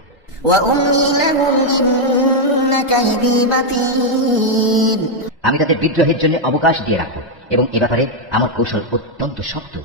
وأملي لهم إن كيدي متين। আমি তাদের বিদ্রোহের জন্য অবকাশ দিয়ে রাখবো এবং এ ব্যাপারে আমার কৌশল অত্যন্ত শক্ত।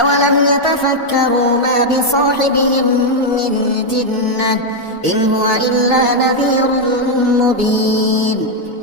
أولم يتفكروا ما بصاحبهم من جنة إن هو إلا نذير مبين।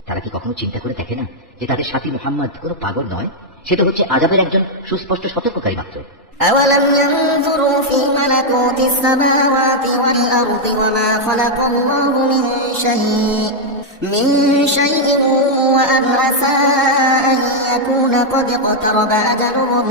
তারা কি কখনো চিন্তা করে দেখে না যে তাদের সাথী মুহাম্মদ কোনো পাগল নয়, সে তো হচ্ছে আযাবের একজন সুস্পষ্ট সতর্ককারী মাত্র। أولم ينظروا في ملكوت السماوات والأرض وما خلق الله من شيء وأن عسى أن يكون قد اقترب أجلهم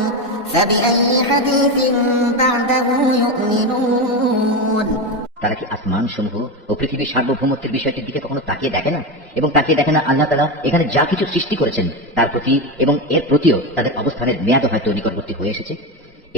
فبأي حديث بعده يؤمنون। তারা কি আসমান সমূহ ও পৃথিবীর সার্বভৌমত্বের বিষয়টির দিকে কখনো তাকিয়ে দেখে না এবং তাকিয়ে দেখে না আল্লাহ তাআলা এখানে যা কিছু সৃষ্টি করেছেন তার প্রতি এবং এর প্রতিও তাদের অবস্থানের মেয়াদ হয়তো নিকটবর্তী হয়ে এসেছে।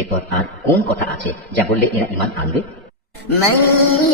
এরপর আর কোন কথা আছে যা বললে এরা ঈমান আনবে? من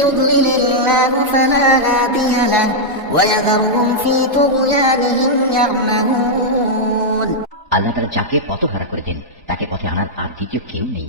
يضلل الله فلا هادي له ويذرهم في طغيانهم يعمهون। আল্লাহ তাআলা যাকে পথহারা করে দেন তাকে পথে আনার আর দ্বিতীয় কেউ নেই।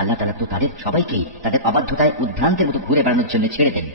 আল্লাহ তাআলা তো তাদের সবাইকেই তাদের অবাধ্যতায় উদ্ভ্রান্তের মতো ঘুরে বেড়ানোর জন্য ছেড়ে দেন।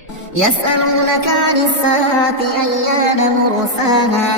يسألونك عن الساعة أيان مرساها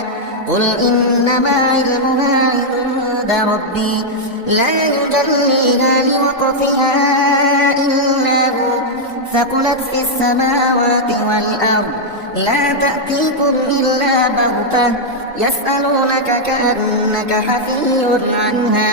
قل إنما علمها عند ربي لا يجليها لوقتها إلا هو ثقلت في السماوات والأرض لا تأتيكم إلا بغتة يسألونك كأنك حفي عنها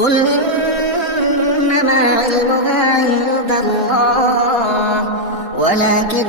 قل إنما علمها عند الله ولكن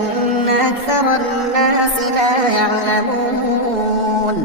أكثر الناس لا يعلمون।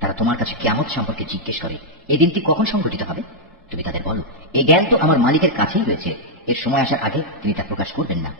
তারা তোমার কাছে কিয়ামত সম্পর্কে জিজ্ঞেস করে এই দিনটি কখন সংঘটিত হবে। তুমি তাদের বলো এই জ্ঞান তো আমার মালিকের কাছেই রয়েছে, এর সময় আসার আগে তিনি তা প্রকাশ করবেন না।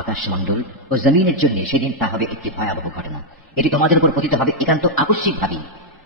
আকাশমণ্ডল ও জমিনের জন্য সেদিন তা হবে একটি ভয়াবহ ঘটনা, এটি তোমাদের উপর পতিত হবে একান্ত আকস্মিক ভাবেই।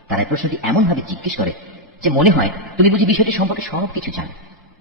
তারা এই প্রশ্নটি এমন ভাবে জিজ্ঞেস করে যে মনে হয় তুমি বুঝি বিষয়টি সম্পর্কে সব কিছু জানো।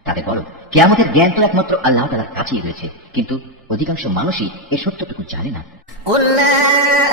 তাদের বলো কিয়ামতের জ্ঞান তো একমাত্র আল্লাহ তাআলার কাছেই রয়েছে, কিন্তু অধিকাংশ মানুষই এর সত্যটুকু জানে না। قل لا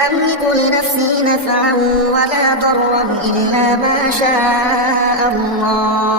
أملك لنفسي نفعا ولا ضرا إلا ما شاء الله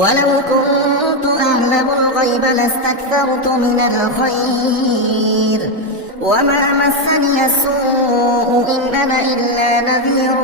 ولو كنت أعلم الغيب لاستكثرت من الخير وما مسني السوء إن أنا إلا نذير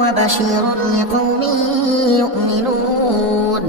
وبشير لقوم يؤمنون.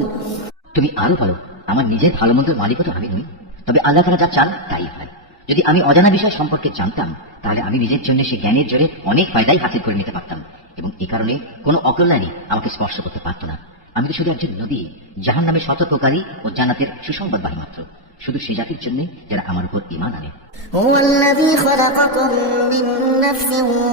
তুমি আরো বলো, আমার নিজের ভালো মন্দের মালিকও তো আমি নই, তবে আল্লাহ তাআলা যা চান তাই হয়। যদি আমি অজানা বিষয় সম্পর্কে জানতাম, তাহলে আমি নিজের জন্য সে জ্ঞানের জোরে অনেক ফায়দাই হাসিল করে নিতে পারতাম, এবং এই কারণে কোনো অকল্যাণই আমাকে স্পর্শ করতে পারত না। আমি তো শুধু একজন নবী, জাহান্নামে সতর্ককারী ও জান্নাতের সুসংবাদবাহী মাত্র, শুধু সে জাতির জন্য যারা আমার উপর ঈমান আনে। هو الذي خلقكم من نفس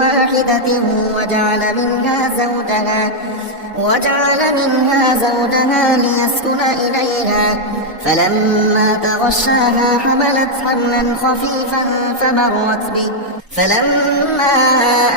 واحدة وجعل منها زوجها ليسكن إليها فلما تغشاها حملت حملا خفيفا فمرت به فلما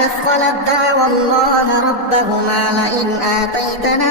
أثقلت دعوى الله ربهما لئن آتيتنا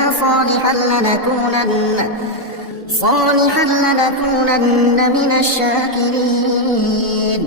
صالحا لنكونن من الشاكرين.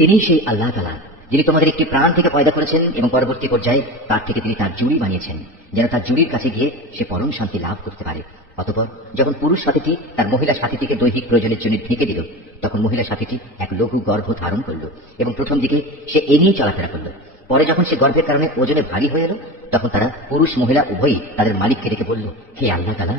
তিনি সেই আল্লাহ তাআলা যিনি তোমাদের একটি প্রাণ থেকে পয়দা করেছেন এবং পরবর্তী পর্যায়ে তার থেকে তিনি তার জুড়ি বানিয়েছেন, যেন তার জুড়ির কাছে গিয়ে সে পরম শান্তি লাভ করতে পারে। অতঃপর যখন পুরুষ সাথীটি তার মহিলা সাথীটিকে দৈহিক প্রয়োজনের জন্য ঢেকে দিল, তখন মহিলা সাথীটি এক লঘু গর্ভ ধারণ করল এবং প্রথম দিকে সে এ নিয়ে চলাফেরা করল। পরে যখন সে গর্ভের কারণে ওজনে ভারী হয়ে এলো, তখন তারা পুরুষ মহিলা উভয়ই তাদের মালিককে ডেকে বলল, হে আল্লাহ তাআলা,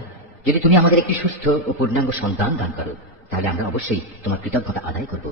যদি তুমি আমাদের একটি সুস্থ ও পূর্ণাঙ্গ সন্তান দান করো, তাহলে আমরা অবশ্যই তোমার কৃতজ্ঞতা আদায় করব।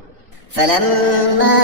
فلما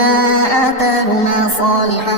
آتاهما صالحا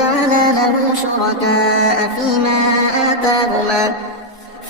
جعلا له شركاء فيما آتاهما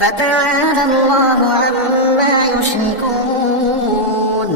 فتعالى الله عما يشركون.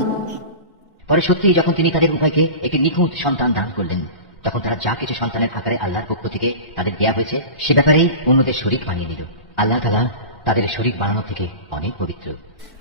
পরে সত্যিই যখন তিনি তাদের উভয়কে একটি নিখুঁত সন্তান দান করলেন, তখন তারা যা কিছু সন্তানের আকারে আল্লাহর পক্ষ থেকে তাদের দেয়া হয়েছে সে ব্যাপারেই অন্যদের শরীক বানিয়ে নিল। আল্লাহ তাআলা তাদের শরীক বানানো থেকে অনেক পবিত্র।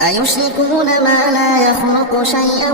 أيشركون ما لا يخلق شيئا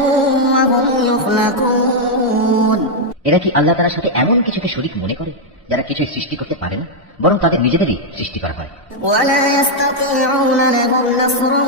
وهم يخلقون. এরা কি আল্লাহ তাআলার সাথে এমন কিছুকে শরীক মনে করে যারা কিছু সৃষ্টি করতে পারে না, বরং তাদের নিজেদেরই সৃষ্টি করা হয়। ولا يستطيعون لهم نصرا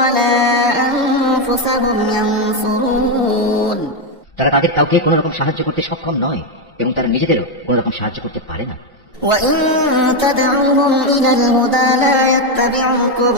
ولا أنفسهم ينصرون. তারা তাদের কাউকে কোনো রকম সাহায্য করতে সক্ষম নয় এবং তারা নিজেদেরও কোনো রকম সাহায্য করতে পারে না। وإن تدعوهم إلى الهدى لا يتبعوكم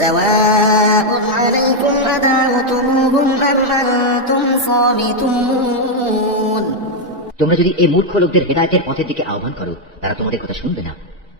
سواء عليكم أدعوتموهم أم أنتم صامتون. তোমরা যদি এই মূর্খ লোকদের হেদায়েতের পথের দিকে আহ্বান করো, তারা তোমাদের কথা শুনবে না।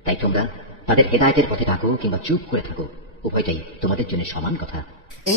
তাই তোমরা তাদের হেদায়েতের পথে থাকো কিংবা চুপ করে থাকো, উভয়টাই তোমাদের জন্য সমান কথা।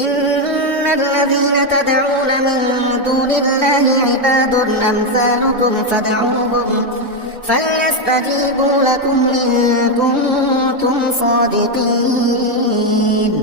إن الذين تدعون من دون الله عباد أمثالكم فادعوهم فليستجيبوا لكم إن كنتم صادقين.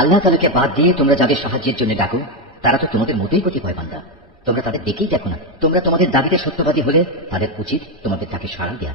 আল্লাহ তাআলাকে বাদ দিয়ে তোমরা যাদের সাহায্যের জন্য ডাকো, তারা তো তোমাদের মতোই কতিপয় বান্দা। তোমরা তাদের দেখেই দেখো না। তোমরা তোমাদের দাবিতে সত্যবাদী হলে তাদের উচিত তোমাদের তাকে সাড়া দেয়া।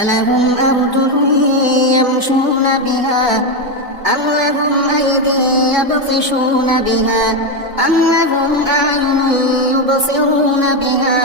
ألهم أرجل يمشون بها أم لهم أيدي يبطشون بها أم لهم أعين يبصرون بها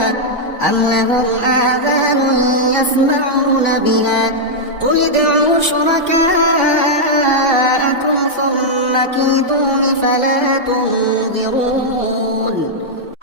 أم لهم آذان يسمعون بها قل ادعوا شركاءكم ثم كيدون فلا تنظرون.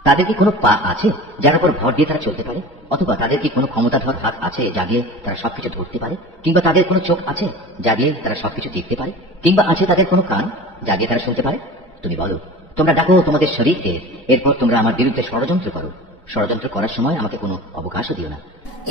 তাদের কি কোনো পা আছে যার উপর ভর দিয়ে তারা চলতে পারে? অথবা তাদের কি কোনো ক্ষমতাধর হাত আছে যা দিয়ে তারা সবকিছু ধরতে পারে? কিংবা তাদের কোনো চোখ আছে যা দিয়ে তারা সবকিছু দেখতে পারে? কিংবা আছে তাদের কোনো কান যা দিয়ে তারা শুনতে পারে? তুমি বলো, তোমরা ডাকো তোমাদের শরীরকে, এরপর তোমরা আমার বিরুদ্ধে ষড়যন্ত্র করো। ষড়যন্ত্র করার সময় আমাকে কোনো অবকাশও দিও না।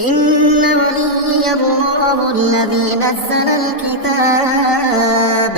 إن ولي الله الذي نزل الكتاب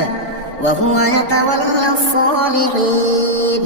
وهو يتولى الصالحين.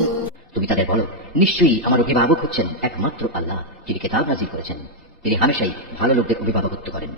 তুমি তাদের বলো, নিশ্চয়ই আমার অভিভাবক হচ্ছেন একমাত্র আল্লাহ, যিনি কিতাব নাযিল করেছেন। তিনি হামেশাই ভালো লোকদের অভিভাবকত্ব করেন।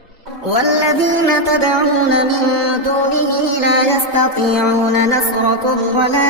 والذين تدعون من دونه لا يستطيعون نصركم ولا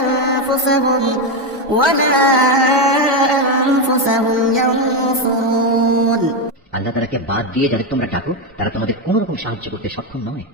أنفسهم ينصرون. আল্লাহ তাআলাকে বাদ দিয়ে যাদের তোমরা ডাকো, তারা তোমাদের কোন রকম সাহায্য করতে সক্ষম নয়,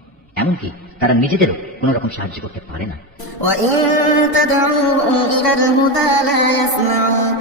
এমনকি তারা নিজেদেরও কোন রকম সাহায্য করতে পারে না। وإن تدعوهم إلى الهدى لا يسمعون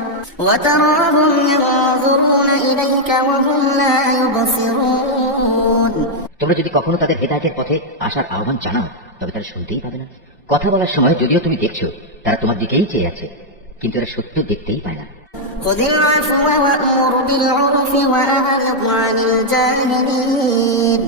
وتراهم ينظرون إليك وهم لا يبصرون. তোমরা যদি কখনো তাদের হেদায়েতের পথে আসার আহ্বান জানাও, তবে তারা শুনতেই পাবে না। কথা বলার সময় যদিও তুমি দেখছো তারা তোমার দিকেই চেয়ে আছে, কিন্তু এরা সত্য দেখতেই পায় না। خذ العفو وأمر بالعرف وأعرض عن الجاهلين.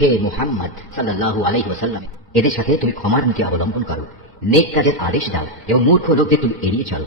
হে মুহাম্মদ সাল্লাল্লাহু আলাইহি ওয়াসাল্লাম, এদের সাথে তুমি ক্ষমার নীতি অবলম্বন করো, নেক কাজের আদেশ দাও এবং মূর্খ লোকদের তুমি এড়িয়ে চলো।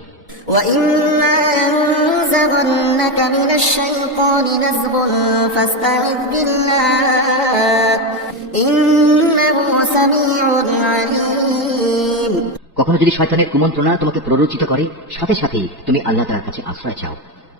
وإما ينزغنك من الشيطان نزغ فاستعذ بالله إنه سميع عليم। কখনো যদি শয়তানের কুমন্ত্রণা তোমাকে প্ররোচিত করে, সাথে সাথেই তুমি আল্লাহ তাআলার কাছে আশ্রয় চাও।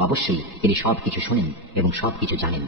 অবশ্যই তিনি সবকিছু শোনেন এবং সবকিছু জানেন।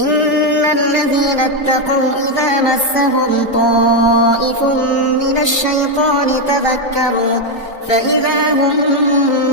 إن الذين اتقوا إذا مسهم طائف من الشيطان تذكروا فإذا هم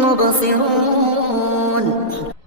مبصرون।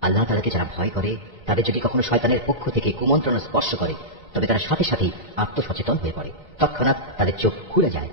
আল্লাহ তাআলাকে যারা ভয় করে, তাদের যদি কখনো শয়তানের পক্ষ থেকে কুমন্ত্রণা স্পর্শ করে, তবে তারা সাথে সাথেই আত্মসচেতন হয়ে পড়ে, তৎক্ষণাৎ তাদের চোখ খুলে যায়।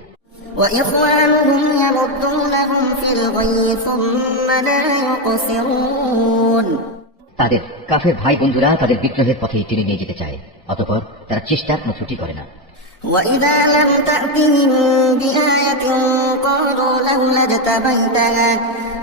وإخوانهم يمدونهم في الغي ثم لا يقصرون। তাদের কাফের ভাই বন্ধুরা তাদের বিগ্রহের পথে টেনে নিয়ে যেতে চায়, অতঃপর তারা চেষ্টার কোনো ত্রুটি করে না। وإذا لم تأتهم بآية قالوا لولا اجتبيتها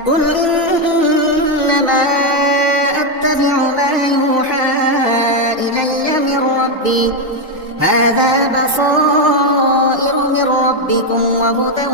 قل إنما أتبع ما يوحى إلي من ربي هذا بصائر من ربكم وهدى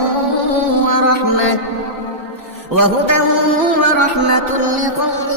ورحمة لقوم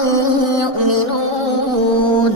يؤمنون।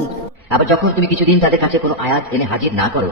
আবার যখন তুমি কিছুদিন তাদের কাছে কোনো আয়াত এনে হাজির না করো,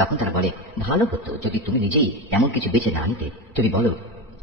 তখন তারা বলে, ভালো হতো যদি তুমি নিজেই এমন কিছু বেছে না নিতে। তুমি বলো,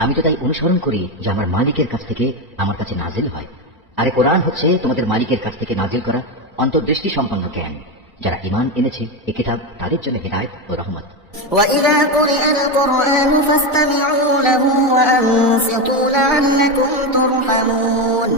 আমি তো তাই অনুসরণ করি যে আমার মালিকের কাছ থেকে আমার কাছে নাজিল হয়। আরে কোরআন হচ্ছে তোমাদের মালিকের কাছ থেকে নাজিল করা অন্তর্দৃষ্টি সম্পন্ন জ্ঞান। যারা ঈমান এনেছে এ কিতাব তাদের জন্য হিদায়াত ও রহমত। وإذا قرئ القرآن فاستمعوا له وأنصتوا لعلكم ترحمون।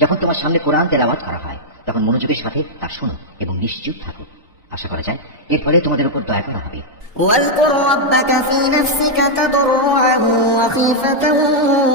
যখন তোমার সামনে কোরআন তেলাওয়াত করা হয়, তখন মনোযোগের সাথে তা শোনো এবং নিশ্চুপ থাকো। আশা করা যায় এর ফলে তোমাদের উপর দয়া করা হবে। واذكر ربك في نفسك تضرعا وخيفة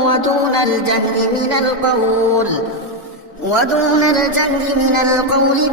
ودون الجهل من القول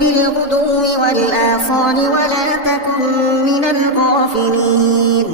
بالغدو والآصال ولا تكن من الغافلين।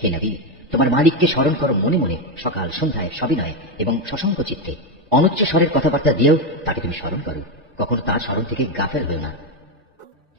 হে নবী, তোমার মালিককে স্মরণ করো মনে মনে, সকাল সন্ধ্যায় সবিনয়ে এবং সশঙ্ক চিত্তে। অনুচ্চ স্বরের কথাবার্তা দিয়েও তাকে তুমি স্মরণ করো, কখনো তার স্মরণ থেকে গাফেল হও না।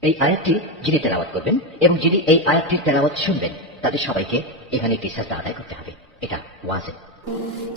এই আয়াতটি যিনি তেলাওয়াত করবেন এবং যিনি এই আয়াতটির তেলাওয়াত শুনবেন, তাদের সবাইকে এখানে একটি সাজদা আদায় করতে হবে। এটা ওয়াজিব।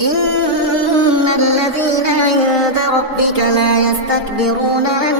إن الذين عند ربك لا يستكبرون عن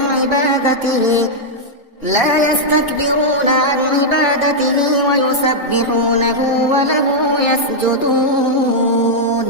عبادته ويسبحونه وله يسجدون।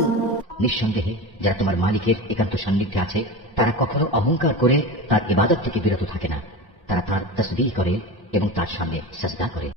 নিঃসন্দেহে যারা তোমার মালিকের একান্ত সান্নিধ্যে আছে, তারা কখনো অহংকার করে তার ইবাদত থেকে বিরত থাকে না। তারা তার তাসবিহ করে এবং তার সামনে সাজদা করে।